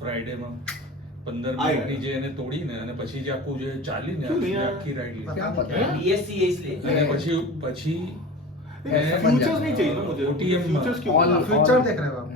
ફ્રાઈડેમાં 15 આય. મિનિટની જે એને તોડીને અને પછી જે આખું જે ચાલી ને શું નહીં આ? આખી રાઈડ લીધી क्या पता हैं? BSE इसलिए અને પછી फ्यूचर्स नहीं चाहिए ना मुझे, OTM में। फ्यूचर्स क्यों? All- फ्यूचर देख रहे हो आप।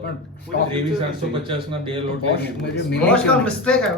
પણ stock 23,850 ना बेल आउट Bosch मेरे मिनी बॉश का क्यों- मिस्टेक है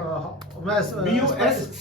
BUSC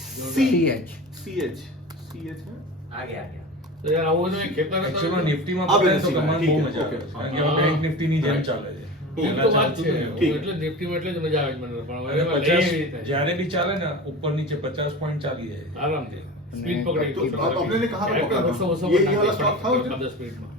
CH CH है? आगे आ गया। तो यार આવું તો ખેતર એકચ્યુઅલમાં નિફ્ટીમાં આ પકડે તો બેન કમાન ઠીક બહુ है, મજા ओके, આવે છે. हाँ। કારણ કે હવે બેંક નિફ્ટીની જેમ ચાલે છે એ પહેલા તો વાત ચાલતું છે હતું ને. ઠીક. એટલે નિફ્ટીમાં એટલે જ મજા આવે છે મને પણ અને હવે 50 એવી રીતે જ્યારે બી ચાલે ને ઉપર નીચે 50 પોઈન્ટ ચાલી જાય. આરામથી સ્પીડ પકડી तो आप आपने ने कहा था ક્યારેક पकड़ा બસો था? બસો ये वाला स्टॉक था उस दिन? 10 मिनिટમાં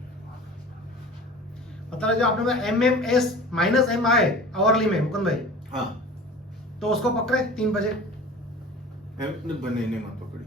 मतलब जो आपने MMS माइनस M आए आवरली में मुकुंद भाई, हाँ, तो उसको पकड़े 3 बजे। ने बने ने मत पकड़ी,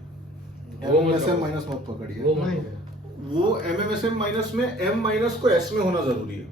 वो मत MMSM पकड़ो। माइनस मत पकड़ी वो है। मत नहीं। पकड़ो। वो MMSM माइनस में M माइनस को S में होना जरूरी है,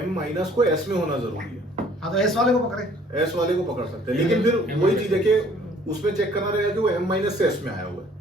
M माइनस को S में होना जरूरी है, हाँ तो S वाले को पकड़े। S वाले को पकड़ सकते हैं, लेकिन फिर M वही चीज है कि उसमें चेक करना रहेगा कि वो M माइनस से S में आया हुआ है।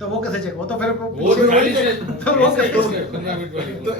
तो वो कैसे चेक? वो तो फिर वो फिर 40 से तो वो कैसे? 15 मिनट वाली तो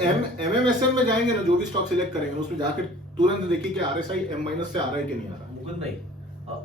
MMSM में जाएंगे ना, जो भी स्टॉक सिलेक्ट करेंगे उसमें जाकर तुरंत देखिए कि RSI M माइनस से आ रहा है कि नहीं आ रहा है। મુકુંદભાઈ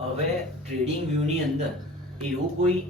હવે ટ્રેડિંગ વ્યૂ ની અંદર એવું કોઈ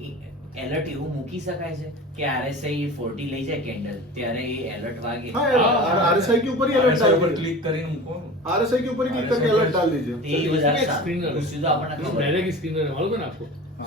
એલર્ટ એવું મૂકી શકાય છે કે RSI 40 લઈ જાય કેન્ડલ ત્યારે એ એલર્ટ વાગે हाँ यार, RSI के ऊपर ही अलर्ट RSI डाल ઉપર दीजिए, ક્લિક કરીને મૂકો ને. RSI के ऊपर ही क्लिक करके अलर्ट डाल दीजिए। એ વધારે एक screener સારું है। સીધું આપણને ખબર डायरेक्ट स्क्रीनर है मालूम है ना आपको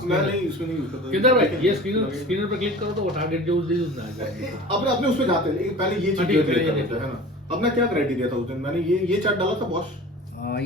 मैं नहीं इसमें नहीं यूज करता। किधर भाई ये लेकिन- स्क्रीनर पे क्लिक करो तो वो टारगेट जो दे ना आ जाए अपने अपने उसमें जाते हैं, लेकिन पहले ये चीज हाँ, ठीक है, क्लियर ये करना होता है ना। अपना क्या क्राइटेरिया था उस दिन? मैंने ये चार्ट डाला था बॉस।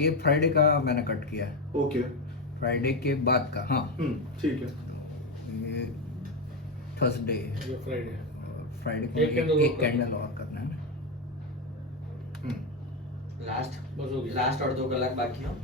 ये फ्राइडे का मैंने कट किया है, ओके, फ्राइडे के बाद का। हाँ ठीक है। ये थर्सडे ये फ्राइडे फ्राइडे को एक candle और एक करना कैंडल और करना है ना। લાસ્ટ बस हो गया લાસ્ટ અડધો કલાક બાકી હો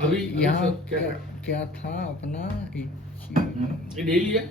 अभी यहाँ क्या क्या क्या था अपना ये डेली है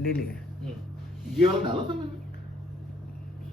डेली है। ये वाला डाला था मैंने,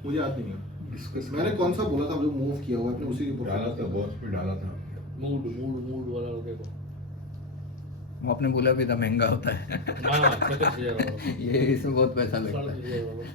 मुझे याद नहीं है डिस्कस मैंने कौन सा बोला था जो मूव किया हुआ है, आपने उसी के ऊपर डाला था, बॉस पे डाला था। मूड मूड मूड वाला देखो वो आपने बोला भी था महंगा होता है। हाँ 36,000 वाला ये इसमें बहुत पैसा लगता है। 36,000 वाला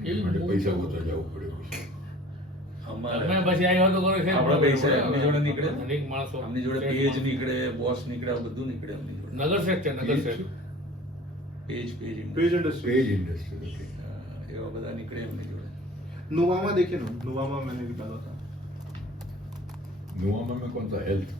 ये भी માટે mood પૈસા છે. ગોતવા જવું પડે પછી. અમારે તમે પછી આવ્યો તો કરો છે આપણા પૈસા એમની જોડે નીકળે, અનેક માણસો આમની જોડે પેજ નીકળે, બોસ નીકળે, આ બધું નીકળે એમની જોડે. નગર શ્રેષ્ઠ છે નગર શ્રેષ્ઠ page page industry. Page industry okay. એવા બધા નીકળે એમની જોડે. नुवामा देखिए ना, नुवामा मैंने भी डाला था, નોવામાં में कौन सा हेल्थ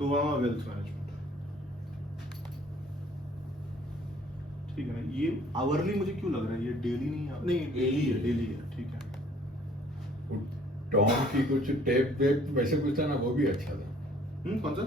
नुवामा वेल्थ मैनेजमेंट। ठीक है ना, ये आवरली मुझे क्यों लग रहा है, ये डेली नहीं नहीं डेली है, डेली है, ठीक है। टॉम की कुछ टेप वेप वैसे कुछ था ना, वो भी अच्छा था। कौन सा?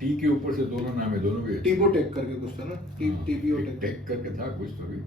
टी के ऊपर से दोनों नाम है, दोनों भी अच्छे। टीबो टेक करके कुछ था ना, टीपीओ टेक टेक। टेक करके था कुछ तो भी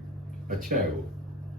अच्छा है वो।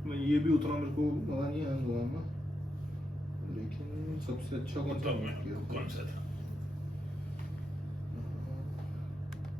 मैं ये भी उतना मेरे को पता नहीं है नुवामा, लेकिन सबसे अच्छा कौन सा किया? कौन सा था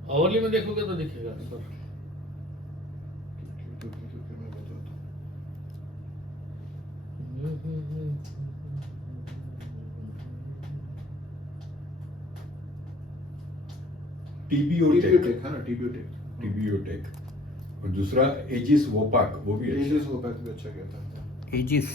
ओवरली में देखोगे तो दिखेगा सर मैं बताता हूँ। टीबीओ टीपीओ टेक, टेक है ना, टीपीओ टेक। TBO take. और दूसरा एजिस वोपाक, वो भी अच्छा एजिस वोपैक भी अच्छा किया था। Aegis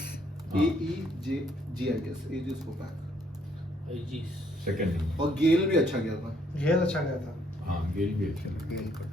AEGIS Aegis Vopak. Aegis second number. और गेल भी अच्छा किया था। घेर अच्छा गया था। हाँ गेल भी अच्छा लगा। गेल का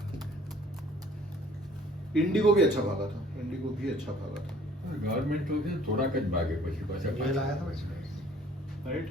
इंडिगो भी अच्छा भागा था, इंडिगो भी अच्छा भागा था, गवर्नमेंट तो છે થોડાક જ ભાગે પછી પાછા घेर आया था वैसे। राइट।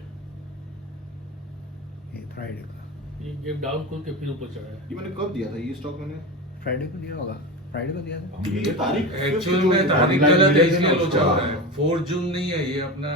ये फ्राइडे का ये गेप डाउन खुल के फिर ऊपर चढ़ा है। ये मैंने कब दिया था ये स्टॉक मैंने? फ्राइडे को दिया होगा, फ्राइडे को दिया था। ये तारीख एक्चुअल में तारीख गलत है इसलिए लोचा हो रहा है। 4 जून नहीं है ये अपना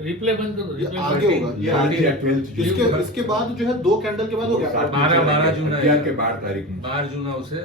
रिप्ले बंद करो, ये रिप्ले आगे होगा, ये आगे है। 12 इसके बाद जो है 2 कैंडल के बाद हो गया 12 जून है। एफटीआर के 12 तारीख में 12 जून है उसे।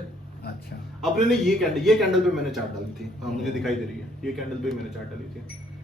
अच्छा, अपने ने ये कैंडल पे मैंने चार्ट डाली थी, हाँ मुझे दिखाई दे रही है, ये कैंडल पे मैंने चार्ट डाली थी,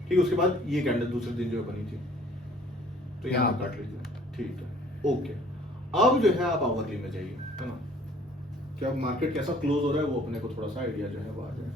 ठीक है। उसके बाद ये कैंडल दूसरे दिन जो बनी थी, तो यहाँ काट लीजिए, ठीक है, ओके। अब जो है आप आवरली में जाइए, है ना, कि अब मार्केट कैसा क्लोज हो रहा है वो अपने को थोड़ा सा आइडिया जो है वो आ जाए,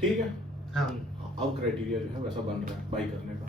ठीक है। हाँ, अब क्राइटेरिया जो है वैसा बन रहा है बाई करने का।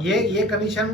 ये कंडीशन,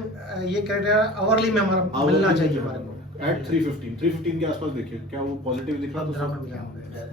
ये क्राइटेरिया आवरली में हमारा मिलना चाहिए हमारे को। एट 315 के आसपास देखिए क्या वो पॉजिटिव दिख रहा 15 में तो मिला होगा।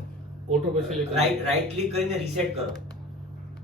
ऑटो पे से लेकर राइट क्लिक કરીને रीसेट करो,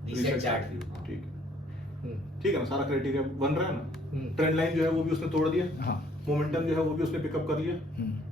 रीसेट चार्ट व्यू। ठीक है, ठीक है ना, सारा क्राइटेरिया बन रहा है ना। ट्रेंड लाइन जो है वो भी उसने तोड़ दिया, हाँ, मोमेंटम जो है वो भी उसने पिकअप कर लिया,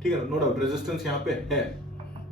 ठीक है ना, नो डाउट रेजिस्टेंस यहाँ पे है,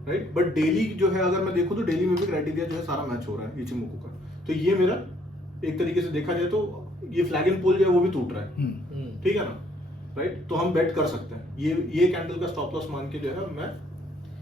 राइट। बट डेली जो है अगर मैं देखूं तो डेली में भी क्राइटेरिया जो है सारा मैच हो रहा है इचिमोकू का। तो ये मेरा एक तरीके से देखा जाए तो ये फ्लैग एंड पोल जो है वो भी टूट रहा है, ठीक है ना, राइट। तो हम बेट कर सकते हैं ये कैंडल का स्टॉप लॉस मान के जो है मैं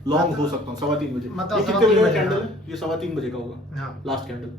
लॉन्ग हो सकता हूँ 3:15 बजे। मतलब ये कितने बजे 3:15 का कैंडल हाँ। है? ये 3:15 बजे का होगा, हाँ, लास्ट कैंडल,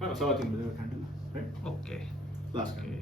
हाँ 3:15 बजे का कैंडल है, राइट, ओके। Last candle.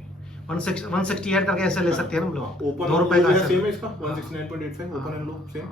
168 करके ऐसे ले सकते हैं ना हम लोग। ओपन 2 रुपए का सेम है इसका 169.85 ओपन एंड लो सेम।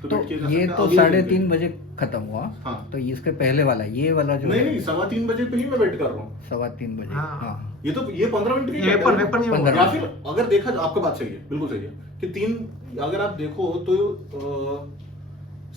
तो बेट किया जा ये सकता है। तो अभी 3:30 बजे खत्म हुआ, हाँ। तो इसके पहले वाला ये वाला जो नहीं है नहीं 3:15 बजे पे ही मैं वेट कर रहा हूँ। 3:15 बजे, हाँ। हाँ, ये तो ये 15 मिनट की ये कैंडल है। वेपन ही 15 या फिर अगर देखा जाए आपका बात सही है, बिल्कुल सही है कि 3 अगर आप देखो तो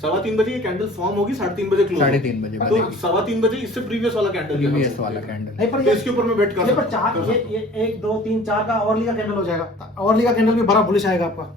3:15 बजे ये कैंडल फॉर्म होगी 3:30 बजे क्लोज 3:30 बजे तो बनेगी। 3:15 बजे इससे प्रीवियस वाला कैंडल प्रीवियस वाला कैंडल। नहीं पर तो इसके ऊपर मैं बेट कर नहीं पर सकता हूँ। चार ये 1 2 3 4 का आवरली का कैंडल हो जाएगा। आवरली का कैंडल भी बड़ा बुलिश आएगा आपका।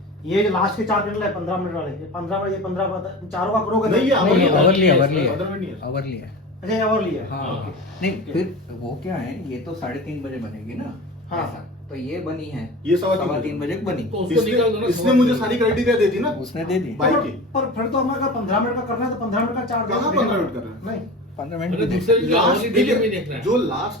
ये जो लास्ट के 4 कैंडल है 15 मिनट वाले, ये 15 मिनट, ये 15 चारों का करोगे नहीं, ये नहीं, आवरली है, आवरली है, पंद्रह मिनट नहीं है। आवरली है। अच्छा ये आवरली है। हाँ, हाँ। नहीं फिर वो क्या है, ये तो 3:30 बजे बनेगी ना, हाँ। ऐसा। तो ये बनी है ये 3:15 बजे बनी, तो उसको निकाल दो ना। इसने मुझे सारी क्राइटेरिया दे दी ना उसने दे दी। बाई की। पर फिर तो हमारे 15 मिनट का करना है तो 15 मिनट का चार्ट कहाँ 15 मिनट कर रहे हैं? नहीं 15 मैंने मिनट दूसरे भी जो लास्ट आवरली डेली में देखना है। जो लास्ट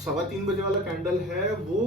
3:15 बजे वाला कैंडल है वो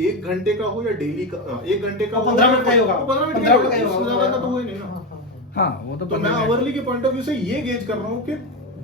1 घंटे का हो या डेली का 1 घंटे का 15 मिनट का ही होगा। 15 मिनट 15 का का ही होगा। उससे ज्यादा का तो हो ही नहीं ना। हाँ, वो तो तो मैं 15 मिनट। आवरली के पॉइंट ऑफ व्यू से ये गेज कर रहा हूँ कि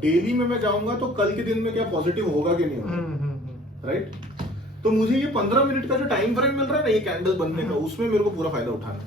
डेली में मैं जाऊंगा तो कल के दिन में क्या पॉजिटिव होगा कि नहीं होगा, राइट। तो मुझे ये 15 मिनट का जो टाइम फ्रेम मिल रहा है ना ये कैंडल बनने का, उसमें मेरे को पूरा फायदा उठाना है,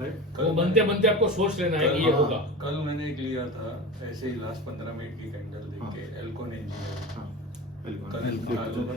राइट। वो बनते बनते आपको सोच लेना है कि ये होगा। कल मैंने एक लिया था ऐसे ही लास्ट 15 मिनट की कैंडल देख के, एल्कोन इंजीनियर। हाँ, कल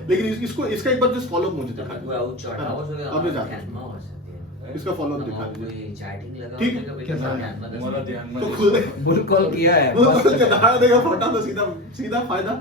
लेकिन इसको इसका एक बार जस्ट फॉलो अप मुझे दिखा તમે કોઈ આવું ચોટ આવો છો કે अब તમારા जाके ધ્યાનમાં હશે તે? इसका फॉलो अप दिखा તમારું दीजिए। કોઈ charting લગાવો ठीक છો કે પછી कैसा? તમારા ध્याનમાં हमारा નથી? ध्यान में तो खुद बुल कॉल किया है, वो मस्त। दिखा देगा फोटा तो सीधा सीधा फायदा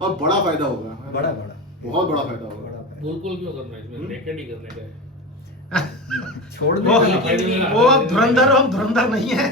और बड़ा फायदा होगा, बड़ा बड़ा बहुत बड़ा फायदा होगा। बिल्कुल क्यों करना है इसमें, नेकेड ही करने का है। छोड़ वो दे। वो अब धुरंधर, हम धुरंधर नहीं है।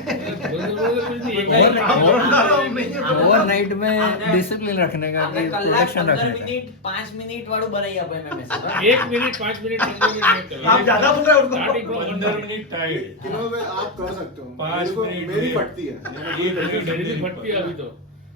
ओवरनाइट में डिसिप्लिन रखने का, આપણે कि કલાક प्रोडक्शन 15 रखने का। મિનિટ 5 મિનિટ વાળું બનાવી આપો એમ મેસેज 1 मिनट 5 मिनट 15 मिनट नहीं आप ज्यादा बोल रहे हो उनको। Starting from 15 minute tight. Kilo में आप कर सकते हो, 5 मेरे को- मिनट मेरी में। फटती है। मेरी भी फटती है अभी तो।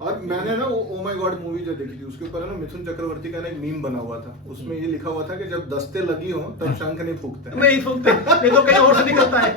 और मैंने ना ओ माय गॉड मूवी जो देखी थी उसके ऊपर है ना मिथुन चक्रवर्ती का ना एक मीम बना हुआ था, उसमें ये लिखा हुआ था कि जब दस्ते लगी हो तब शंख नहीं फूकते। नहीं फूकते, ये तो कहीं और से निकलता है।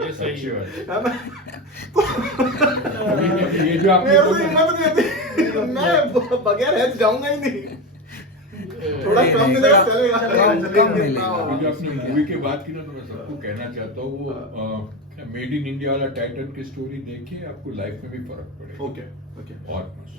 ये सही अच्छी है। बात है। मैं ये जो आपने मेरे को हिम्मत नहीं आती, मैं बगैर हेल्थ जाऊंगा ही नहीं। थोड़ा नहीं, कम नहीं, मिलेगा कम चलेगा। मिलेगा। अभी जो आपने मूवी की बात की ना तो मैं सबको कहना चाहता हूँ वो मेड इन इंडिया वाला टाइटन की स्टोरी देखिए, आपको लाइफ में भी फर्क पड़ेगा। ओके ओके और बस।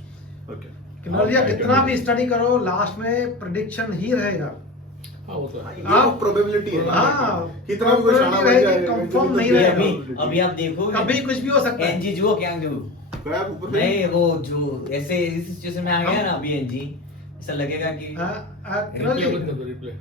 ओके किन्नौलिया कितना भी स्टडी करो लास्ट में प्रेडिक्शन ही रहेगा। हाँ वो तो है। ये प्रोबेबिलिटी है। हाँ, कितना भी कोई शाना बन जाए, कंफर्म नहीं अभी रहेगा। अभी आप देखोगे कभी कुछ भी हो सकता है। एनजी जुओ क्या गयो गया ऊपर से। नहीं वो जो ऐसे इस सिचुएशन में आ गया ना अभी एनजी ऐसा लगेगा कि रिप्ले किन्नौलिया बंद कर दो, रिप्ले।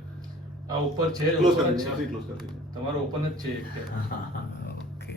આ ઉપર છે क्लोज कर ઓપન જ दीजिए, છે क्लोज कर दीजिए। તમારો ઓપन જ છે એક ओके।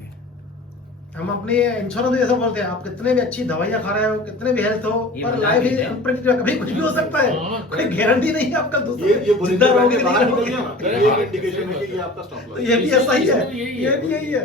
हम अपनी इंश्योरेंस ऐसा बोलते हैं, आप कितने भी अच्छी दवाइयां खा रहे हो, कितने भी हेल्थ हो, ये पर बता लाइफ देते इज हैं। अनप्रेडिक्टेबल, कभी कुछ भी हो सकता है। हाँ, कोई गारंटी नहीं है आपका दूसरा। ये जिंदा बुलिंजर रहोगे के बाहर नहीं निकल गया रहोगे। ना, ये एक इंडिकेशन है कि ये आपका स्टॉप तो लॉस। ये भी ऐसा ही है, इसमें यही है। ये भी यही है।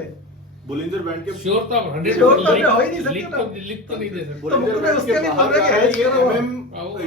बुलिंजर बैंड के श्योर तो आप 100% Sure तो आप हो ही नहीं सकते लिख ना। तो लिख तो नहीं दे सकते। तो बुलिंजर मुझे बैंड उसके के लिए बाहर बोल रहे जा हैं रहा है, कि ये hedge करो। MM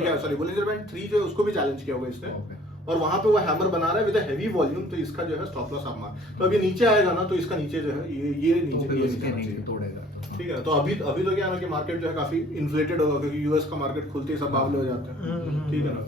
क्या सॉरी बुलिंजर बैंड 3 जो है उसको भी चैलेंज किया होगा इसने। Okay. और वहां पे वो हैमर बना रहा है विद हैवी वॉल्यूम, तो इसका जो है स्टॉप लॉस आप मार, तो अभी नीचे आएगा ना तो इसका नीचे जो है ये नीचे तो ये उसके नीचे नीचे चाहिए। तोड़ेगा तो। ठीक है, तो अभी तो क्या है ना कि मार्केट जो है काफी इन्फ्लेटेड होगा, क्योंकि यूएस का मार्केट खुलते ही सब बावले हो जाते हैं, ठीक है ना।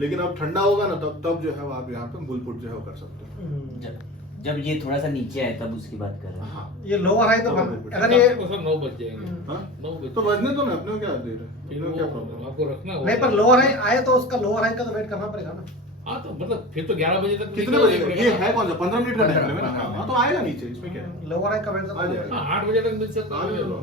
लेकिन अब ठंडा होगा ना तब जो है वो आप यहाँ पे बुल पुट जो है वो कर सकते हो। जब ये थोड़ा सा नीचे आए तब उसकी बात कर रहे हैं। हाँ ये लोअर है तो अगर ये आपको सर 9 बज जाएंगे। हाँ? 9 बज तो बजने दो ना, अपने को क्या दे रहे हैं, फिर अपने को वो क्या प्रॉब्लम। आपको रखना होगा। नहीं पर लोअर है आए तो उसका लोअर है का तो वेट करना पड़ेगा ना। हाँ तो मतलब फिर तो 11 बजे तक कितने बजे ये है, कौन सा 15 मिनट का टाइम है ना। हाँ तो आएगा नीचे, इसमें क्या है, लोअर है का वेट आ जाएगा। हाँ 8 बजे तक मिल सकता आने है। दो,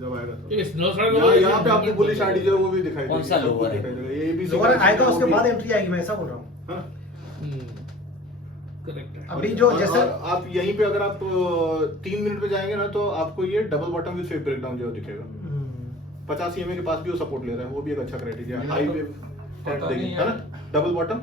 जब आएगा तो ठीक है 9 साढ़े 9 यहाँ पे आपको बुलिश आईडी जो है वो भी दिखाई कौन देगी, सा सब कुछ lower है? दिखाई देगा। ये ABC लोअर आएगा वो उसके भी- बाद एंट्री आएगी, मैं ऐसा बोल रहा हूँ। हाँ। करेक्ट है। अभी जो और- जैसे और आप यहीं पे अगर आप 3 मिनट पे जाएंगे ना तो आपको ये double bottom with fake breakdown जो है दिखेगा। 50 EMA के पास भी वो सपोर्ट ले रहा है, वो भी एक अच्छा क्राइटेरिया है। हाई वेव पता नहीं है ना, double bottom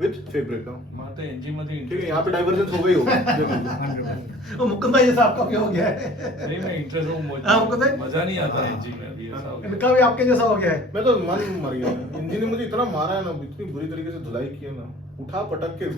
with fake breakdown. माता एनजी मध्ये ठीक है, यहाँ पे डाइवर्जेंस हो गई होगा। वो मुकुंद भाई जैसा आपका भी हो गया है, नहीं मैं इंटरेस्ट हूँ, हाँ, वो कहते हैं- मजा नहीं आता एनजी में अभी ऐसा हो गया। इनका भी आपके जैसा हो गया है। मैं तो मन मर गया, इंजन ने मुझे इतना मारा है ना, इतनी बुरी तरीके से धुलाई की है ना, उठा पटक के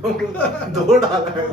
दो डाला है।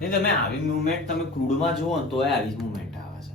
નહીં તમે આવી મૂવમેન્ટ તમે ક્રૂડમાં જુઓ ને તો આવી જ મૂવમેન્ટ આવે છે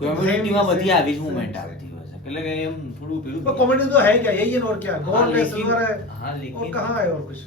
કોમ્યુનિટીમાં બધી આવી જ મૂવમેન્ટ આવતી હોય છે એટલે કે એમ થોડું પેલું तो कॉमेडी तो है क्या, यही है और क्या, हाँ, गोल्ड है, लेकिन- सिल्वर है, हाँ, और लेकिन- कहाँ है और कुछ।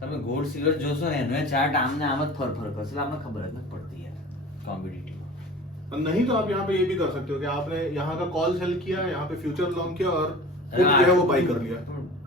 તમે ગોલ્ડ સિલ્વર જોશો ને એનો ચાર્ટ આમને આમ જ ફર કરશે એટલે આપણને ખબર જ નથી પડતી યાર કોમ્પિટિટિવમાં नहीं तो आप यहाँ पे ये भी कर सकते हो कि आपने यहाँ का कॉल सेल किया, यहाँ पे फ्यूचर लॉन्ग किया और अरे put जो है वो बाई कर हम्म। लिया,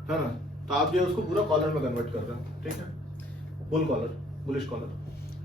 है ना। तो आप जो है उसको पूरा कॉलर में कन्वर्ट कर रहे हैं, ठीक है, बुल कॉलर, बुलिश कॉलर।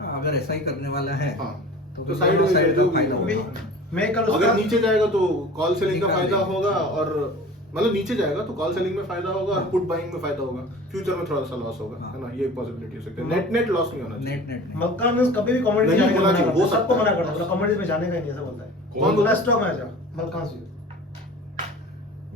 हाँ, अगर ऐसा ही करने वाला है हाँ तो तो साइड साइड साइड का फायदा अभी होगा। मैं कल अगर उसका नीचे जाएगा तो कॉल सेलिंग का निकाल फायदा देंगे। होगा, और मतलब नीचे जाएगा तो कॉल सेलिंग में फायदा होगा और पुट बाइंग में फायदा होगा, फ्यूचर में थोड़ा सा लॉस होगा, हाँ। है ना। ये पॉसिबिलिटी हो सकती है, नेट लॉस नहीं होना चाहिए। नेट नेट नहीं। मक्का न्यूज़ कभी भी कॉमेडी नहीं जाने का होना मना चाहिए, करता हो है, सबको सकता मना है। करता है, बोला कॉमेडी में जाने का ही नहीं, ऐसा बोलता है। कौन बोला स्टॉक में आ जाओ, मलकान से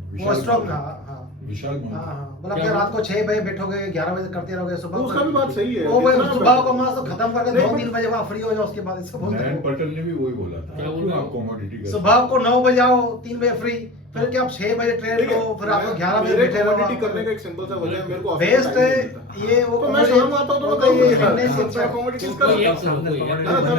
वो विशाल स्टॉक में, मान- हाँ हाँ विशाल मान- हाँ हाँ, बोला क्या रात को 6 बजे बैठोगे, 11 बजे करते रहोगे, सुबह तो उसका भी बात सही है। वो भाई जितना सुबह बैठो। को मास तो खत्म करके नहीं, 2-3 बजे वहाँ फ्री हो जाओ, उसके बाद इसका बोलते नयन हैं। पटेल ने भी वही बोला था क्या बोल क्यों रहे आप हो? कमोडिटी सुबह को 9 बजे आओ, 3 बजे फ्री, फिर क्या आप 6 बजे ट्रेन ठीक है, लो, फिर आपको मैं- 11 बजे मेरे बैठे commodity रहो। करने का एक सिंपल सा वजह है, मेरे को office बेस्ट में time है नहीं मिलता। ये वो तो मैं शाम आता हूँ तो मैं करूँगा ये यार। नहीं मैं सोचता। commodities कोई करूँगा। एक सुनो, कोई एक हाँ, सुनो। हाँ,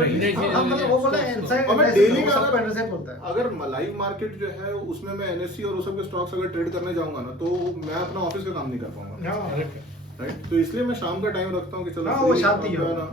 नहीं, हाँ, नहीं, मतलब वो बोला नहीं, इनसाइड और मैं डेली का सबको इंटरसेप्ट बोलता है। अगर लाइव मार्केट जो है उसमें मैं NSE और उस सब के स्टॉक्स अगर ट्रेड करने जाऊंगा ना तो मैं अपना ऑफिस का काम नहीं कर पाऊंगा, हाँ, करेक्ट है। राइट। तो इसलिए मैं शाम का टाइम रखता हूँ कि चलो हाँ, वो free शांति काम हो। है ना।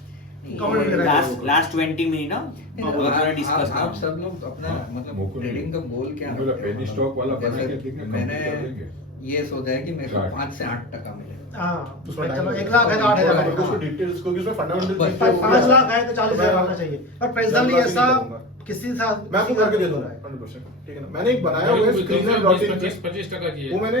कॉमेडी में लास्ट लास्ट 20 मिनट ना आप- वो थोड़ा आप डिस्कस आप सब लोग अपना मतलब मुकुंद ट्रेडिंग का गोल क्या मुकुंद रखते हो? penny stock वाला बना जैसे के देखना, मैंने कंप्लीट कर देंगे। ये सोचा है कि मेरे को चार्ट। 5 से 8 टका मिले। हाँ, उसमें चलो time 1 लाख है तो 8,000 मेरे को है। उसमें डिटेल्स क्योंकि उसमें फंडामेंटल बस 5 लाख है तो 40,000 आना चाहिए, और प्रेजेंटली जल्दबाजी ऐसा नहीं करूंगा। किसी साथ मैं आपको करके दे हो दूंगा रहा है। 100%, ठीक है ना। मैंने एक बनाया हुआ है स्क्रीनर डॉट इन पे, 25% चाहिए। वो मैंने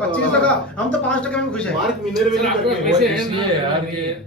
25 हम तो 5% में खुश है। मार्क मिनरवेली सर, आपके करके पास पैसे वो हैं इसलिए ना, यार ये ये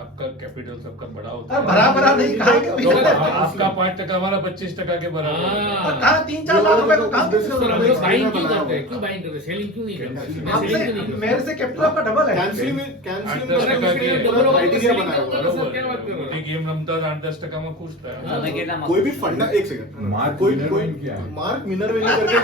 आपका कैपिटल सबका बड़ा होता अरे है। भरा भरा नहीं, कहाँ के तो भी आपका 5% हमारा 25% के बराबर होता है। हाँ। कहाँ 3-4 लाख रुपए को कहाँ किसी सर, को हम मिलेगा? लोग बाइंग क्यों बनाया करते हैं? हुआ। क्यों बाइंग करते हैं? सेलिंग क्यों नहीं करते? मैं सेलिंग आपसे क्यों नहीं करता? मेरे से कैपिटल आपका डबल है। कैंसिल में कैंसिल में 8-10% मैंने के पूरा लोगों को क्राइटेरिया selling बनाया हुआ है। करोगे। सर, क्या बात कर रहे हो? मोदी गेम रमता 8-10% में खुश था। हाँ। તમે કેટલા कोई भी फंडा, एक सेकंड, मार्क कोई मिनरवेली क्या है? मार्क मिनरवेली करके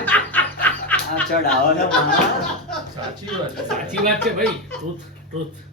આ ચડાવો ને મારા. साची बात है। साची बात है भाई, ट्रूथ ट्रूथ।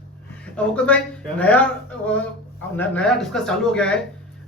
अब मुकुंद भाई क्या? नया डिस्कस चालू हो गया है,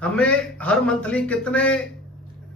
हमें हर मंथली कितने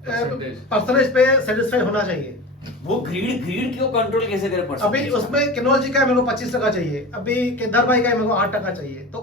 Percentage। परसेंटेज पे सेटिस्फाई होना चाहिए। वो ग्रीड ग्रीड क्यों कंट्रोल कैसे करे परसेंटेज अभी उसमें किनोल जी का है, मेरे को 25% चाहिए, अभी केदार भाई का है, मेरे को 8% चाहिए, तो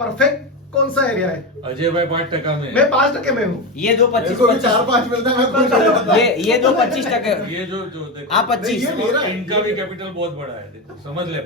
परफेक्ट कौन सा एरिया है? अजय भाई 5% में मैं 5% में हूँ। ये दो मेरे 25 को भी 4-5 मिलता है, मैं खुश हो जाता हूँ। ये दो 25% ये जो जो देखो आप 25 ये मेरा है। इनका भी कैपिटल बहुत बड़ा है, देखो समझ ले।